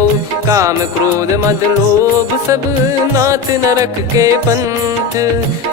काम क्रोध मद लोभ सब, नाथ नरक के पंथ।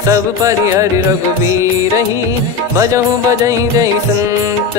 सब परिहरि रघुबीर ही, भजहु भजहि जय संत।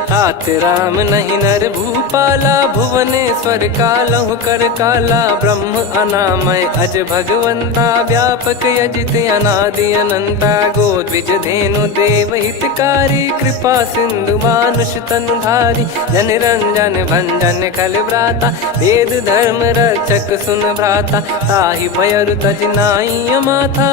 तात राम नहीं नर भूपाला, भुवनेश्वर कालहु कर काला। ब्रह्म अनामय अज भगवंता, व्यापक यजित अनादि अनंता। गोद्विज धेनु देव हितकारी, कृपा सिंधु मानुष तनुधारी। जन रंजन भंजन खल व्राता, वेद धर्म रक्षक सुन भ्राता। ताहि भयरु तज नाई माथा,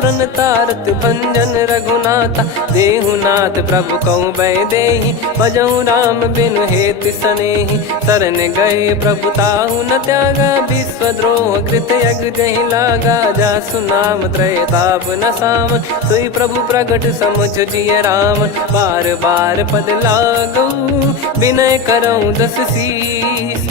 प्रणतारत भंजन रघुनाथा। देहुनाथ प्रभु कहु बै देहि, भजहु राम बिनु हेतु सनेहि। शरण गए प्रभु ताहु न त्यागा, विश्वद्रोह कृत यज्ञ जहि लागा। जासु नाम त्रय ताप न सामन, सोई प्रभु प्रगट समुझ जिय रामन। बार बार पद लागऊ, विनय करऊँ 10 शीस।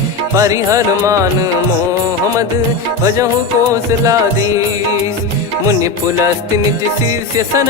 परिहर मान मोह मद, भजहु कौशलाधीश। मुनि पुलस्त्य निज शीर्ष सन,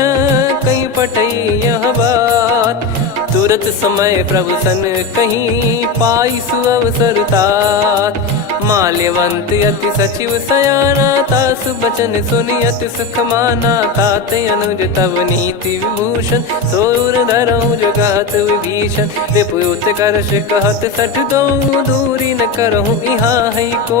कहीं पटई यह बात। तुरत समय प्रभु सन कहीं, पाई सुअवसर तात। माल्यवंत अति सचिव सयाना, तासु बचन सुनि अति सुख माना। ताते अनुज तव नीति विभूषण, सोर धरहु जगत विभीषण। विपुत करश कहत सठ दो, दूरी न करहु इहाँ है को।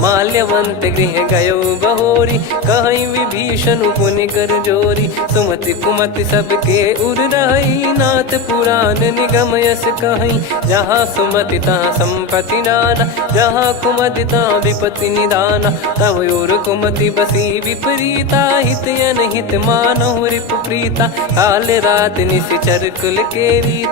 माल्यवंत गृह गयो बहोरी, कहीं विभीषण पुनि कर जोरी। सुमति कुमति सबके उर रही, नाथ पुराण निगम यस कहीं। जहाँ सुमति तहाँ संपत्ति नाना, जहाँ कुमति तहाँ विपत्ति निदाना। तव और कुमति बसी विपरीता, हित अनहित मानहु रिपु प्रीता। काल रात निशिचर कुल केरी,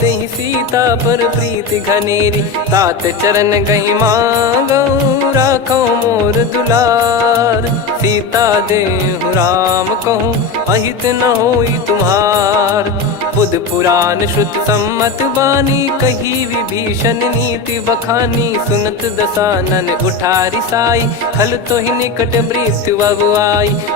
तहि सीता पर प्रीति घनेरी। तात चरण गहि मांगऊ, राखो मोर दुलार। सीता देहु राम कहूँ, अहित न होई तुम्हार। बुध पुराण श्रुत सम्मत बानी, कही विभीषण नीति बखानी। सुनत दसानन उठारी साई, खल तो ही निकट मृत्यु अब आई।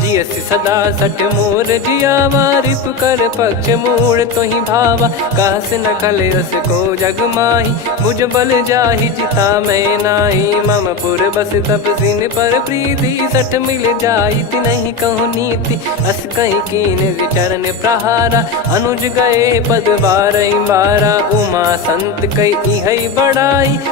जियसि सदा सठ मोर जियावा, रिप कर पक्ष मूड़ तो ही भावा। कहस न खल रस को जग माही, भुज बल जाहि जिता मैं नाई। मम पुर बस तब सिन पर प्रीति, सठ मिल जाई नहीं कहूँ नीति। अस कहीं कीन विचरण प्रहारा, अनुज गए पद 12 उमा संत कई है बड़ाई।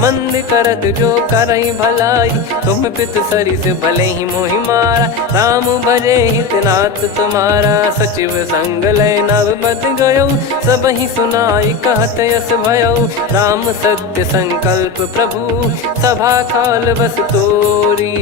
मंद करत जो करई भलाई, तुम पित सरिस भले ही मोहि मारा। राम भजे हित नाथ तुम्हारा, सचिव संग लय नव बद गयो। सब ही सुनाई कहत यस भयो, राम सत्य संकल्प प्रभु। सभा काल बस तोरी,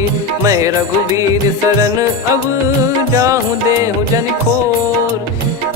मैं रघुबीर शरण अब जाहूँ देहु जन खोर।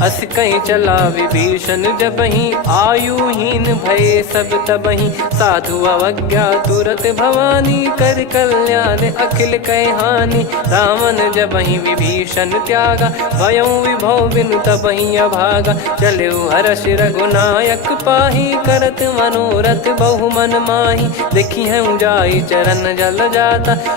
अस कहीं चला विभीषण जबहि, आयुहीन भये सब तबहि। साधु अवज्ञा तुरत भवानी, कर कल्याण अखिल कह हानि। रावण जबहि विभीषण त्यागा, भयउ विभव बिनु तबहि अभागा। चलऊ हर्ष रघुनायक पाहि, करत मनोरथ बहु मन माहि। देखी है जाई चरण जल जाता,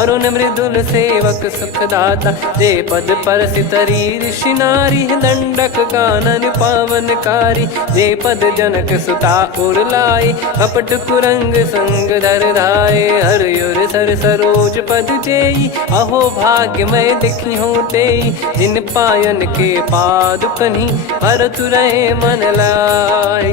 अरुण मृदुल सेवक सुखदाता। जे पद पर सितरी ऋषि नारी, दंडक कानन पावनकारी। जे पद जनक सुता उर लाए, कपट कुरंग संग धर धाये। हर सर सरोज पद जेई, अहो भाग्य मैं दिखी हूँ तेई। जिन पायन के पाद कन्ही, भरत रहे मन लाए।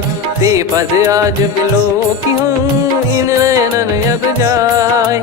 ते पद आज बिलो की हूँ, इन नयनन अब जाय।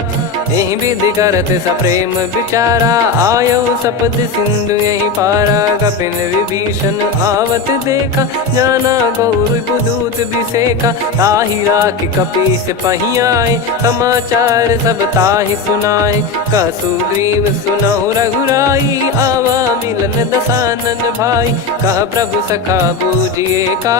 एहि विधि करत सप्रेम विचारा, आयो सपद सिंधु यही पारा। कपिल विभीषण आवत देखा, जाना गौर बुदूत बिसेखा। ताहि राखि कपीस पहियाए, समाचार सब ताहि सुनाए। कह सुग्रीव सुनहु रघुराई, आवा मिलन दसानन भाई। कह प्रभु सखा बूझिए का,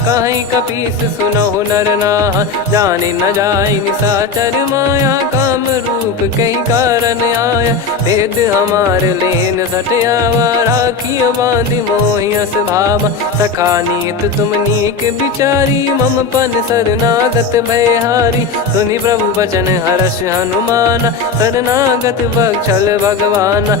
कहीं कपीस सुनहु नर नाहा। जाने न जाय निशाचर माया, काम रूप कई कारण आया। वेद हमार लेन सटयावा, राखिय बांधि मोहियस भावा। सखा नीत तुम नीक बिचारी, मम पन शरणागत भयहारी। सुनि प्रभु बचन हर्ष हनुमाना, शरणागत बक्षल भगवाना।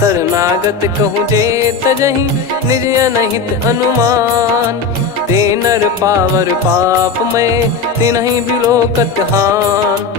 शरणागत कहूँ जे तजहि, निज अनहित अनुमान। ते नर पावर पाप में, तिन्हि बिलोकत हान।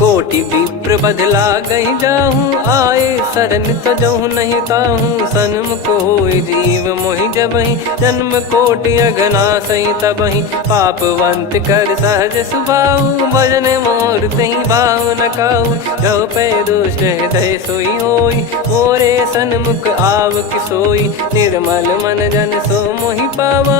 कोटि विप्र बदला गई जाहूँ, आए शरण तजहु नहीं ताहूँ। सन्मुख होय जीव मोहि जबहि, जन्म कोटि अघना सही तबहि। पापवंत कर सहज सुभाऊ, भजन मोर तहि भाव न काऊ। जो पै दुष्ट हृदय सोई होई, मोरे सन्मुख आव किसोई। निर्मल मन जन सो मोहि पावा,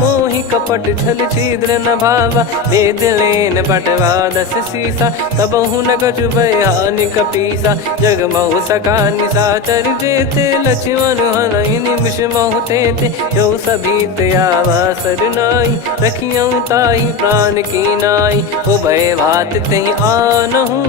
मोहि कपट छल छिद्र न भावा। वेद लेन बटवा 10 सीसा, तबहु न कछु भयानि कपीसा। जग महु सका निशाचर जेते, लक्ष्मण हनहि निमिष महु तेते। जो सभी त्यावा सरनाई, रखियऊँ ताहि प्राण की नाई। ओ भय भात तहि आनहु,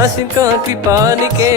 हस कह कृपाल के।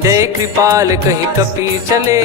जय कृपाल कहि कपी चले,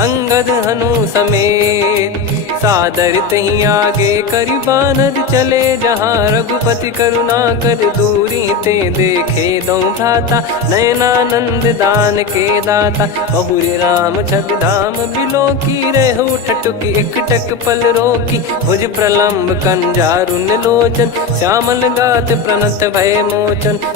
अंगद हनु समेत। सादर तहि आगे करि बानर चले, जहाँ रघुपति करुणा कर दूरी ते देखे दो भ्राता। नयनानंद दान के दाता, बहुरी राम छवि धाम बिलोकी। रहु ठटुकी एकटक पल रोकी, भुज प्रलम्ब कंजारुन लोचन। श्यामल गात प्रणत भय मोचन,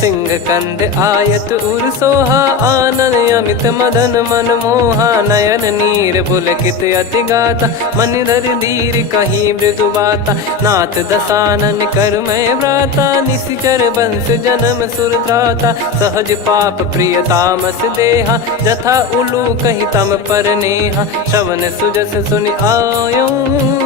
सिंह कंद आयत उर सोहा। आनन अमित मदन मन मोहा, नयन नीर पुलकित अति गाता। मन धर धीर कहीं मृदु बाता, नाथ दसानन कर मैं व्राता। निशिचर वंश जन्म सुरत्राता, सहज पाप प्रिय तामस देहा। जथा उलू कही तम पर नेहा, श्रवण सुजस सुनि आयो।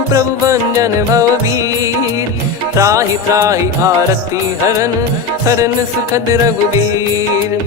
प्रभु भंजन भवभीर, त्राहि त्राहि आरती हरन। शरण सुखद रघुवीर,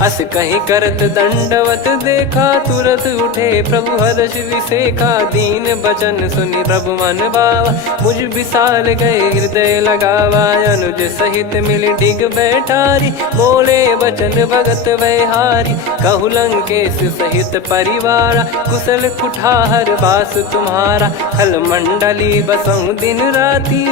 अस कहीं करत दंडवत देखा। तुरत उठे प्रभु हर्ष विसेखा, दीन बचन सुनि प्रभु मन भावा। मुझ विशाल गए हृदय लगावा, अनुज सहित मिल डिग बैठारी। बोले बचन भगत वैहारी, कहु लंकेश सहित परिवारा। कुशल कुठार बास तुम्हारा, खल मंडली बसऊं दिन राती।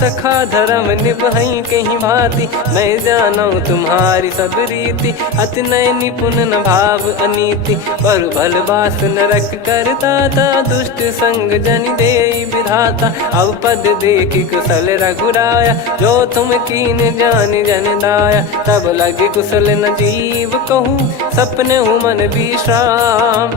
सखा धर्म निभई कहीं भांति, मैं जानू तुम्हारी सब रीति। अति नय निपुण न भाव अनीति, पर भल बास नरक करताता। दुष्ट संग जनि देई विधाता, अब पद देखि कुशल रघुराया। जो तुम कीन जान जन दाया, तब लगे कुशल न जीव कहूँ। सपने हूँ मन विश्राम,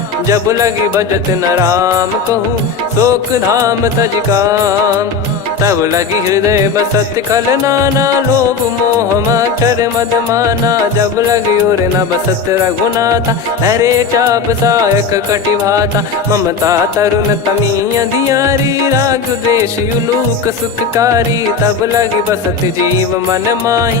जब लगी बजत न राम कहूँ। शोक धाम तज काम, तब लगी हृदय बसत खल नाना। लोभ मोह मच्छर मद माना, जब लगी उर न बसत रघुनाथा। हरे चाप सायक कटि भाता, ममता तरुण तमी अधियारी। राग द्वेष युलूक सुखकारी, तब लगी बसत जीव मन माही।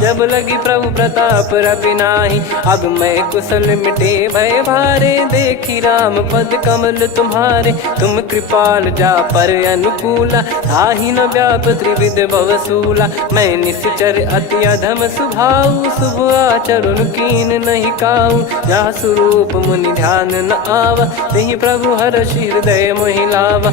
जब लगी प्रभु प्रताप रवि नाही, अब मैं कुशल मिटे भय भारे। देखी राम पद कमल तुम्हारे, तुम कृपाल जा पर अनुकूला। ताहि न व्याप त्रिविध भवसूला, मैं निश्चर अति अधम स्वभाव। शुभ आचरण कीन नहीं काऊ, जा स्वरूप मुनि ध्यान न आवा। तेहि प्रभु हर्ष हृदय मोहि लावा।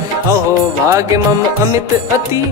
अहो भाग्य मम अमित अति,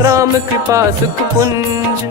राम कृपा सुख पुंज।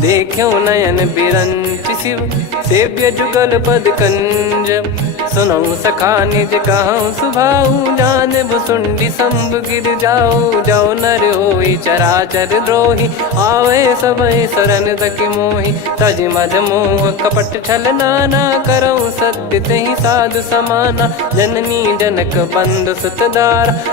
देखो नयन बिरंच शिव, सेव्य जुगल पद कंज। सुनऊ सखा निज कहूँ सुभाऊ, जान भुसुंडी संभ गिर जाओ। जाओ नर होई चराचर द्रोही, आवे सबय शरण तक मोहि। तज मद मोह कपट छल नाना, करऊँ सत्य तेहि साधु समाना। जननी जनक बंधु सुतदारा,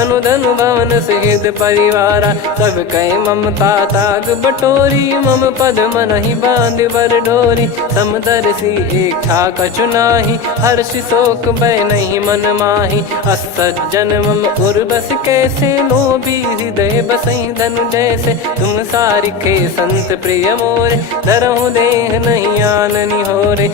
अनुधनु भवन सहित परिवारा। सब कहे ममता ताग बटोरी, मम पद मनहि बांध बर डोरी। समदर्शी इच्छा कछु नाही, हर्ष शोक भय नहीं मन माही। असज्जन मम उर बस कैसे, लोभी हृदय बसई धनु जैसे। तुम सारिखे संत प्रिय मोरे, धरहु देह नहीं आननि होरे।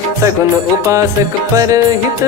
सगुन उपासक पर हित,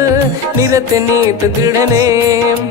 निरत नीत दृढ़ नेम।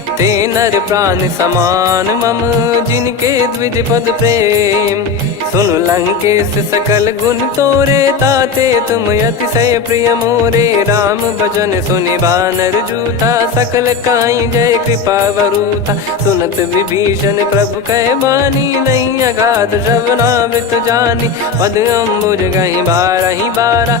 ते नर प्राण समान मम, जिनके द्विज पद प्रेम। सुन लंकेश सकल गुण तोरे, ताते तुम अतिशय प्रिय मोरे। राम भजन सुनि बानर जूथा, सकल काई जय कृपा वरूथा। सुनत विभीषण प्रभु कह बानी, नहीं अगाध श्रवणामृत जानी। पद अम्बुज गहि बारहि बारा,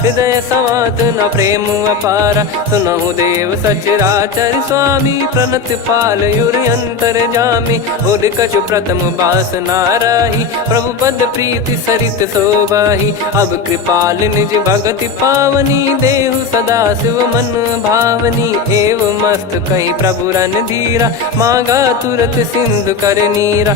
हृदय समात न प्रेम अपारा। सुनहु देव सचराचर स्वामी, प्रणत पाल युर अंतर जामी। उर कछु प्रथम बास नाराही, प्रभु पद प्रीति सरित शोभाही। अब कृपाल निज भगति पावनी, देहु सदा शिव मन भावनी। एव मस्त कही प्रभु रन धीरा, मांगा तुरत सिंधु कर नीरा।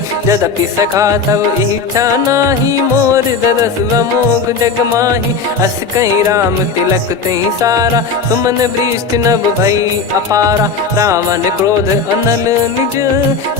यद्यपि सखा तब इच्छा नाही, मोर दरस मोग जग माही। अस कही राम तिलक तही सारा, सुमन वृष्टि नभ भई अपारा। रावण क्रोध अनल निज,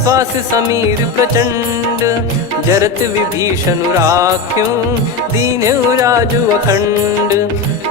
श्वास समीर प्रचंड। जरत विभीषण राख्यों, दीन्हु राजु अखंड।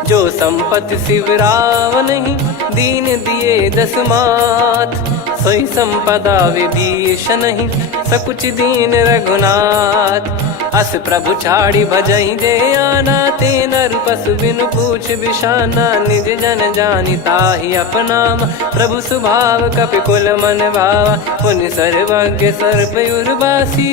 जो संपत्ति शिव रावण ही, दीन दिए दस मात। सोई संपदा विभीषण ही, सकुच दीन रघुनाथ। अस प्रभु छाड़ी भजई जे आना, ते नर पशु बिनु पूछ बिशाना। निज जन जानी ताहि अपनाम, प्रभु स्वभाव कपि कुल मन भावा। पुनि सर्वज्ञ सर्वयुर्वासी,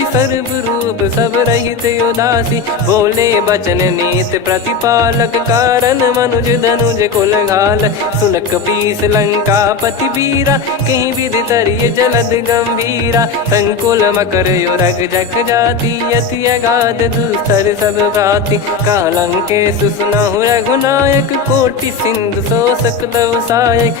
सर्व रूप सब रहित उदासी। बोले बचन नीत प्रतिपालक, कारण मनुज धनुज कुल घाल। सुन कपीस लंका पति बीरा, कहीं विधि तरिय जलद गंभीरा। संकुल मकर युरग जग जाति, यति अगाध दुस्तर सब भाति। कालंकेश सुनहु रघुनायक, कोटि सिंधु शोषक तव सहायक।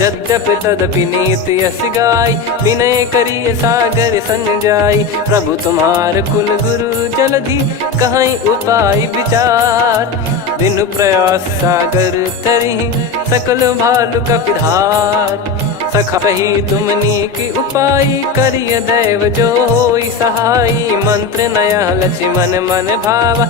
यद्यपि तदपि नीति यस गाय, विनय करिय सागर सन जाई। प्रभु तुम्हार कुल गुरु जलधि, कहीं उपाय विचार। बिनु प्रयास सागर तरिहि, सकल भालु कपिधार। सखा कही तुमनी की उपाय, करिय दैव जो होई सहाई। मंत्र नया लक्ष्मण मन भावा,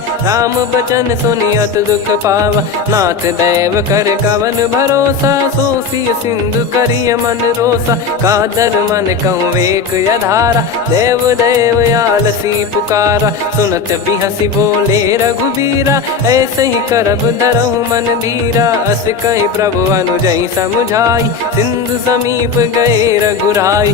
राम बचन सुनियत दुख पावा। नाथ दैव कर कवन भरोसा, सोसिय सिंधु करिय मन रोसा। कादर मन कहूँ एक यधारा, देव देव आलसी पुकारा। सुनत बिहसी बोले रघुबीरा, ऐसे ही करब धरहु मन धीरा। अस कही प्रभु अनुजई समुझाई, सिंधु समीप गए रघुराई।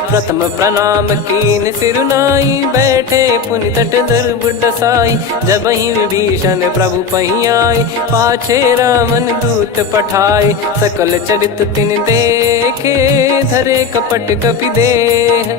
प्रथम प्रणाम कीन सिरुनाई, बैठे पुनि तट दर्भ डसाई। जब ही विभीषण प्रभु पही आए, पाछे रावण दूत पठाए। सकल चरित तिन देखे, धरे कपट कपि देह।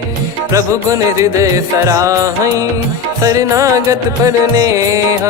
प्रभु गुण हृदय सराहई, शरणागत पर नेह।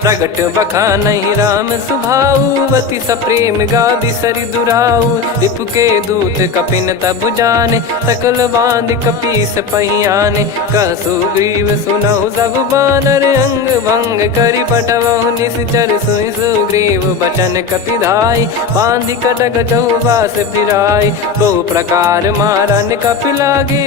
प्रगट बखानहि राम सुभाऊ, अति सप्रेम गादि सरि दुराऊ। रिपु के दूत कपिन तब जाने, सकल बांध कपीस पहियाने। कह सुग्रीव सुनहु सब बानर, अंग भंग करि पठवहु निश्चर। सुनि सुग्रीव बचन कपिधाई, बांधि कटक चौबास फिराई। बहु प्रकार मारन कपि लागे,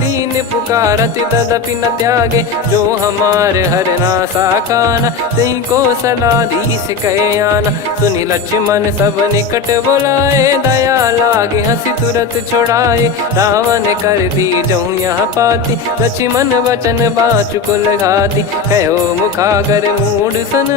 दीन पुकारत तदपि न त्यागे। जो हमार हरना साकाना, तही को सलाधीश कहे आना। सुनि लक्ष्मण सब निकट बुलाए, दया लागे हंसी तुरत छोड़ाए। रावण कर दी जहु यहाँ पाती, लक्ष्मण वचन बाचु कुल घाती। कहो मुखागर मूढ़ सन,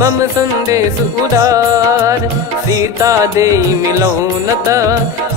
मम संदेश उदार। सीता देई मिलहु नता,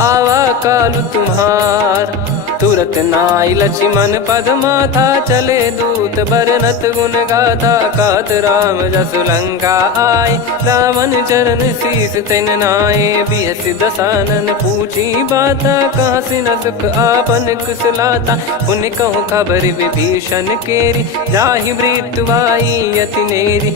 आवा कालु तुम्हार। तुरत नाई लक्ष्मण पद माथा, चले दूत बरनत गुण गाथा। कहत राम जसु लंका आए, रावण चरण शीस तिन नाए। बिहस दसानन पूछी बाता, कहाँ से न सुख आपन कुशलाता। पुन कहूँ खबर विभीषण केरी, जाहि मृत्यु आई अति नेरी।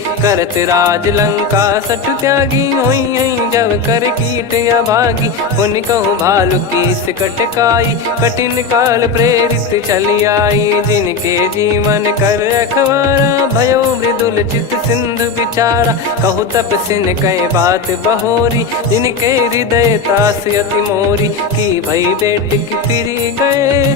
करत राज लंका सठ त्यागी, होई जब कर कीट अभागी। पुन कहूँ भालु कीस कटकाई, कठिन काल प्रेरित चली आई, जिनके जीवन कर रखवारा भयो मृदुल चित सिंधु बिचारा। कहु तपसिन कई बात बहोरी, जिनके हृदय तास अति मोरी। की भई बेट की फिरी गए,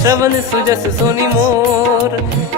श्रवण सुजस सुनि मोर।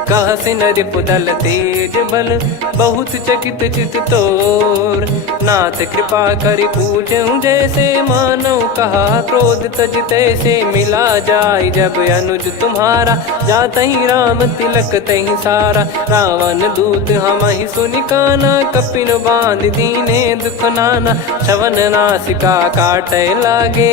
कहसिन रिपुदल तेज बल, बहुत चकित चित तोर। नाथ कृपा करि पूछऊं जैसे, मानव कहा क्रोध तज तैसे। मिला जाय जब अनुज तुम्हारा, जातहि राम तिलक तहि सारा। रावण दूत हमहि सुनि काना, कपिन बांध दीने दुख नाना। श्रवण नासिका काटे लागे,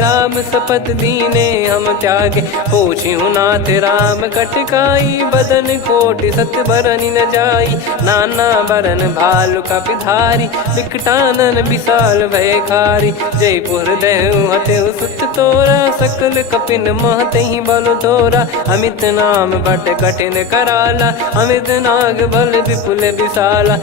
राम शपथ दीने हम त्यागे। पूछिहु नाथ राम कटकाई, बदन कोटि सत बरनि न जाई। नाना बरन भालु कपिधारी, विकटानन विशाल भयकारी। जयपुर देहु हतेहु सुत तोरा, सकल कपिन महतहि बल तोरा। अमित नाम बट कठिन कराला, अमित नाग बल विपुल विशाला।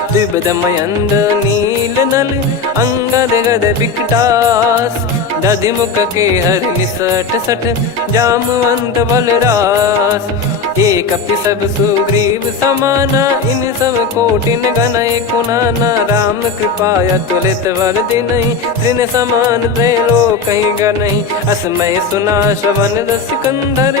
द्विविध मयंद नील नल, अंगद गद विकटास। दधिमुख के हर निसठ सठ, जामवंत बलरास। एक कपि सब सुग्रीव समाना, इन सब कोटिन गणय कुनाना। राम कृपा अतुलित बल दिनहि, तृण समान त्रैलोकहि गणहि। असमय सुना श्रवण रस कंधर,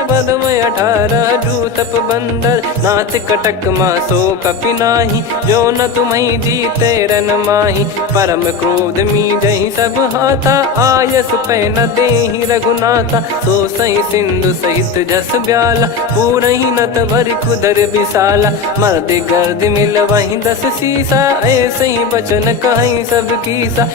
बदमय 18 जूतप बंदर। नाथ कटक मासो कपि नाही, जो न तुम्हि जीते रन माही। परम क्रोध मीजहि सब हाथा, आयस पै न देहि रघुनाथा। सो सही सिंधु सहित जस ब्याला, पूरहि नत भरि कुदर विशाला। मर्द गर्द मिल वहीं 10 सीसा, ऐसे ही बचन कहीं सब कीसा।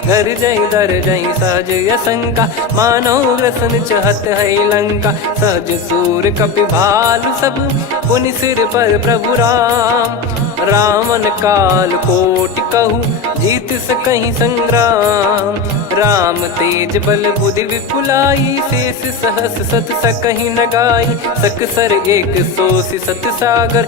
घर जय दर जय सहज यसंका, मानव रसन चहत है लंका। सहज सूर कपि भालु सब, पुनि सिर पर प्रभु राम। रावण काल कोटि कहु, जीत सकहि संग्राम। राम तेज बल बुद्धि विपुलाई, शेष सहस सत सकहि न गाई। सकसर एक सोसी सत सागर,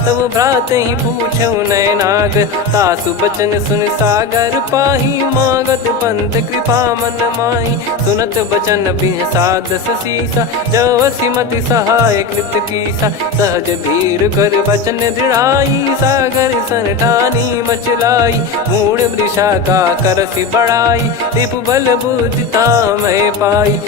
तब भ्रात ही पूछऊ नयनाग। तासु बचन सुन सागर पाही, मागत पंथ कृपा मन माही। सुनत बचन बिहसा 10 सीसा, जव सिमति सहाय कृत कीसा। सहज भीर कर बचन दृढ़ाई, सागर सन ठानी मचलाई। मूढ़ वृषा का करसि बढ़ाई, रिपु बल बुद्धि तामय पाई।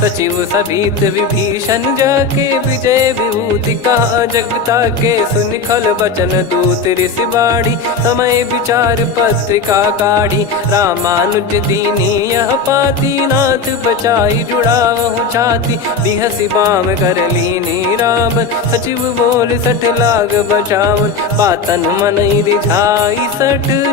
सचिव सभीत विभीषण जाके, विजय विभूति कहा जगता के। सुनि खल बचन दूत ऋषि बाड़ी, समय विचार पत्रिका काढ़ी। रामानुज दीनी यह पाती, नाथ बचाई जुड़ावहु छाती। बिहसि बाम कर लीनी राम, सचिव बोल 60 लाग बचावन। बातन मन रिझाई 60,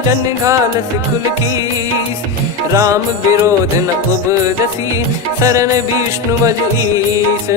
जन घाल सिकुल कीस। राम विरोध न उपजसी, शरण विष्णु बज ईस।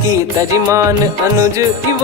की तजिमान अनुज इव,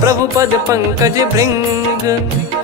प्रभु पद पंकज भृंग।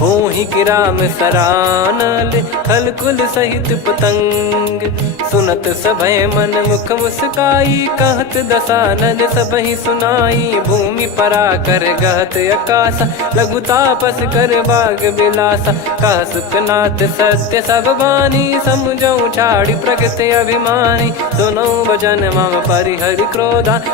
होहि कि राम सरानल, खल कुल सहित पतंग। सुनत सभय मन मुख मुस्काई, कहत दसानन सबहि सुनाई। भूमि परा कर गहत आकाशा, लघु तापस कर बाग बिलासा। कह सुखनाथ सत्य सब बानी, समुझौ छाड़ी प्रगति अभिमानी। सुनो भजन मम परिहरि क्रोधा,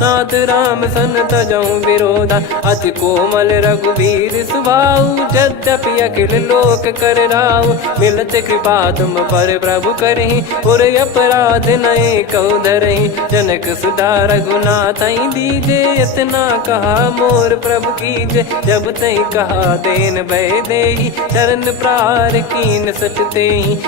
नाथ राम सन तजौ विरोधा। अति कोमल रघुवीर सुभाऊ, यद्यपि अखिल लोक कर राऊ। मिलत कृपा तुम पर प्रभु करहि, पुर अपराध नए कौ धरहि। जनक सुधा रघुनाथ दीजे, इतना कहा मोर प्रभु कीजे। जब तई कहा देन भय देहि, चरण प्रार कीन सटतेहि।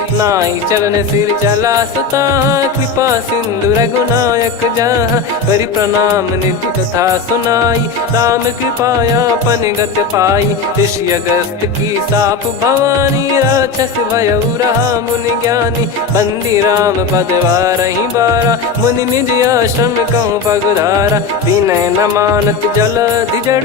नाई चरण सिर चला सता, कृपा सिंधु रघुनायक जहाँ। करि प्रणाम नित्य कथा सुनाई, राम कृपाया अपन गत पाई। ऋषि अगस्त की साप भवानी, राक्षस भयउ रहा मुनि ज्ञानी। बंदी राम पद वारहि बारा, मुनि निज आश्रम कहूँ पगधारा। विनय न मानत जलधि जड़,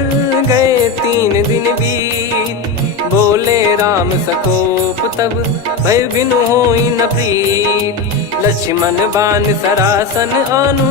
गए 3 दिन बीत। बोले राम सकोप तब, भय बिनु होई न प्रीत। लक्ष्मण बान सरासन आनु,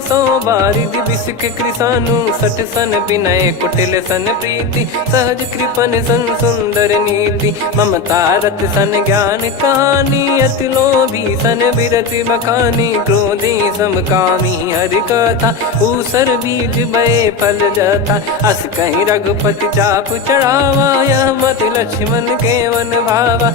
सो बारिधि बिसक कृसानु। सठ सन विनय कुटिल सन प्रीति, सहज कृपन सन सुंदर नीति। ममता रत सन ज्ञान कहानी, अति लोभी सन बिरति बखानी। क्रोधी समकामी हरि कथा, ऊसर बीज बये फल जथा। अस कहीं रघुपति चाप चढ़ावा, यह मत लक्ष्मण के वन भावा।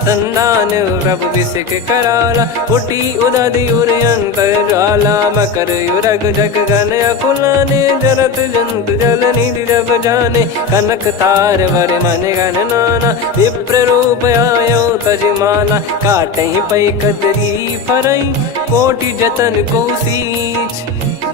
संदान प्रभु बिसिक कराला, उठी उदधि उर अंतर ज्वाला। मकर युरग जग गण अकुलाने, जरत जंत जल निधि जब जाने। कनक तार वर मन गण नाना, विप्र रूप आयो तजमाना। काटहि पै कदरी फरई, कोटि जतन को सींच।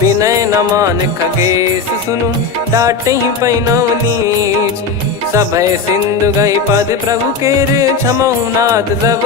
विनय न मान खगेश सुनु, डांटहि पै नव नीच। सभय सिंधु गई पद प्रभु केरे, क्षमहु नाथ सब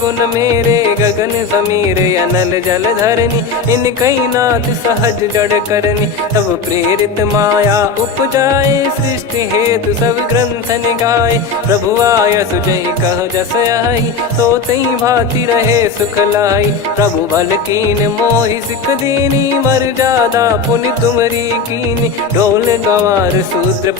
गुण मेरे। गगन समीर अनल जल धरनी, इनकई नाथ सहज जड़ करनी। तब प्रेरित माया उपजाए, सृष्टि हेतु सब ग्रंथ निगाए। प्रभु आय सुजई कह जस आई, सोतई भांति रहे सुख लाई। प्रभु बल कीन मोहि सिख दीनी, मर्यादा पुनि तुमरी कीनी। ढोल गवार शूद्र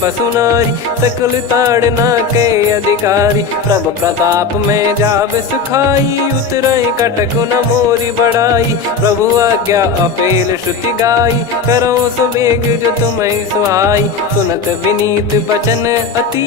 पशु नारी, सकल ताड़ना के अधिकारी। प्रभु प्रताप में जाव सुखाई, उतरई कटक न मोरी बढ़ाई। प्रभु आज्ञा अपेल श्रुति गाई, करो सुबेग जो तुम्हें सुहाई। सुनत विनीत बचन अति,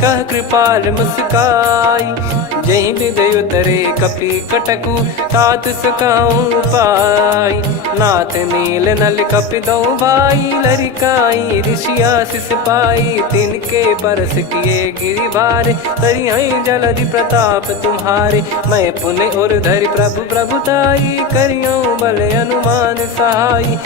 कह कृपाल मुस्काई। जही विदय उतरे कपि कटकु, तात सकाऊं पाई। नाथ नील नल कपि दो भाई, लरिकाई ऋषि आशीष पाई। तिनके परस किए गिरि भारे, तरिहै जलधि प्रताप तुम्हारे। मैं पुण्य और धरि प्रभु प्रभुताई, करियऊं बल अनुमान सहाई।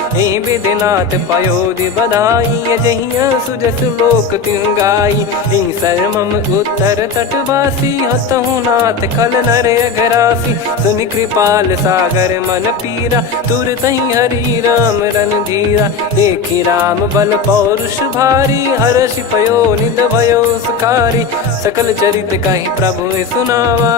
एहि विधिनाथ पयोधि बधाई, जहिया सुजस लोक तिहुँ गाई। एहि सरमम उत्तर तटवासी, हतहु नाथ खल नर अघरासी। सुनि कृपाल सागर मन पीरा, तुरतहि हरि राम रणधीरा। देखि राम बल पौरुष भारी, हर्षि पयो निध भयो सुखारी। सकल चरित कहि प्रभु सुनावा,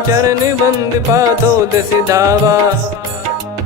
चरण बंद पाथोद सिधावा।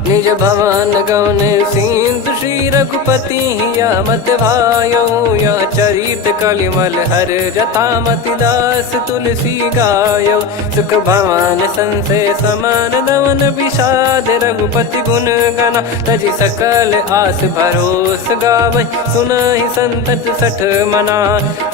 निज भवन गौन सिंधु, श्री रघुपति हिया मत भायो। यह चरित कलिमल हर जथा, मति दास तुलसी गायो। सुख भवन संशय समान दवन, विषाद रघुपति गुण गना। तजि सकल आस भरोस गावै, सुनहि संतत सठ मना।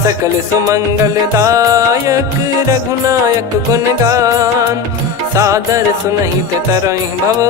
सकल सुमंगल दायक, रघुनायक गुण गान। सादर सुनहित तरहि भव,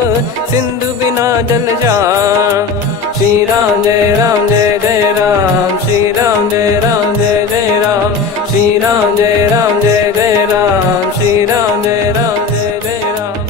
सिंधु बिना जल जान। श्री राम जय राम जय जय राम, श्री राम जय राम जय जय राम। श्री राम जय राम जय जय राम, श्री राम जय राम जय जय राम।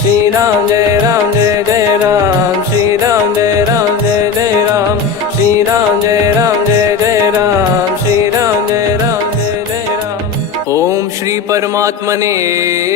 श्री राम जय राम जय जय राम, श्री राम जय राम जय जय राम। श्री राम जय राम जय जय राम, श्री राम जय राम जय जय राम। ओम श्री परमात्मने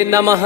नमः।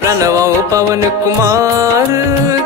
प्रणवो पवन कुमार,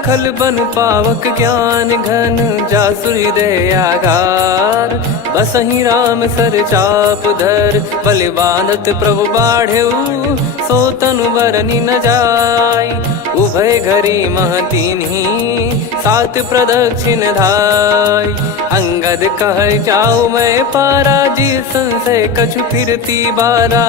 खल बन पावक ज्ञान घन। जासु हृदय आगार, बसहि राम सर चाप धर। बलिवानत प्रभु बाढ़ेऊ, सो तनु बरनि न जाय। उभय घरी महतीन्ही, सात प्रदक्षिण धाय। अंगद कह जाऊ मैं पारा, जी संशय कछु फिरती बारा।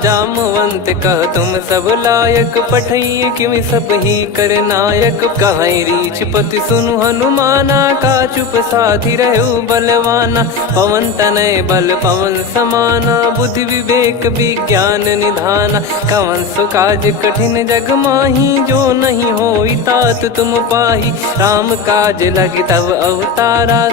जामवंत कह तुम सब लायक, पठई किमि सब ही कर नायक। कहै रीछ पति सुनु हनुमाना, का चुप साधि रहु बलवाना। पवन तनय बल पवन समाना, बुद्धि विवेक विज्ञान निधाना। कवन सो काज कठिन जग माही, जो नहीं होई तात तुम पाही। राम काज लगी तब अवतारा,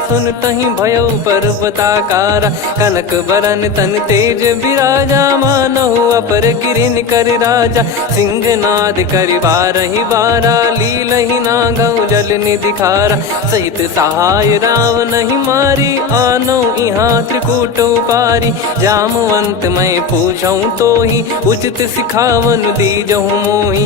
सुन तहि भयो पर्वताकारा। कनक बरन तन तेज विराजा, मानहु अपर गिरिन कर राजा। सिंहनाद करि बारहि बारा, लीलहि नागौ जल निधि खारा। सहित सहाय राम नहीं मारी, आनो इहाँ त्रिकूट उपारी। जामवंत मैं पूछऊं तो ही उचित सिखावन दीजहु मोही।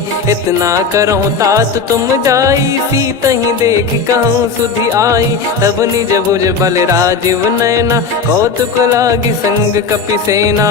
इतना करहु तात तुम जाई सीत ही देख कहूँ सुधि आई। तब निज भुज बल राजीव नयना कौतुक लागी संग कपिसेना।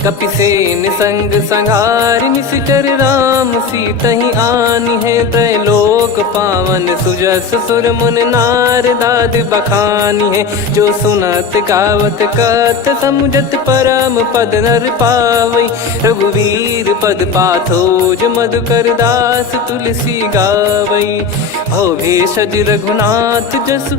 कपिसेन संग संघारि निशिचर राम सीतहि आनी है। त्रैलोक पावन सुजस सुर मुन नार दाद बखानी है। जो सुनत गावत कथ समुझत परम पद नर पावई। रघुवीर पद पाथोज मधुकर दास तुलसी गावई। भव भेषज रघुनाथ जसु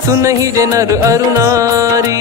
सुनहि जे नर अरु नारी।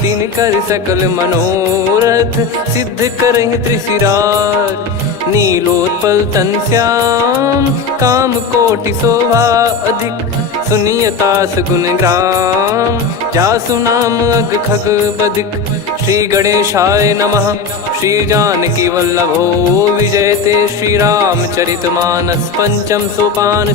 तिन कर सकल मनोरथ सिद्ध करहि त्रिशिरार। नीलोत्पल तन श्याम काम कोटि शोभा अधिक। सुनियतास गुण ग्राम जासु नाम अग खग बदिक। श्री गणेशाय नमः। श्री जानकी वल्लभो विजयते। श्री रामचरित मानस पंचम सोपान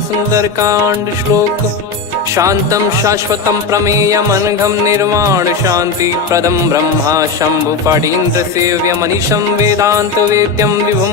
सुंदरकांड श्लोक। शांतं शाश्वतं प्रमेयमनघं निर्वाण शांति प्रदं ब्रह्मा शंभु फणीन्द्र सेव्यमनिशं वेदांत वेद्यं विभुं।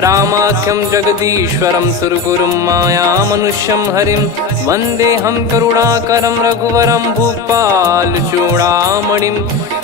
रामाख्यं जगदीश्वरं सुरगुरुं माया मनुष्यं हरिं। वन्देऽहं करुणाकरं रघुवरं भूपाल चूडामणिं।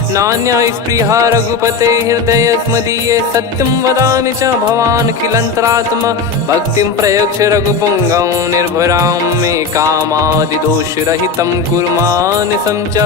नान्या स्पृहा रघुपते हृदय स्मदीये। सत्यं वदामि च भवान् खिलन्तरात्मा। भक्तिं प्रयच्छ रघुपुङ्गं निर्भरां मे कामादिदोषरहितं कुर्मानसं च।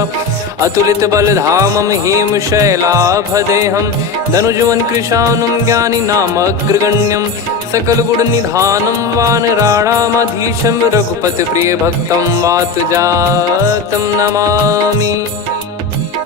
अतुलित बलधामं हेमशैलाभदेहं। धनुजवन कृशानुं ज्ञानी नामग्रगण्यं। सकल गुण निधानं वानराणामधीशं। रघुपति प्रिय भक्तं वातजातं नमामि।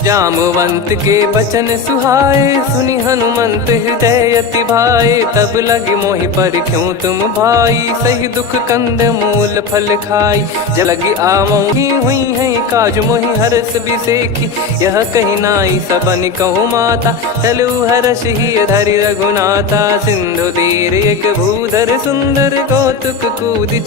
जामवंत के बचन सुहाए सुनि हनुमंत हृदय अति भाए। तब लगे मोहि पर क्यों तुम भाई। सही दुख कंद मूल फल खाई। जलगी आवों हुई है काज मोहि हरस बिसेखी। यह कही नाई सबन कहु माता। चलु हरष ही धरि रघुनाथा। सिंधु तीर एक भूधर सुंदर कौतुक कूद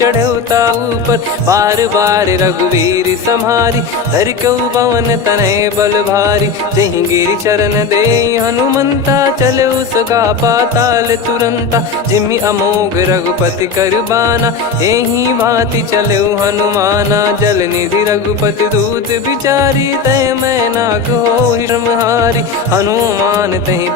चढ़ौता ऊपर। बार बार रघुवीर सम्हारी धरि कहु पवन तनय बल भारी। जहि गिरि चरण दे हनुमंता। चले उसका पाताल तुरंता। जिमि अमोघ रघुपति कर बाना। एहि भांति चले हनुमाना। जल निधि रघुपति दूत बिचारी। तय मैं नाग होहि श्रमहारी। हनुमान तहि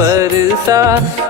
परसा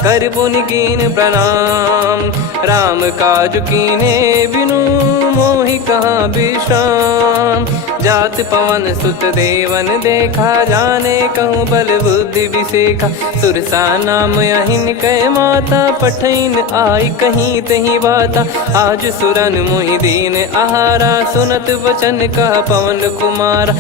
कर पुनि कीन प्रणाम। राम काज कीने बिनु मोहि कहाँ विश्राम। जात पवन सुत देवन देखा। जाने कहूँ बल बुद्धि विसेखा। सुरसा नाम अहिन कै माता। पठैन आई कहीं तहीं बाता। आज सुरन मोहि दीन आहारा। सुनत वचन कह पवन कुमारा।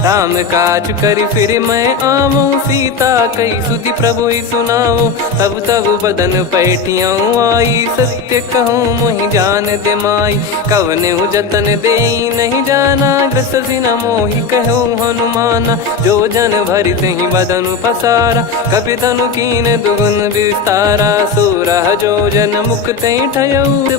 राम काज करि फिर मैं आवूं। सीता कई सुधि प्रभु ही सुनाऊं। तब तब बदन पैठियाँ आई। सत्य कहूँ मोहि जान दे माई। कवने जतन दे नहीं जाना। ग्रसि न मोहि कहूँ हनुमाना। जो जन भरि तहि बदनु पसारा। कपि तनु कीन दुगुन विस्तारा। सोरह जो जन मुख तहि ठयऊ।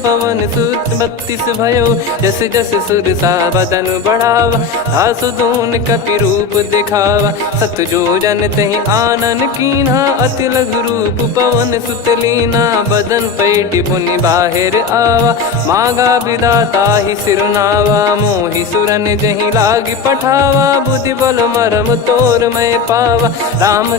पवन सुत 32 भयऊ। जस जस सुरसा बदन बढ़ावा। आसु दून कपि रूप दिखावा। सत जो जन तहि आनन कीन्हा। अति लघु रूप पवन सुत लीना। बदन पैटि पुनि बाहिर आवा। मागा विदाता ही सिरुनावा। मोहि सुरन जहि लागी पठावा। बुद्धि बल मरम तोर मैं पावा। राम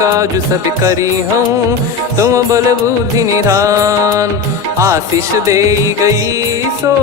काज सब करी हूँ तुम बल बुद्धि निधान। आशीष दे गई सो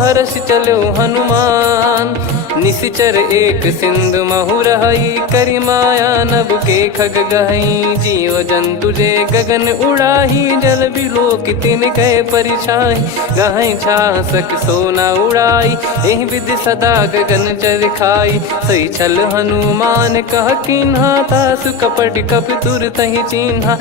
हर्ष चलो हनुमान। निशिचर एक सिंधु महु रहई। करि माया नभ के खग गहई। जीव जंतु जे गगन उड़ाही। जल बिलो तिन कह परिछाई। गहई छासक सोना उड़ाई। एहि विधि सदा गगन चर खाई। सही छल हनुमान कह किन्हा। तासु कपट कपि तुर तहि चिन्हा।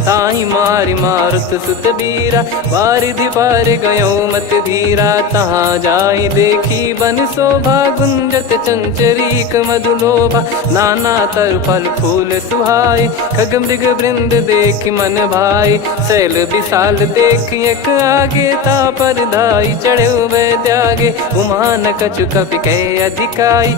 ताहि मारि मारुत सुत बीरा। वारिधि पार गयो मत धीरा। तहाँ जाई देखी बन शोभा गुंजत चरित चंचरीक मधुलोभा, नाना तर फल फूल सुहाए, खग मृग वृंद देख मन भाई, शैल विशाल देख एक आगे, तापर धाई चढ़े वै त्यागे, उमा न कछु कपि कह अधिकाई,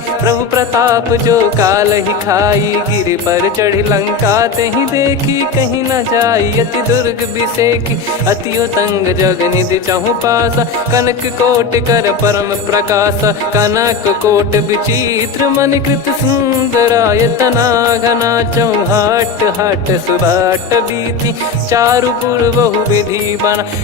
प्रभु प्रताप जो काल ही खाई, गिर पर चढ़ी लंका तहि देखी, कहीं न जाई अति दुर्ग बिसेकी, अति उतंग जग निधि चहु पासा, कनक कोट कर परम प्रकाश, कनक कोट विचित्र मन कृत सुंदरायतना, घना चौहाट हाट सुबाट बीती, चारु पुर बहु विधि बना,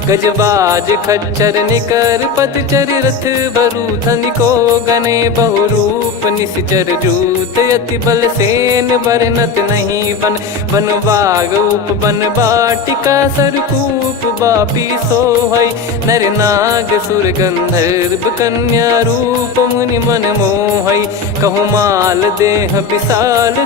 गजबाज खच्चर निकर पतचर रथ बरु, धनिको गने बहु रूप निश्चर जूत, अति बल सेन बरनत नहीं बन, बन बाग उप बन बाटिका, सरकूप बापी सोहई, नर नाग सुर गंधर्व कन्या, रूप मुनि मन मोहई, कहु माल देह विशाल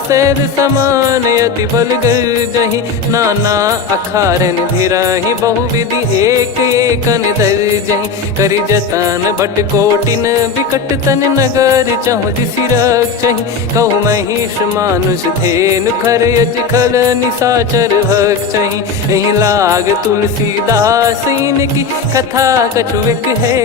शैल समान, अति बल गर्जहि नाना अखारन भिराहि, बहु विधि एक एकन दर्जहि, करि जतन बट कोटिन विकट तन नगर, चहु दिसि रक्षहि, कहु महिष मानुष धेनु खर यज खल निशाचर भक्षहि, एहि लाग तुलसीदास इनकी कथा कछुक है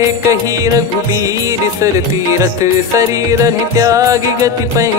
कही, रघुबीर सर तीरथ शरीर त्यागी, गति पै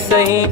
सही,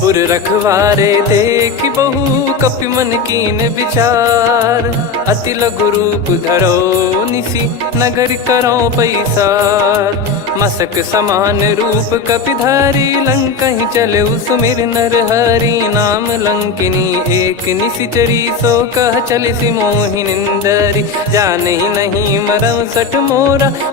पुर रखवारे देख बहु कपि मन कीन विचार, अति लघु रूप धरो निसी नगर करो पैसार, मसक समान रूप कपिधारी, लंकहि चले सुमिर नर हरि, नाम लंकिनी एक निशिचरी, सो कह चल सी मोहि निंदरी, जानहि नहीं मरम सठ मोरा,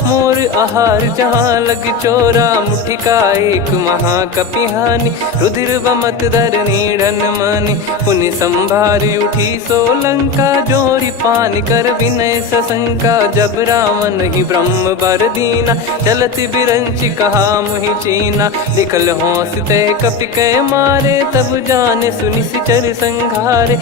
मोर आहार जहाँ लग चोरा, मुठिका एक महाकपिहानि, रुधिर बमत धरनी ढन मनि, पुनि संभारी उठी सो लंका, जोरी पान कर विनय सशंका, जब रावण ही ब्रह्म बर दीना, चलत बिरंच कहा मुहि चीना, निकल होश तय कपि कै मारे, तब जाने सुनि सिचर संघारे,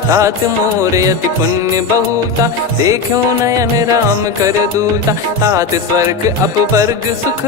तात मोर अति पुण्य बहुता, देखो नयन राम कर दूता, तात स्वर्ग अपवर्ग सुख,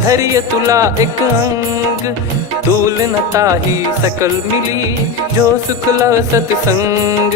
धरिय तुला एक अंग, तूल न ताहि सकल मिली, जो सुख लव सतसंग,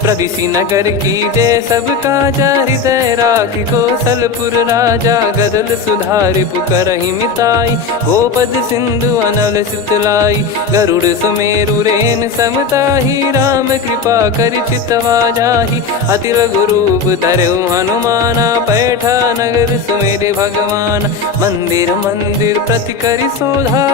प्रविशि नगर की जय सब काजा, हृदय राखि कौशलपुर राजा, गदल सुधारि पुकारहि मिताई, गोपद सिंधु अनल सितलाई, गरुड़ सुमेरु रेन समताहि, राम कृपा करि चितवा जाहि, अति लघु रूप धरऊ हनुमाना, पैठा नगर सुमेरे भगवान, मंदिर मंदिर प्रति करि शोधा,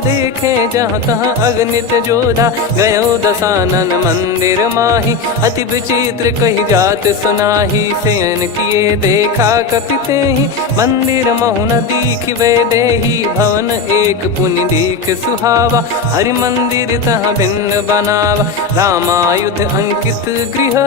देखे जहाँ तहाँ अगणित जोधा, गयो दशानन मंदिर माही, अति विचित्र कही जात सुनाही, शयन किए देखा कपिते ही, मंदिर महु न दीख वे देही, भवन एक पुनि दीख सुहावा, हरि मंदिर तहाँ भिन्न बनावा, रामायुध अंकित गृह,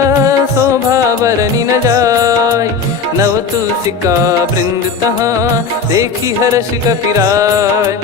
शोभा बरनि न जाय, नव तुलसी का वृंद तहाँ, देखी हर्ष कपिराय,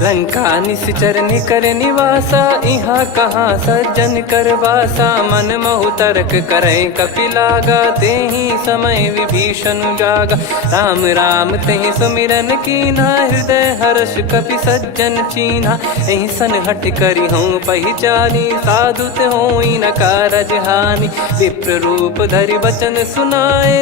लंका निश्चर निकर निवासा, यहाँ कहाँ सज्जन कर वासा, मन महु तर्क करे कपिलागा, तेहि समय विभीषण जागा, राम राम तेहि सुमिरन कीन्हा, हृदय हर्ष कपि सज्जन चीन्हा, एहि सन हट करि हूँ पहिचानी, साधु होई न कारज हानि, विप्र रूप धरि वचन सुनाए,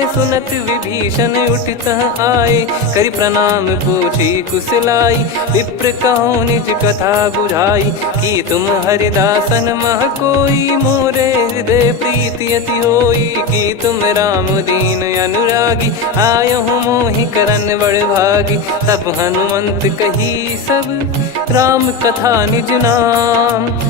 सुनत विभीषण उठित आए, करि प्रणाम पूछी कुशलाई, विप्र कहो निज कथा बुझाई, कि तुम हरिदासन मह कोई, मोरे हृदय प्रीति अति होई, कि तुम राम दीन अनुरागी, आयहु मोहि करन बड़ भागी, तब हनुमंत कही सब राम कथा निज नाम,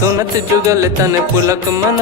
सुनत जुगल तन पुलक मन,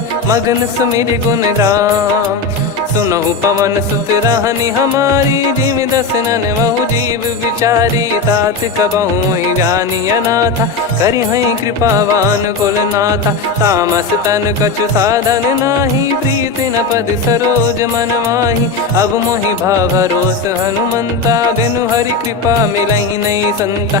मगन सुमिर गुण राम, सुनहु पवन सुत रहनि हमारी, जिमि दसनन बहु जीव विचारी, तात कबहु जानी अनाथा, करि हई कृपावान कुल नाथा, तामस तन कछु साधन नाही, प्रीति न पद सरोज मन माही, अब मोहि भाव भरोस हनुमंता, बिनु हरि कृपा मिलहि नहीं संता,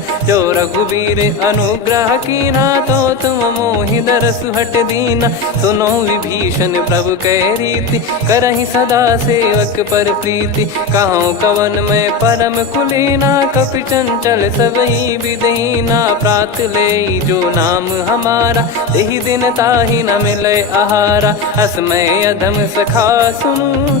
जो रघुबीर अनुग्रह कीना, तो तुम मोहि दरस हट दीना, सुनो विभीषण प्रभु कह रीति, करहि सदा सेवक पर प्रीति, कहाँ कवन में परम कुलीना, कपि चंचल सबई विदहीना, प्रात ले जो नाम हमारा, तेहि दिन ताहि न मिले आहारा, असमय अधम सखा सुनु,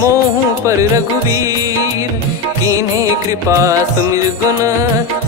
मोहु पर रघुवीर, कीन्ही कृपा सुमिर गुण,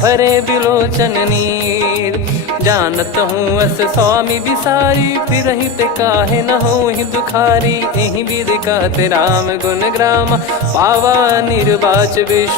भरे बिलोचन नीर, जानत हूँ अस स्वामी बिसारी, फिर हित काहे न हो ही दुखारी, एहि विधि कहते राम गुण ग्राम, पावा निर्वाच विष्णु।